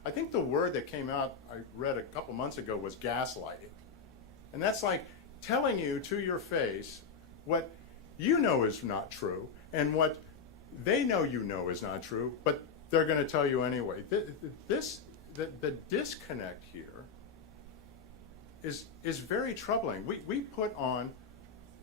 I think the word that came out, I read a couple months ago, was gaslighting. And that's like telling you to your face what you know is not true and what they know you know is not true, but they're going to tell you anyway. The disconnect here is very troubling. We put on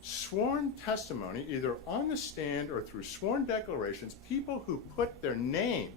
sworn testimony, either on the stand or through sworn declarations, people who put their name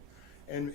and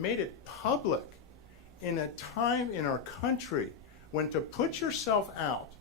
made it public in a time in our country when to put yourself out,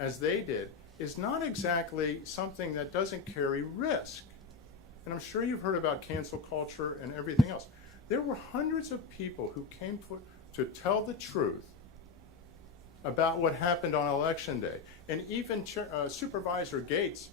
as they did, is not exactly something that doesn't carry risk. And I'm sure you've heard about cancel culture and everything else. There were hundreds of people who came to tell the truth about what happened on Election Day. And even Supervisor Gates,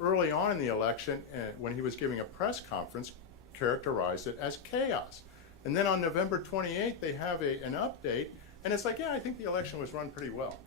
early on in the election, when he was giving a press conference, characterized it as chaos. And then on November 28th, they have an update, and it's like, yeah, I think the election was run pretty well.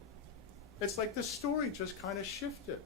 It's like the story just kind of shifted.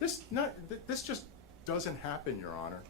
This just doesn't happen, Your Honor.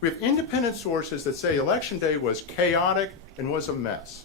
We have independent sources that say Election Day was chaotic and was a mess.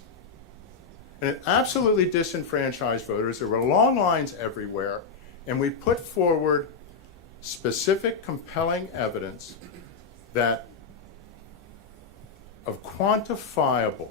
And it absolutely disenfranchised voters. There were long lines everywhere. And we put forward specific, compelling evidence of quantifiable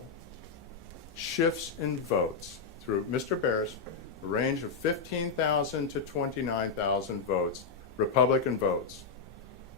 shifts in votes through Mr. Barris, a range of 15,000 to 29,000 votes, Republican votes.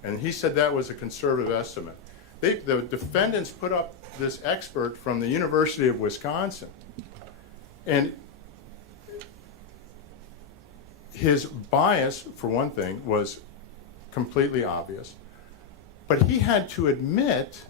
And he said that was a conservative estimate. The defendants put up this expert from the University of Wisconsin. And his bias, for one thing, was completely obvious. But he had to admit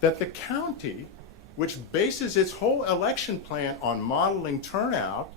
that the county, which bases its whole election plan on modeling turnout,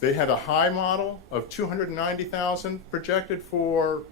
they had a high model of 290,000 projected for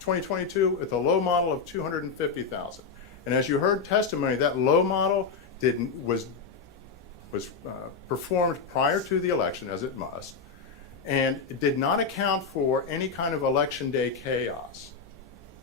2022 with a low model of 250,000. And as you heard testimony, that low model was was performed prior to the election, as it must, and it did not account for any kind of election day chaos.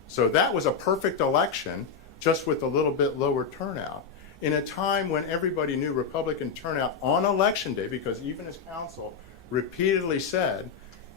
So that was a perfect election, just with a little bit lower turnout, in a time when everybody knew Republican turnout on election day, because even as counsel repeatedly said,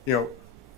you know,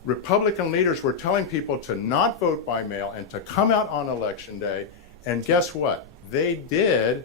Republican leaders were telling people to not vote by mail and to come out on election day, and guess what? They did,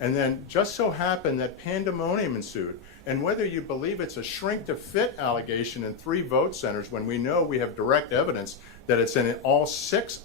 and then just so happened that pandemonium ensued. And whether you believe it's a shrink to fit allegation in 3 vote centers, when we know we have direct evidence that it's in all six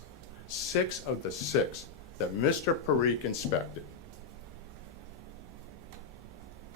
of the 6 that Mr. Parikh inspected,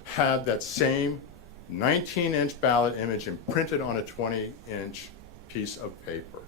had that same 19-inch ballot image imprinted on a 20-inch piece of paper.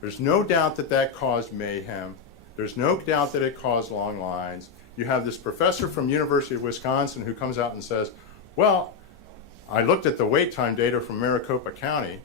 There's no doubt that that caused mayhem. There's no doubt that it caused long lines. You have this professor from University of Wisconsin who comes out and says, well, I looked at the wait time data from Maricopa County,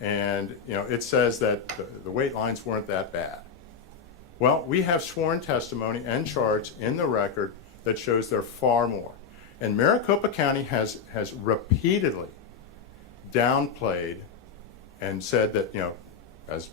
and you know, it says that the wait lines weren't that bad. Well, we have sworn testimony and charts in the record that shows they're far more. And Maricopa County has repeatedly downplayed and said that, you know, as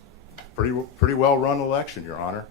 pretty well run election, Your Honor.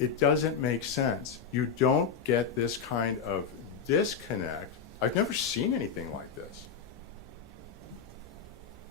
It doesn't make sense. You don't get this kind of disconnect. I've never seen anything like this.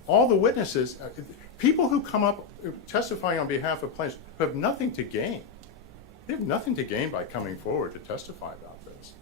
All the witnesses, people who come up testifying on behalf of plaintiffs have nothing to gain. They have nothing to gain by coming forward to testify about this.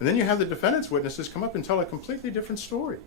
And then you have the defendant's witnesses come up and tell a completely different story.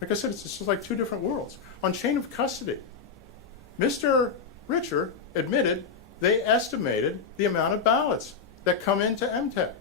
Like I said, it's just like 2 different worlds. On chain of custody, Mr. Richard admitted they estimated the amount of ballots that come into MTEC,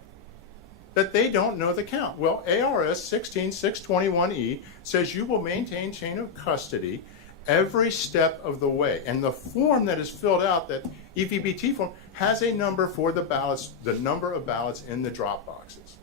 that they don't know the count. Well, ARS 16621E says you will maintain chain of custody every step of the way. And the form that is filled out, that EVBT form, has a number for the ballots, the number of ballots in the drop boxes.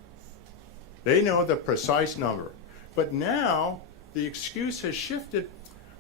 They know the precise number. But now the excuse has shifted.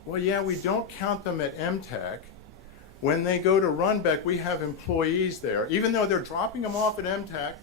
Well, yeah, we don't count them at MTEC. When they go to Runbeck, we have employees there, even though they're dropping them off at MTEC.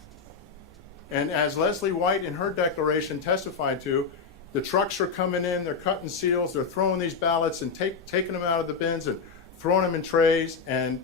And as Leslie White in her declaration testified to, the trucks are coming in, they're cutting seals, they're throwing these ballots and taking them out of the bins and throwing them in trays, and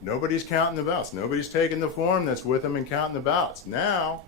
nobody's counting the ballots. Nobody's taking the form that's with them and counting the ballots. Now,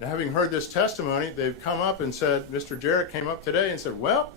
having heard this testimony, they've come up and said, Mr. Jarrett came up today and said, well,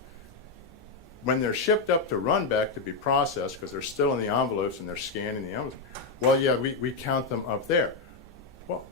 when they're shipped up to Runbeck to be processed, because they're still in the envelopes and they're scanning the envelopes, well, yeah, we count them up there. Well,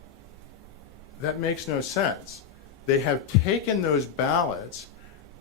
that makes no sense. They have taken those ballots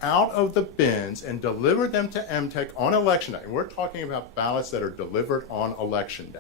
out of the bins and delivered them to MTEC on election day. And we're talking about ballots that are delivered on election day.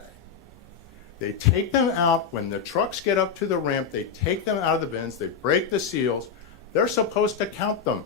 They take them out when the trucks get up to the ramp, they take them out of the bins, they break the seals, they're supposed to count them.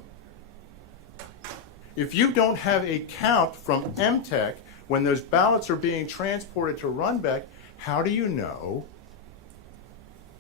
If you don't have a count from MTEC when those ballots are being transported to Runbeck, how do you know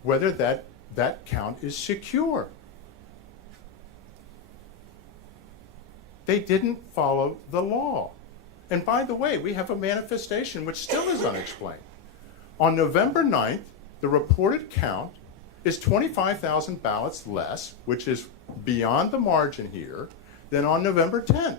whether that count is secure? They didn't follow the law. And by the way, we have a manifestation which still is unexplained. On November 9th, the reported count is 25,000 ballots less, which is beyond the margin here, than on November 10th.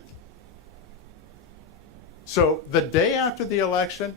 So the day after the election,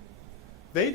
they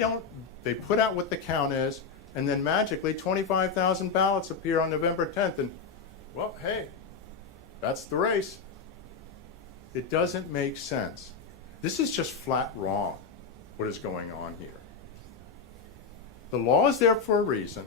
put out what the count is, and then magically 25,000 ballots appear on November 10th, and well, hey, that's the race. It doesn't make sense. This is just flat wrong, what is going on here. The law is there for a reason.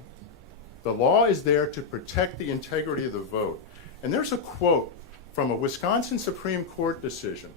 The law is there to protect the integrity of the vote. And there's a quote from a Wisconsin Supreme Court decision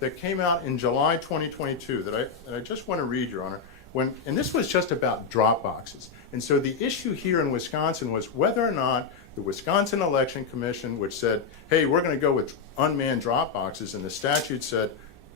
that came out in July 2022 that I just want to read, Your Honor. And this was just about drop boxes. And so the issue here in Wisconsin was whether or not the Wisconsin Election Commission, which said, hey, we're going to go with unmanned drop boxes, and the statute said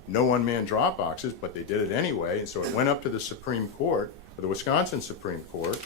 no unmanned drop boxes, but they did it anyway, and so it went up to the Supreme Court, or the Wisconsin Supreme Court.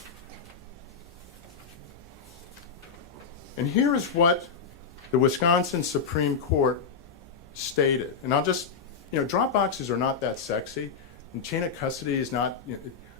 And here is what the Wisconsin Supreme Court stated. And I'll just, drop boxes are not that sexy. And chain of custody is not,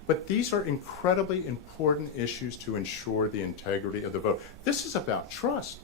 but these are incredibly important issues to ensure the integrity of the vote. This is about trust.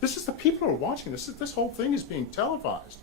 This is the people who are watching this. This whole thing is being televised.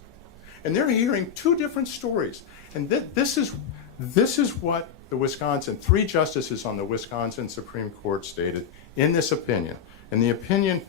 And they're hearing two different stories. And this is what the Wisconsin, 3 justices on the Wisconsin Supreme Court stated in this opinion. And the opinion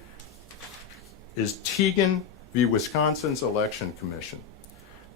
is Teagan v. Wisconsin's Election Commission.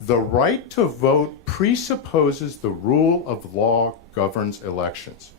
The right to vote presupposes the rule of law governs elections.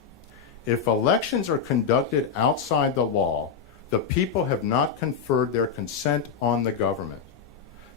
If elections are conducted outside the law, the people have not conferred their consent on the government.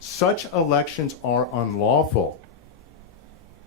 Such elections are unlawful,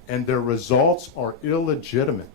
and their results are illegitimate.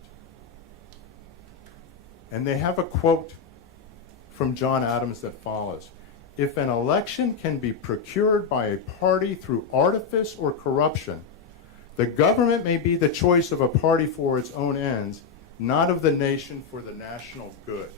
And they have a quote from John Adams that follows. If an election can be procured by a party through artifice or corruption, the government may be the choice of a party for its own ends, not of the nation for the national good.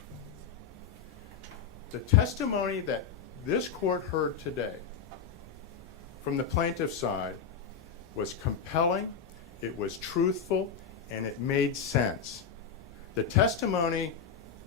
The testimony that this court heard today from the plaintiff's side was compelling, it was truthful, and it made sense. The testimony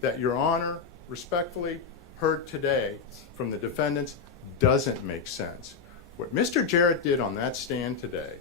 that Your Honor respectfully heard today from the defendants doesn't make sense. What Mr. Jarrett did on that stand today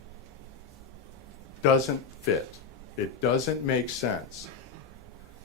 doesn't fit. It doesn't make sense.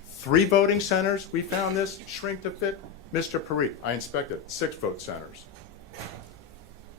3 voting centers, we found this, shrink to fit. Mr. Parikh, I inspected 6 vote centers.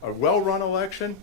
A well-run election,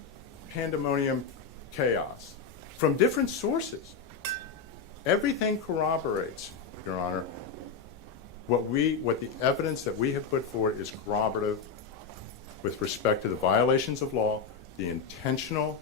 pandemonium, chaos. From different sources. Everything corroborates, Your Honor, what the evidence that we have put forward is corroborative with respect to the violations of law, the intentional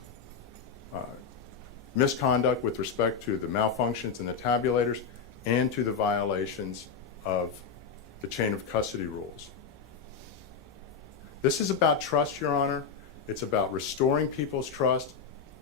misconduct with respect to the malfunctions in the tabulators, and to the violations of the chain of custody rules. This is about trust, Your Honor. It's about restoring people's trust.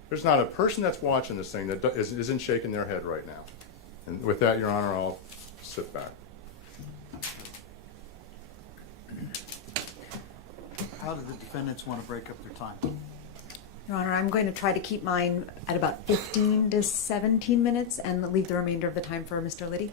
There's not a person that's watching this thing that isn't shaking their head right now. And with that, Your Honor, I'll sit back. How do the defendants want to break up their time? Your Honor, I'm going to try to keep mine at about 15 to 17 minutes and leave the remainder of the time for Mr. Liddy.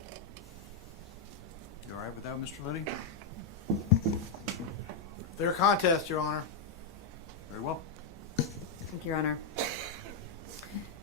You all right with that, Mr. Liddy? Their contest, Your Honor. Very well. Thank you, Your Honor.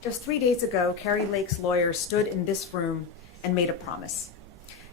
Just 3 days ago, Kari Lake's lawyer stood in this room and made a promise.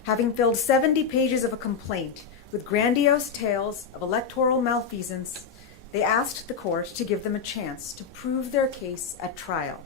Having filled 70 pages of a complaint with grandiose tales of electoral malfeasance, they asked the court to give them a chance to prove their case at trial.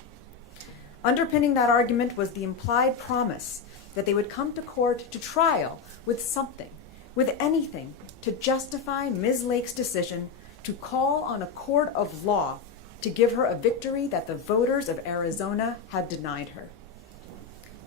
Underpinning that argument was the implied promise that they would come to court to trial with something, with anything, to justify Ms. Lake's decision to call on a court of law to give her a victory that the voters of Arizona had denied her.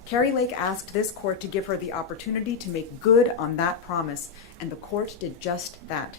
Kari Lake asked this court to give her the opportunity to make good on that promise, and the court did just that.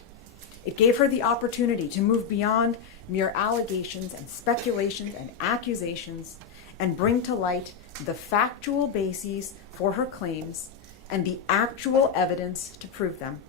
It gave her the opportunity to move beyond mere allegations and speculations and accusations and bring to light the factual bases for her claims and the actual evidence to prove them.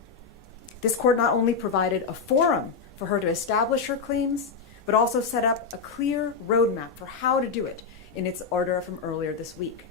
This court not only provided a forum for her to establish her claims, but also set up a clear roadmap for how to do it in its order from earlier this week.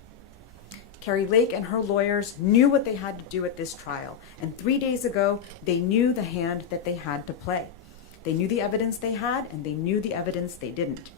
Kari Lake and her lawyers knew what they had to do at this trial, and 3 days ago, they knew the hand that they had to play. They knew the evidence they had, and they knew the evidence they didn't.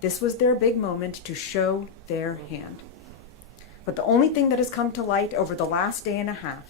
This was their big moment to show their hand. But the only thing that has come to light over the last day and a half,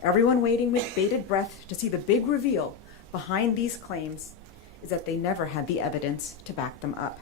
everyone waiting with bated breath to see the big reveal behind these claims, is that they never had the evidence to back them up.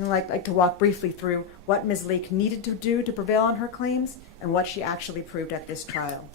I'd like to walk briefly through what Ms. Lake needed to do to prevail on her claims and what she actually proved at this trial.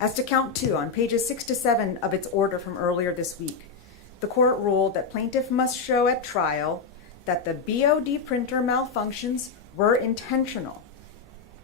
As to count 2, on pages 6 to 7 of its order from earlier this week, the court ruled that plaintiff must show at trial that the BOD printer malfunctions were intentional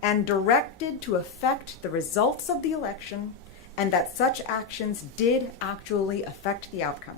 and directed to affect the results of the election, and that such actions did actually affect the outcome.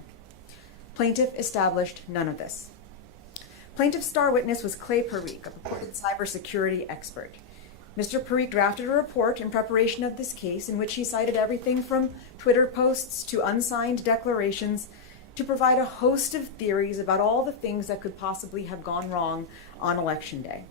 Plaintiff established none of this. Plaintiff's star witness was Clay Parikh, a purported cybersecurity expert. Mr. Parikh drafted a report in preparation of this case in which he cited everything from Twitter posts to unsigned declarations to provide a host of theories about all the things that could possibly have gone wrong on Election Day.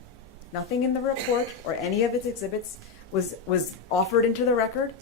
Nothing in the report or any of its exhibits was offered into the record,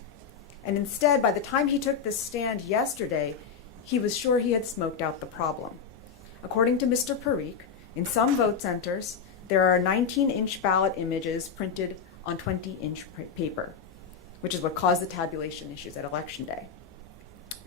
and instead, by the time he took this stand yesterday, he was sure he had smoked out the problem. According to Mr. Parikh, in some vote centers, there are 19-inch ballot images printed on 20-inch paper, which is what caused the tabulation issues at Election Day.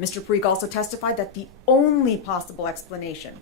Mr. Parikh also testified that the only possible explanation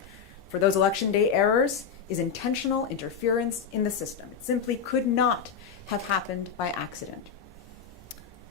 for those Election Day errors is intentional interference in the system. It simply could not have happened by accident.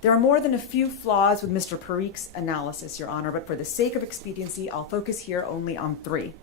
There are more than a few flaws with Mr. Parikh's analysis, Your Honor, but for the sake of expediency, I'll focus here only on 3.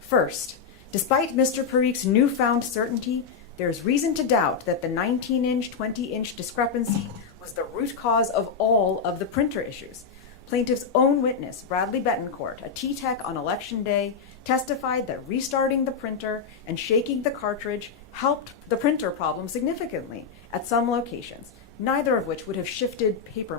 First, despite Mr. Parikh's newfound certainty, there's reason to doubt that the 19-inch, 20-inch discrepancy was the root cause of all of the printer issues. Plaintiff's own witness, Bradley Betancourt, a T-Tech on Election Day, testified that restarting the printer and shaking the cartridge helped the printer problem significantly at some locations, neither of which would have shifted paper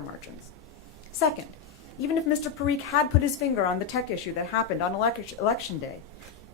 margins. Second, even if Mr. Parikh had put his finger on the tech issue that happened on Election Day,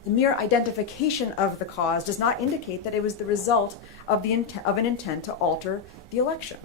the mere identification of the cause does not indicate that it was the result of an intent to alter the election.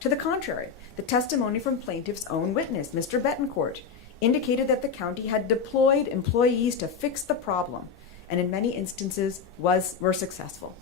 To the contrary, the testimony from plaintiff's own witness, Mr. Betancourt, indicated that the county had deployed employees to fix the problem, and in many instances were successful.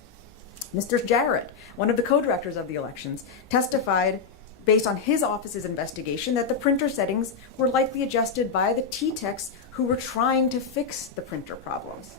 Mr. Jarrett, one of the co-directors of the elections, testified based on his office's investigation that the printer settings were likely adjusted by the T-Techs who were trying to fix the printer problems.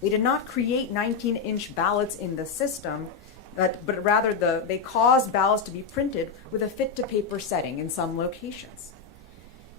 They did not create 19-inch ballots in the system, but rather they caused ballots to be printed with a fit-to-paper setting in some locations.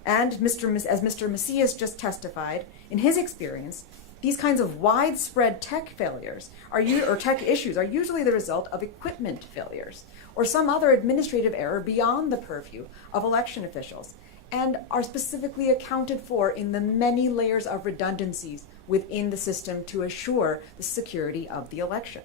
And as Mr. Macias just testified, in his experience, these kinds of widespread tech failures or tech issues are usually the result of equipment failures or some other administrative error beyond the purview of election officials, and are specifically accounted for in the many layers of redundancies within the system to assure the security of the election.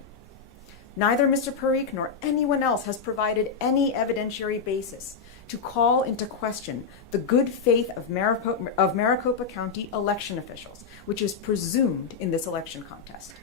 Neither Mr. Parikh nor anyone else has provided any evidentiary basis to call into question the good faith of Maricopa County election officials, which is presumed in this election contest.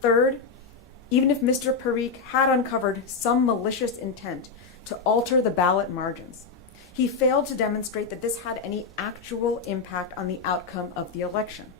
Third, even if Mr. Parikh had uncovered some malicious intent to alter the ballot margins, he failed to demonstrate that this had any actual impact on the outcome of the election.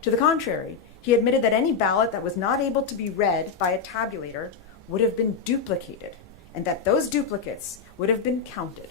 To the contrary, he admitted that any ballot that was not able to be read by a tabulator would have been duplicated, and that those duplicates would have been counted.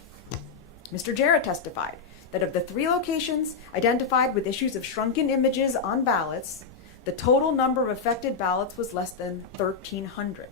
Mr. Jarrett testified that of the 3 locations identified with issues of shrunken images on ballots, the total number of affected ballots was less than 1,300,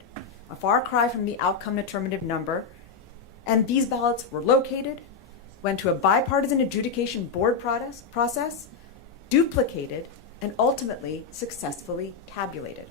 a far cry from the outcome determinative number, and these ballots were located, went to a bipartisan adjudication board process, duplicated, and ultimately successfully tabulated.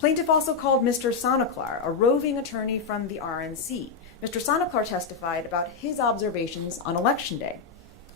Plaintiff also called Mr. Sonaclar, a roving attorney from the RNC. Mr. Sonaclar testified about his observations on Election Day: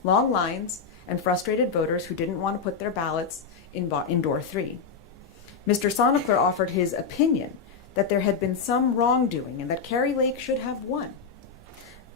long lines and frustrated voters who didn't want to put their ballots in door 3. Mr. Sonaclar offered his opinion that there had been some wrongdoing and that Kari Lake should have won.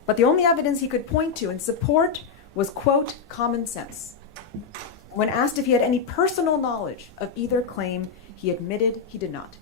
But the only evidence he could point to in support was, quote, common sense. When asked if he had any personal knowledge of either claim, he admitted he did not.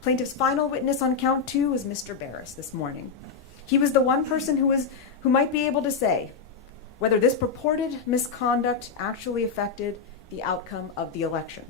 Plaintiff's final witness on count 2 was Mr. Barris this morning. He was the one person who might be able to say whether this purported misconduct actually affected the outcome of the election.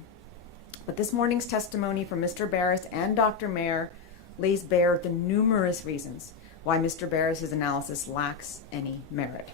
But this morning's testimony from Mr. Barris and Dr. Mayer lays bare the numerous reasons why Mr. Barris's analysis lacks any merit.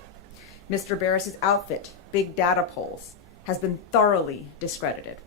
Mr. Barris's outfit, Big Data Polls, has been thoroughly discredited.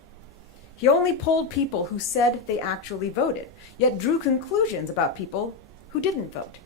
He only polled people who said they actually voted, yet drew conclusions about people who didn't vote.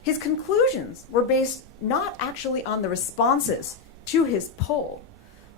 His conclusions were based not actually on the responses to his poll,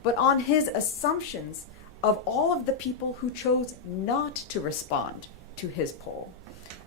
but on his assumptions of all of the people who chose not to respond to his poll.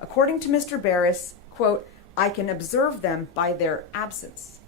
According to Mr. Barris, quote, I can observe them by their absence.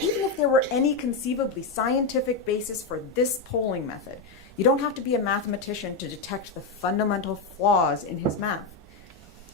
Even if there were any conceivably scientific basis for this polling method, you don't have to be a mathematician to detect the fundamental flaws in his math.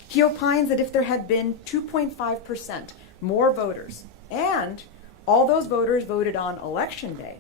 He opines that if there had been 2.5% more voters and all those voters voted on election day,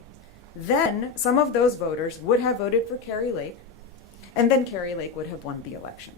then some of those voters would have voted for Kari Lake, and then Kari Lake would have won the election.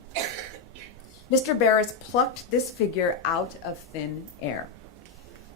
Mr. Barris plucked this figure out of thin air.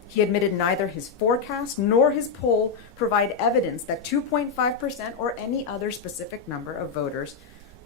He admitted neither his forecast nor his poll provide evidence that 2.5% or any other specific number of voters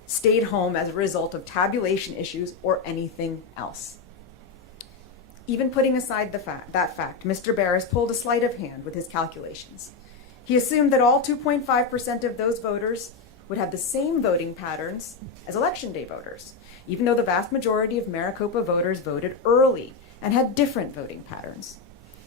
stayed home as a result of tabulation issues or anything else. Even putting aside that fact, Mr. Barris pulled a sleight of hand with his calculations. He assumed that all 2.5% of those voters would have the same voting patterns as Election Day voters, even though the vast majority of Maricopa voters voted early and had different voting patterns.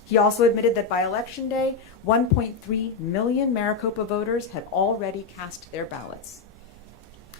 He also admitted that by Election Day, 1.3 million Maricopa voters had already cast their ballots.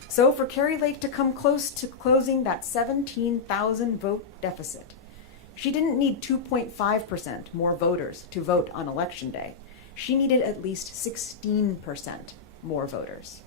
So for Kari Lake to come close to closing that 17,000 vote deficit, she didn't need 2.5% more voters to vote on Election Day. She needed at least 16% more voters.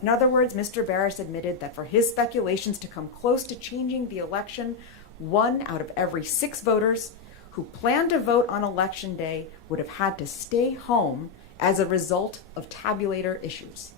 In other words, Mr. Barris admitted that for his speculations to come close to changing the election, 1 out of every 6 voters who planned to vote on Election Day would have had to stay home as a result of tabulator issues.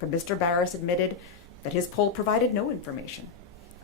But Mr. Barris admitted that his poll provided no information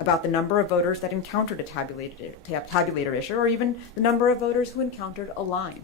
about the number of voters that encountered a tabulator issue, or even the number of voters who encountered a line.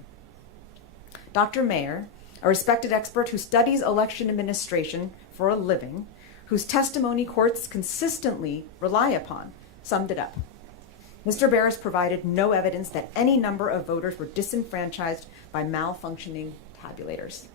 Dr. Mayer, a respected expert who studies election administration for a living, whose testimony courts consistently rely upon, summed it up. Mr. Barris provided no evidence that any number of voters were disenfranchised by malfunctioning tabulators.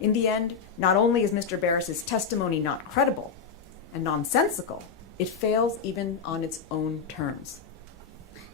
In the end, not only is Mr. Barris's testimony not credible and nonsensical, it fails even on its own terms.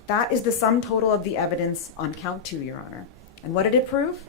That is the sum total of the evidence on count 2, Your Honor. And what did it prove?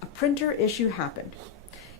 A printer issue happened.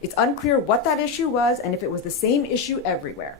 It's unclear what that issue was and if it was the same issue everywhere.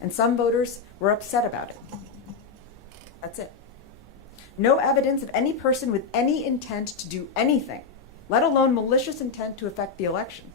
And some voters were upset about it. That's it. No evidence of any person with any intent to do anything, let alone malicious intent to affect the election.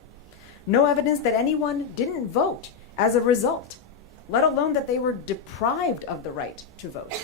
No evidence that anyone didn't vote as a result, let alone that they were deprived of the right to vote.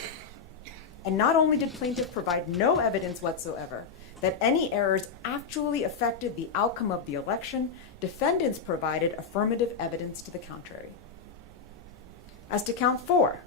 And not only did plaintiff provide no evidence whatsoever that any errors actually affected the outcome of the election, defendants provided affirmative evidence to the contrary. As to count 4,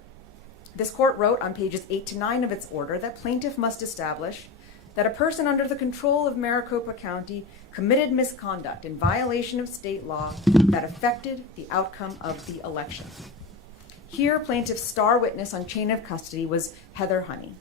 this court wrote on pages 8 to 9 of its order that plaintiff must establish that a person under the control of Maricopa County committed misconduct in violation of state law that affected the outcome of the election. Here, plaintiff's star witness on chain of custody was Heather Honey.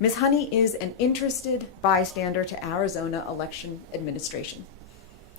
Ms. Honey is an interested bystander to Arizona election administration.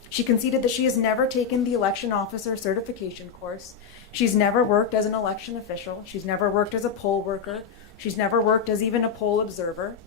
She conceded that she has never taken the election officer certification course. She's never worked as an election official. She's never worked as a poll worker. She's never worked as even a poll observer.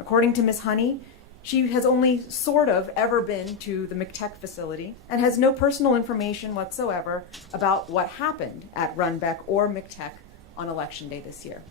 According to Ms. Honey, she has only sort of ever been to the McTech facility and has no personal information whatsoever about what happened at Runbeck or McTech on Election Day this year.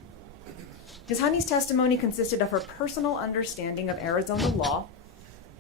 Ms. Honey's testimony consisted of her personal understanding of Arizona law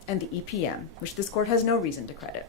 and the EPM, which this court has no reason to credit,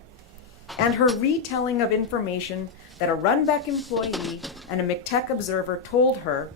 and her retelling of information that a Runbeck employee and a McTech observer told her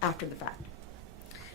after the fact.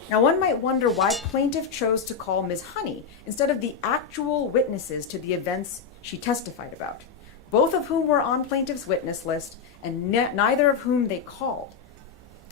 Now, one might wonder why plaintiff chose to call Ms. Honey instead of the actual witnesses to the events she testified about, both of whom were on plaintiff's witness list and neither of whom they called.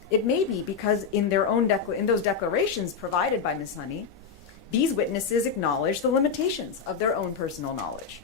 It may be because in those declarations provided by Ms. Honey, these witnesses acknowledge the limitations of their own personal knowledge.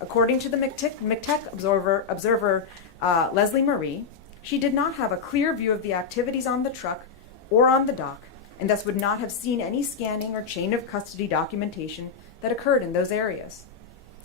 According to the McTech observer Leslie Marie, she did not have a clear view of the activities on the truck or on the dock, and thus would not have seen any scanning or chain of custody documentation that occurred in those areas.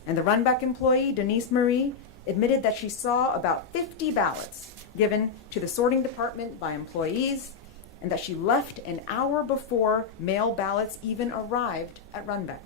And the Runbeck employee, Denise Marie, admitted that she saw about 50 ballots given to the sorting department by employees, and that she left an hour before mail ballots even arrived at Runbeck.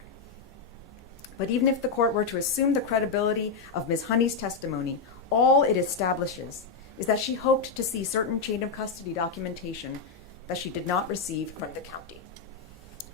But even if the court were to assume the credibility of Ms. Honey's testimony, all it establishes is that she hoped to see certain chain of custody documentation that she did not receive from the county.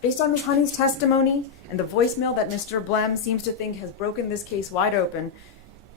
Based on Ms. Honey's testimony and the voicemail that Mr. Blem seems to think has broken this case wide open,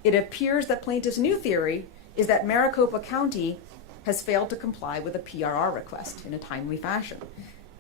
it appears that plaintiff's new theory is that Maricopa County has failed to comply with a PRR request in a timely fashion.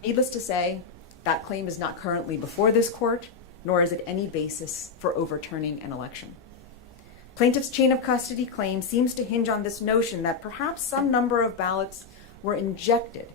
Needless to say, That claim is not currently before this court, nor is it any basis for overturning an election. Plaintiff's chain of custody claim seems to hinge on this notion that perhaps some number of ballots were injected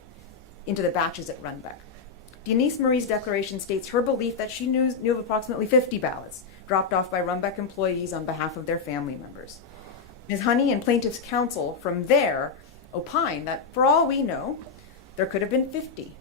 into the batches at Runbeck. Denise Marie's declaration states her belief that she knew of approximately 50 ballots dropped off by Runbeck employees on behalf of their family members. Ms. Honey and plaintiff's counsel from there opine that for all we know, there could have been 50,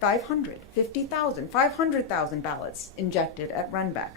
500, 50,000, 500,000 ballots injected at Runbeck.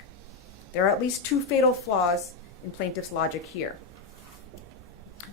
There are at least two fatal flaws in plaintiff's logic here.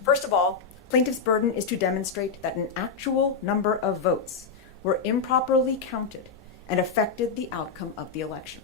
First of all, plaintiff's burden is to demonstrate that an actual number of votes were improperly counted and affected the outcome of the election.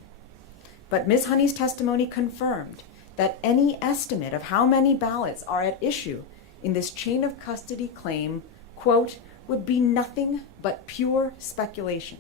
But Ms. Honey's testimony confirmed that any estimate of how many ballots are at issue in this chain of custody claim, quote, would be nothing but pure speculation.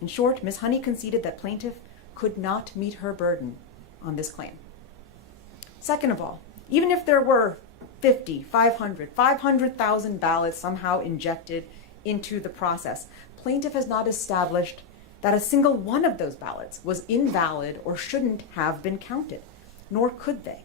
In short, Ms. Honey conceded that plaintiff could not meet her burden on this claim. Second of all, even if there were 50, 500, 500,000 ballots somehow injected into the process, plaintiff has not established that a single one of those ballots was invalid or shouldn't have been counted, nor could they.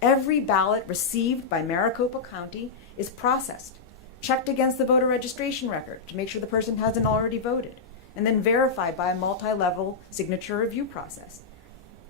Every ballot received by Maricopa County is processed, checked against the voter registration record to make sure the person hasn't already voted, and then verified by a multi-level signature review process.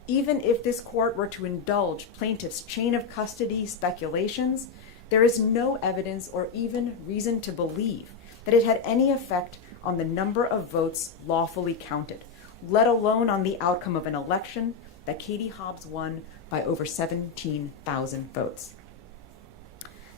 Even if this court were to indulge plaintiff's chain of custody speculations, there is no evidence or even reason to believe that it had any effect on the number of votes lawfully counted, let alone on the outcome of an election that Katie Hobbs won by over 17,000 votes.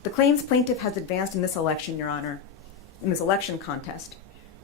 The claims plaintiff has advanced in this election, Your Honor, in this election contest,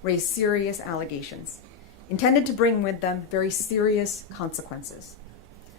raise serious allegations, intended to bring with them very serious consequences.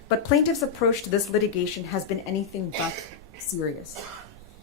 But plaintiff's approach to this litigation has been anything but serious.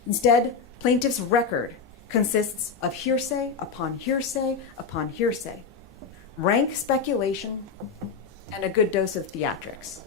Instead, plaintiff's record consists of hearsay upon hearsay upon hearsay, rank speculation, and a good dose of theatrics.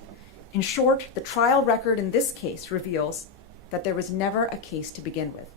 In short, the trial record in this case reveals that there was never a case to begin with.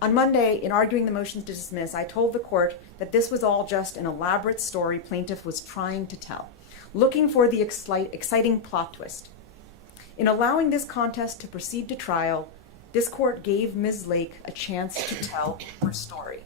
On Monday, in arguing the motions to dismiss, I told the court that this was all just an elaborate story plaintiff was trying to tell, looking for the exciting plot twist. In allowing this contest to proceed to trial, this court gave Ms. Lake a chance to tell her story.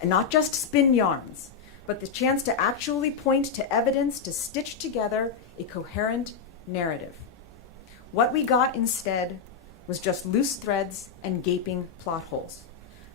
And not just spin yarns, but the chance to actually point to evidence to stitch together a coherent narrative. What we got instead was just loose threads and gaping plot holes.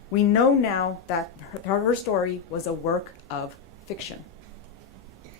We know now that her story was a work of fiction.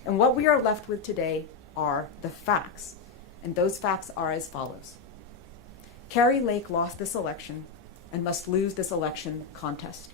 And what we are left with today are the facts. And those facts are as follows. Kari Lake lost this election and must lose this election contest.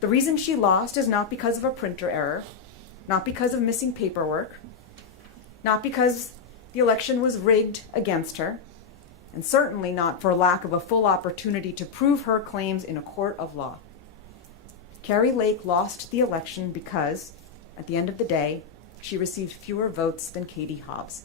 The reason she lost is not because of a printer error, not because of missing paperwork, not because the election was rigged against her, and certainly not for lack of a full opportunity to prove her claims in a court of law. Kari Lake lost the election because, at the end of the day, she received fewer votes than Katie Hobbs.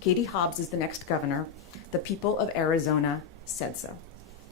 Katie Hobbs is the next governor. The people of Arizona said so.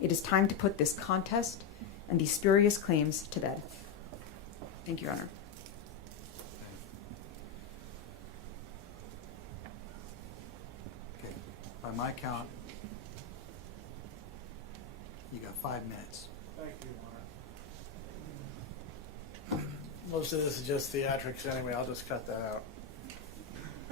It is time to put this contest and these spurious claims to bed. Thank you, Your Honor. Okay, by my count, you got 5 minutes. Thank you, Your Honor. Most of this is just theatrics anyway. I'll just cut that out.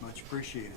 Much appreciated.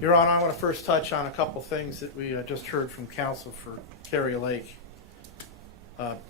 Your Honor, I want to first touch on a couple things that we just heard from counsel for Kari Lake.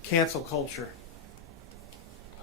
Cancel culture.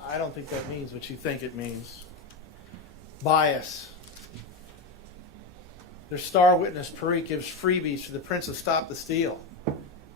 I don't think that means what you think it means. Bias. Their star witness, Parikh, gives freebies to the Prince of Stop the Steal.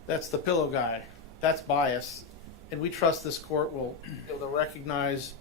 That's the pillow guy. That's bias. And we trust this court will be able to recognize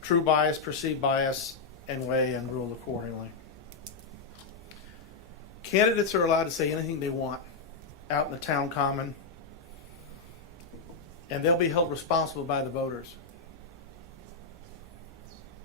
true bias, perceived bias, and weigh and rule accordingly. Candidates are allowed to say anything they want out in the town common, and they'll be held responsible by the voters.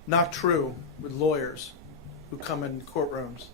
Not true with lawyers who come in courtrooms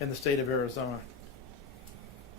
in the state of Arizona.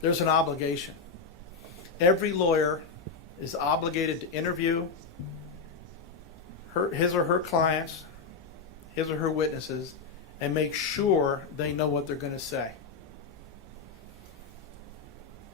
There's an obligation. Every lawyer is obligated to interview his or her clients, his or her witnesses, and make sure they know what they're going to say.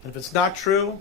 If it's not true,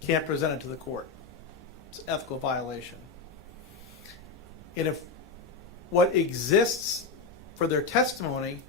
can't present it to the court. It's an ethical violation. And if what exists for their testimony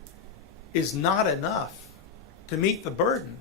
is not enough to meet the burden,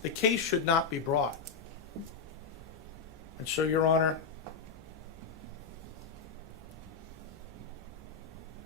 the case should not be brought. And so, Your Honor,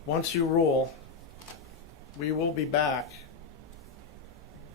once you rule, we will be back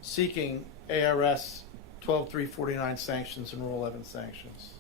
seeking ARS 12349 sanctions and Rule 11 sanctions.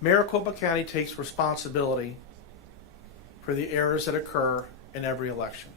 Maricopa County takes responsibility for the errors that occur in every election.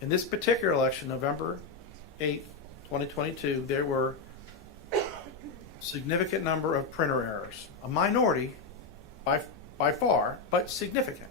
In this particular election, November 8, 2022, there were a significant number of printer errors. A minority by far, but significant.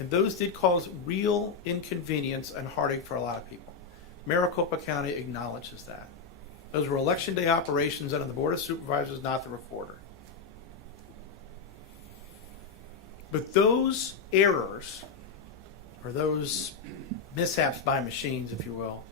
And those did cause real inconvenience and heartache for a lot of people. Maricopa County acknowledges that. Those were election day operations under the Board of Supervisors, not the recorder. But those errors, or those mishaps by machines, if you will,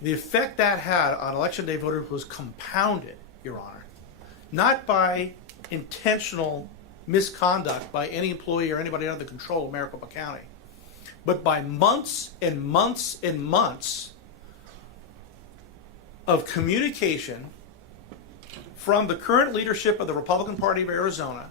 the effect that had on election day voters was compounded, Your Honor, not by intentional misconduct by any employee or anybody under the control of Maricopa County, but by months and months and months of communication from the current leadership of the Republican Party of Arizona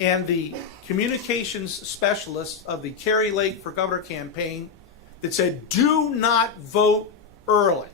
and the communications specialists of the Kari Lake for Governor campaign that said, do not vote early.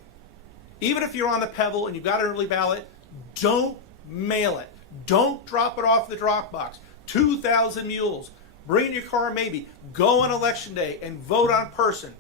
Even if you're on the Pebble and you've got an early ballot, don't mail it. Don't drop it off the drop box. 2,000 mules. Bring in your car maybe. Go on election day and vote on person.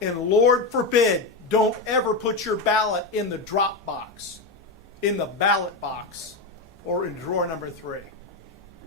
And Lord forbid, don't ever put your ballot in the drop box, in the ballot box, or in drawer number 3.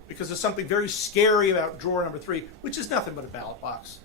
Because there's something very scary about drawer number 3, which is nothing but a ballot box.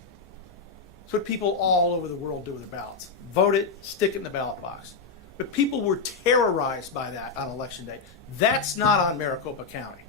It's what people all over the world do with their ballots. Vote it, stick it in the ballot box. But people were terrorized by that on election day. That's not on Maricopa County.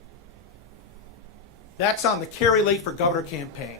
That's on the Kari Lake for Governor campaign.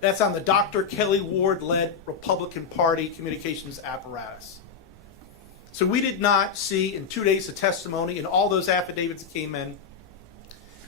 That's on the Dr. Kelly Ward-led Republican Party communications apparatus. So we did not see in 2 days of testimony and all those affidavits that came in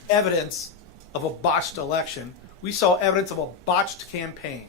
evidence of a botched election. We saw evidence of a botched campaign.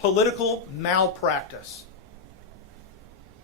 Political malpractice.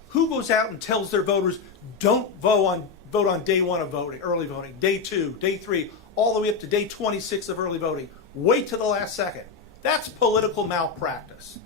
Who goes out and tells their voters, don't vote on day 1 of voting, early voting, day 2, day 3, all the way up to day 26 of early voting. Wait till the last second. That's political malpractice.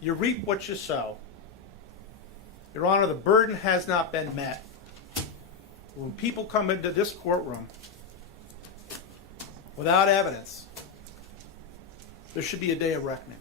You reap what you sow. Your Honor, the burden has not been met. When people come into this courtroom without evidence, there should be a day of reckoning.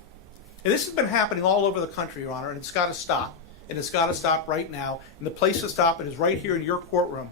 And this has been happening all over the country, Your Honor, and it's got to stop. And it's got to stop right now. And the place to stop it is right here in your courtroom,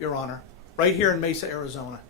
Your Honor, right here in Mesa, Arizona.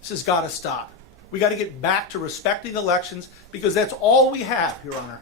This has got to stop. We got to get back to respecting elections because that's all we have, Your Honor.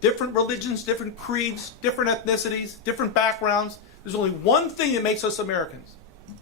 Different religions, different creeds, different ethnicities, different backgrounds. There's only one thing that makes us Americans,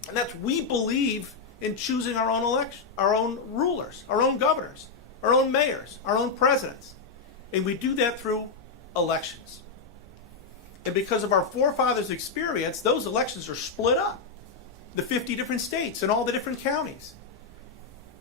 and that's we believe in choosing our own election, our own rulers, our own governors, our own mayors, our own presidents. And we do that through elections. And because of our forefathers' experience, those elections are split up. The 50 different states and all the different counties.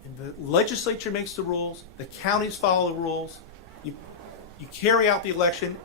And the legislature makes the rules, the counties follow the rules, you carry out the election,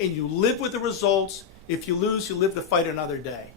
and you live with the results. If you lose, you live to fight another day.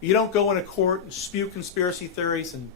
You don't go into court and spew conspiracy theories and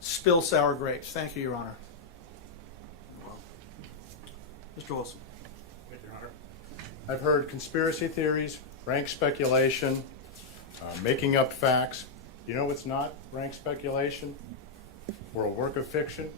spill sour grapes. Thank you, Your Honor. Mr. Wilson. Thank you, Your Honor. I've heard conspiracy theories, rank speculation, making up facts. You know what's not rank speculation or a work of fiction?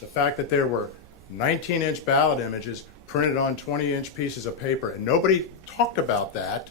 The fact that there were 19-inch ballot images printed on 20-inch pieces of paper, and nobody talked about that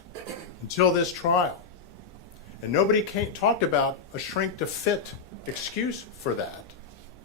until this trial. And nobody talked about a shrink-to-fit excuse for that.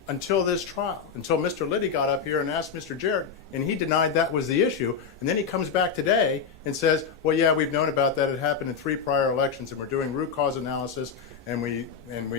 until this trial, until Mr. Liddy got up here and asked Mr. Jarrett, and he denied that was the issue. And then he comes back today and says, well, yeah, we've known about that. It happened in 3 prior elections, and we're doing root cause analysis, and we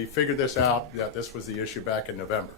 figured this out, that this was the issue back in November.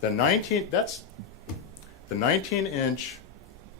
The 19-inch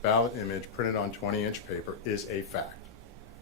ballot image printed on 20-inch paper is a fact.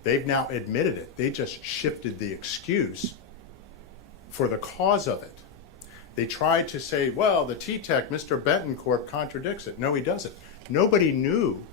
They've now admitted it. They just shifted the excuse for the cause of it. They tried to say, well, the T-Tech, Mr. Bentoncorp, contradicts it. No, he doesn't. Nobody knew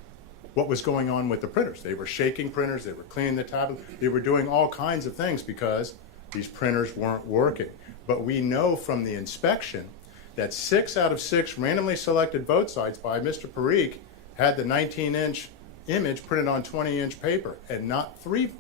what was going on with the printers. They were shaking printers, they were cleaning the tablet, they were doing all kinds of things because these printers weren't working. But we know from the inspection that 6 out of 6 randomly selected vote sites by Mr. Parikh had the 19-inch image printed on 20-inch paper and not 3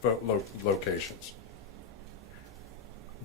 vote locations.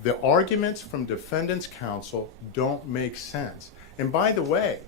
The arguments from defendant's counsel don't make sense. And by the way,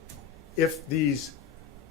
if these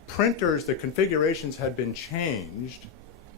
printers, the configurations had been changed,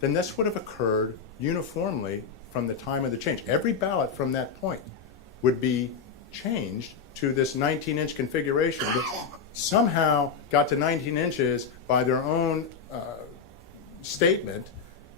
then this would have occurred uniformly from the time of the change. Every ballot from that point would be changed to this 19-inch configuration, which somehow got to 19 inches by their own statement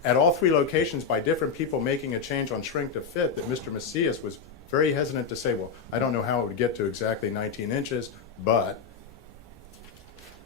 at all 3 locations by different people making a change on shrink to fit that Mr. Macias was very hesitant to say, well, I don't know how it would get to exactly 19 inches, but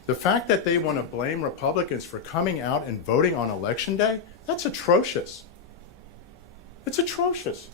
the fact that they want to blame Republicans for coming out and voting on Election Day, that's atrocious. It's atrocious.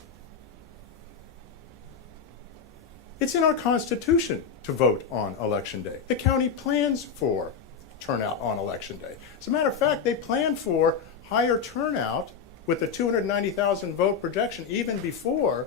It's in our Constitution to vote on Election Day. The county plans for turnout on Election Day. As a matter of fact, they plan for higher turnout with the 290,000 vote projection even before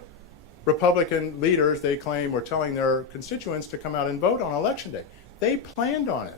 Republican leaders, they claim, were telling their constituents to come out and vote on Election Day. They planned on it.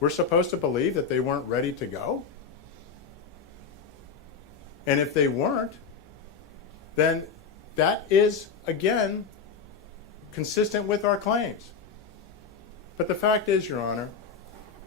We're supposed to believe that they weren't ready to go? And if they weren't, then that is, again, consistent with our claims. But the fact is, Your Honor,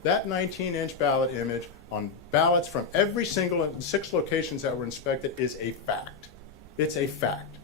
that 19-inch ballot image on ballots from every single 6 locations that were inspected is a fact. It's a fact.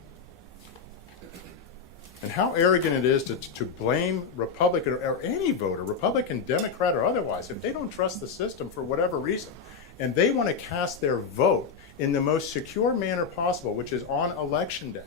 And how arrogant it is to blame Republican or any voter, Republican, Democrat, or otherwise, if they don't trust the system for whatever reason, and they want to cast their vote in the most secure manner possible, which is on Election Day.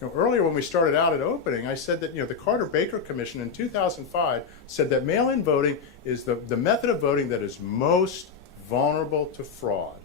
You know, earlier when we started out at opening, I said that the Carter-Baker Commission in 2005 said that mail-in voting is the method of voting that is most vulnerable to fraud.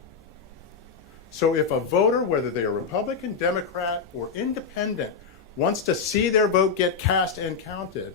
So if a voter, whether they are Republican, Democrat, or independent, wants to see their vote get cast and counted,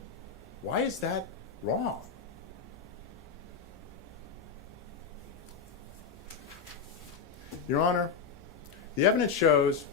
why is that wrong? Your Honor, the evidence shows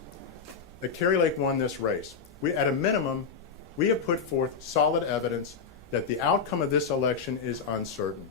that Kari Lake won this race. At a minimum, we have put forth solid evidence that the outcome of this election is uncertain.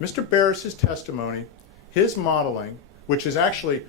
Mr. Barris's testimony, his modeling, which is actually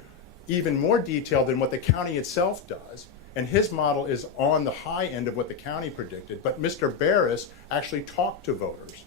even more detailed than what the county itself does, and his model is on the high end of what the county predicted, but Mr. Barris actually talked to voters.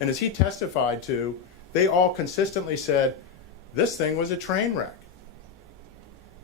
And as he testified to, they all consistently said, this thing was a train wreck.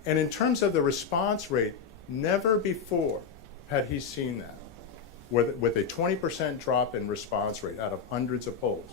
And in terms of the response rate, never before had he seen that, with a 20% drop in response rate out of hundreds of polls.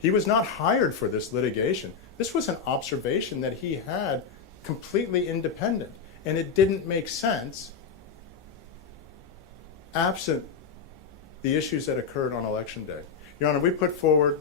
He was not hired for this litigation. This was an observation that he had completely independent. And it didn't make sense absent the issues that occurred on Election Day. Your Honor, we put forward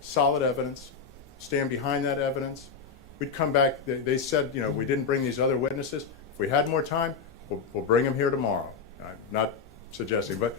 solid evidence, stand behind that evidence. We'd come back, they said, we didn't bring these other witnesses. If we had more time, we'll bring them here tomorrow. I'm not suggesting, but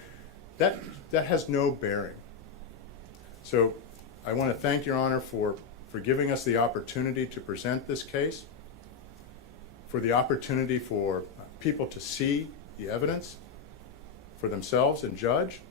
that has no bearing. So I want to thank Your Honor for giving us the opportunity to present this case, for the opportunity for people to see the evidence for themselves and judge.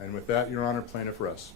And with that, Your Honor, plaintiff rests.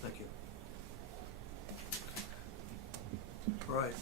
Thank you. All right,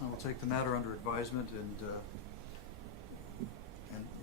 I will take the matter under advisement and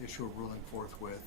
issue a ruling forthwith.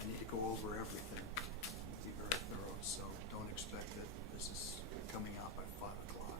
I need to go over everything, be very thorough, so don't expect that this is coming out by 5 o'clock.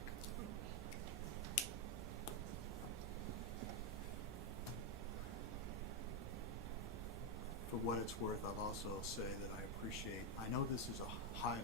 for what it's worth, I'll also say that I know this is a highly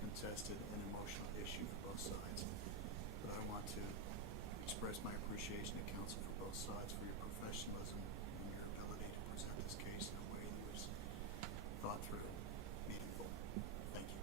contested and emotional issue for both sides, but I want to express my appreciation to counsel for both sides for your professionalism and your ability to present this case in a way that was thought through, meaningful. Thank you.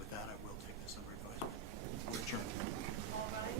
With that, I will take this under advisement. We're adjourned. All right.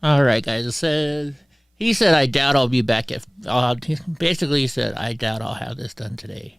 All right, guys. He said, I doubt I'll be back basically he said, I doubt I'll have this done today.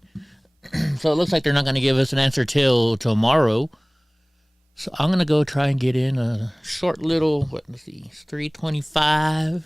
So it looks like they're not going to give us an answer till tomorrow. So I'm going to go try and get in a short little, let's see, it's 3:25, a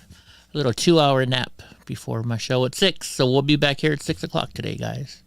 little 2-hour nap before my show at 6. So we'll be back here at 6 o'clock today, guys.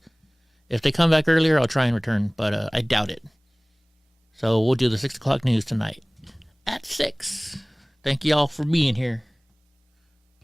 If they come back earlier, I'll try and return, but I doubt it. So we'll do the 6 o'clock news tonight at 6. Thank you all for being here.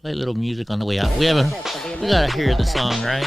Play a little music on the way out. We gotta hear the song, right?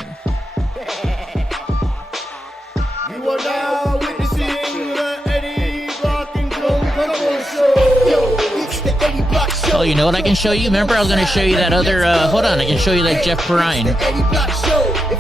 You are now witnessing the Eddie Block Incredible Show. It's the Eddie Block Show. Oh, you know what I can show you? Remember I was gonna show you that other, hold on, I can show you that Jeff Perrine.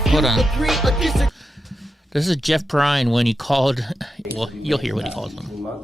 Hold on. This is Jeff Perrine when he called, well, you'll hear what he calls them.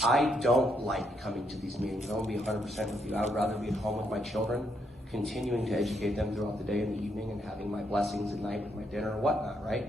I don't like coming to these meetings. I want to be 100% with you. I would rather be at home with my children, continuing to educate them throughout the day and the evening and having my blessings at night with my dinner or whatnot, right?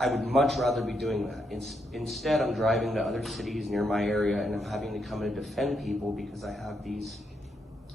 I would much rather be doing that. Instead, I'm driving to other cities near my area and I'm having to come and defend people because I have these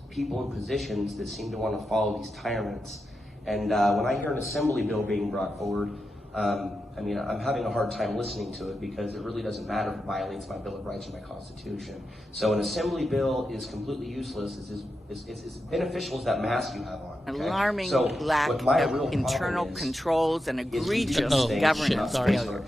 people in positions that seem to want to follow these tyrants. And when I hear an assembly bill being brought forward, I mean, I'm having a hard time listening to it because it really doesn't matter if it violates my Bill of Rights or my Constitution. So an assembly bill is completely useless. It's as beneficial as that mask you have on. Okay? Alarming so lack of internal controls and egregious governance failure.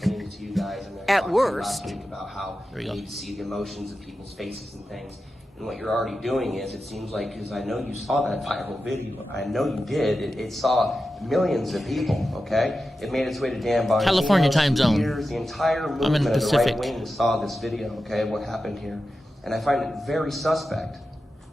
At worst, about how you need to see the emotions of people's faces and things. And what you're already doing is, it seems like, because I know you saw that viral video, I know you did, it saw millions of people, okay? It made its way to Dan Bongino. California time zone. The entire movement I'm in the of the Pacific. right wing saw this video, okay, what happened here. And I find it very suspect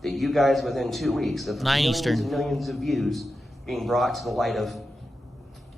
that you guys, within 2 weeks of 9 millions Eastern. and millions of views being brought to the light of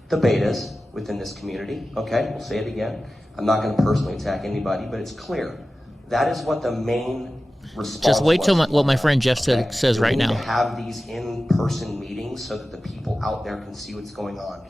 the betas within this community, okay? We'll say it again. I'm not going to personally attack anybody, but it's clear. That is what the main response Just wait till was. what my friend Jeff says We right need now. to have these in-person meetings so that the people out there can see what's going on.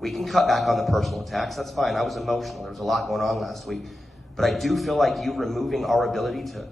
We can cut back on the personal attacks. That's fine. I was emotional. There was a lot going on last week. But I do feel like you removing our ability to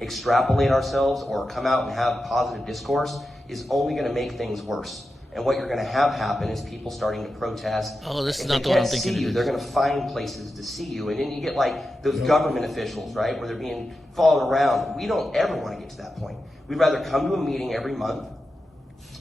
extrapolate ourselves or come out and have positive discourse is only going to make things worse. And what you're going to have happen is people starting to protest. Oh, this is If not they the one I'm can't thinking see it you, is. they're going to find places to see you. And then you get like those government officials, right, where they're being followed around. We don't ever want to get to that point. We'd rather come to a meeting every month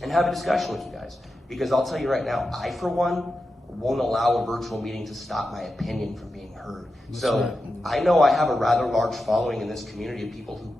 and have a discussion with you guys. Because I'll tell you right now, I, for one, won't allow a virtual meeting to stop my opinion from being heard. So I know I have a rather large following in this community of people who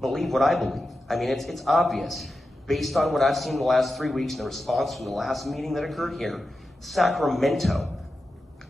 believe what I believe. I mean, it's obvious. Based on what I've seen in the last 3 weeks and the response from the last meeting that occurred here, Sacramento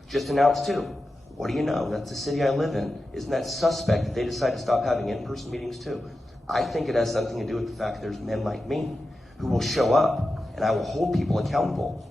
just announced too. What do you know? That's the city I live in. Isn't that suspect that they decide to stop having in-person meetings too? I think it has something to do with the fact that there's men like me who will show up and I will hold people accountable.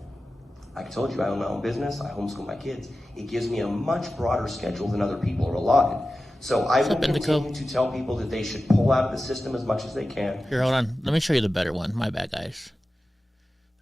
I told you I own my own business. I homeschool my kids. It gives me a much broader schedule than other people are allotted. So I will continue to tell people that they should pull out of the system as much as they can. Here, hold on. Let me show you the better one. My bad, guys.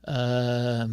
So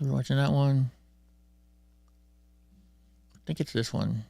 we're watching that one. I think it's this one.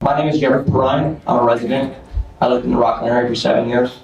My name is Jarrett. I'm a resident. I lived in the Rockland area for 7 years.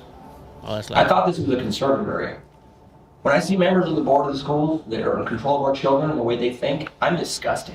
Oh, that's I thought this was a conservative area. When I see members of the board of the school that are in control of our children and the way they think, I'm disgusted.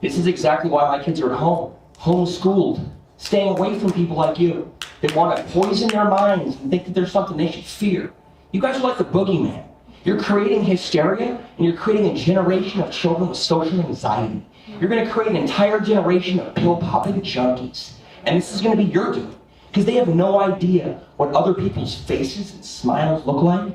This is exactly why my kids are at home, homeschooled, staying away from people like you that want to poison their minds and think that there's something they should fear. You guys are like the boogeyman. You're creating hysteria, and you're creating a generation of children with social anxiety. You're going to create an entire generation of pill-popping junkies. And this is going to be your doing, because they have no idea what other people's faces and smiles look like.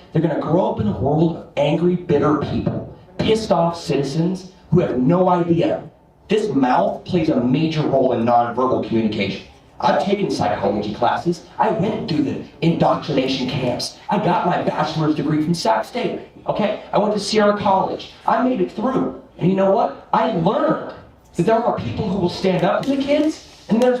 They're going to grow up in a world of angry, bitter people, pissed off citizens who have no idea. This mouth plays a major role in nonverbal communication. I've taken psychology classes. I went through the indoctrination camps. I got my bachelor's degree from Sac State, okay? I went to Sierra College. I made it through. And you know what? I learned that there are people who will stand up for the kids, and there's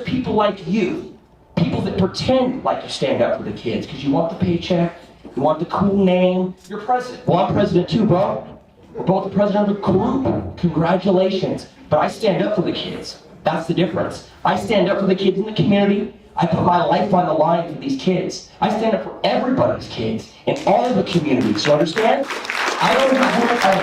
people like you. People that pretend like you stand up for the kids because you want the paycheck, you want the cool name. You're president. Well, I'm president too, bro. We're both the president of the group. Congratulations. But I stand up for the kids. That's the difference. I stand up for the kids in the community. I put my life on the line for these kids. I stand up for everybody's kids in all the communities. You understand? I don't even do it on a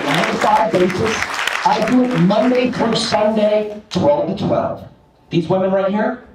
9-to-5 basis. I do it Monday through Sunday, 12 to 12. These women right here,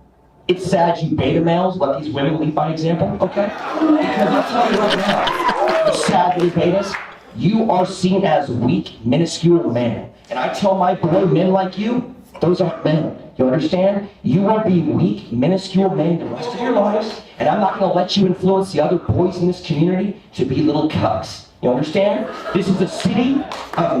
it's sad you beta males let these women lead by example, okay? Because I'll tell you right now, it's sad they betas. You are seen as weak, minuscule men. And I tell my boy men like you, those aren't men. You understand? You will be weak, minuscule men the rest of your lives, and I'm not going to let you influence the other boys in this community to be little cucks. You understand? This is a city of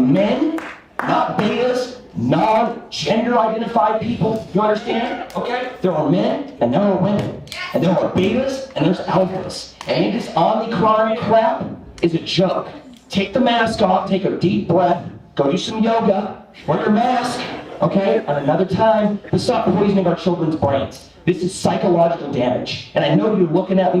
men, not betas, non-gender identified people. You understand? Okay? There are men and there are women. And there are betas and there's alphas. And this Omicron crap is a joke. Take the mask off, take a deep breath, go do some yoga, wear your mask, okay? And another time, but stop poisoning our children's brains. This is psychological damage. And I know you're looking at me,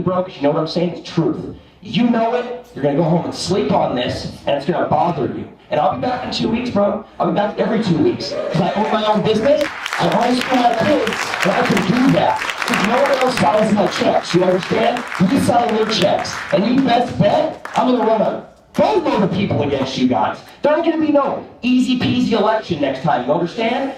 bro, because you know what I'm saying? It's truth. You know it, you're gonna go home and sleep on this, and it's gonna bother you. And I'll be back in 2 weeks, bro. I'll be back every 2 weeks. Because I own my own business, I homeschool my kids, and I can do that. Because no one else signs my checks, you understand? You sign your checks. And you best bet, I'm gonna run a boatload of people against you guys. There ain't gonna be no easy peasy election next time, you understand?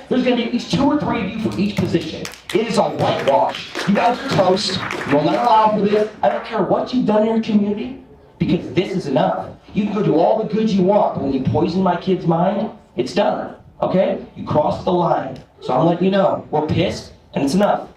There's gonna be at least 2 or 3 of you for each position. It is a whitewash. You guys are toast. You'll not allow for this. I don't care what you've done in your community, because this is enough. You can go do all the good you want, but when you poison my kid's mind, it's done, okay? You crossed the line. So I'm letting you know, we're pissed, and it's enough.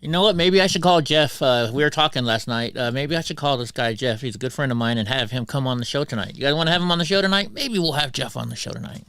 You know what? Maybe I should call Jeff. We were talking last night. Maybe I should call this guy Jeff. He's a good friend of mine, and have him come on the show tonight. You guys want to have him on the show tonight? Maybe we'll have Jeff on the show tonight.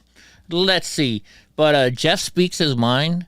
Let's see. But Jeff speaks his mind.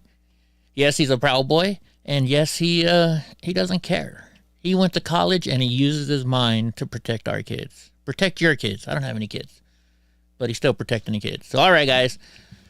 Yes, he's a Proud Boy, and yes, he doesn't care. He went to college, and he uses his mind to protect our kids. Protect your kids. I don't have any kids, but he's still protecting the kids. So, all right, guys.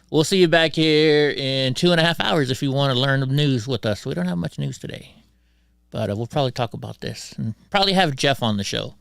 We'll see you back here in 2.5 hours if you want to learn the news with us. We don't have much news today, but we'll probably talk about this and probably have Jeff on the show.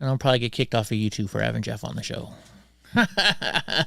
And I'll probably get kicked off of YouTube for having Jeff on the show.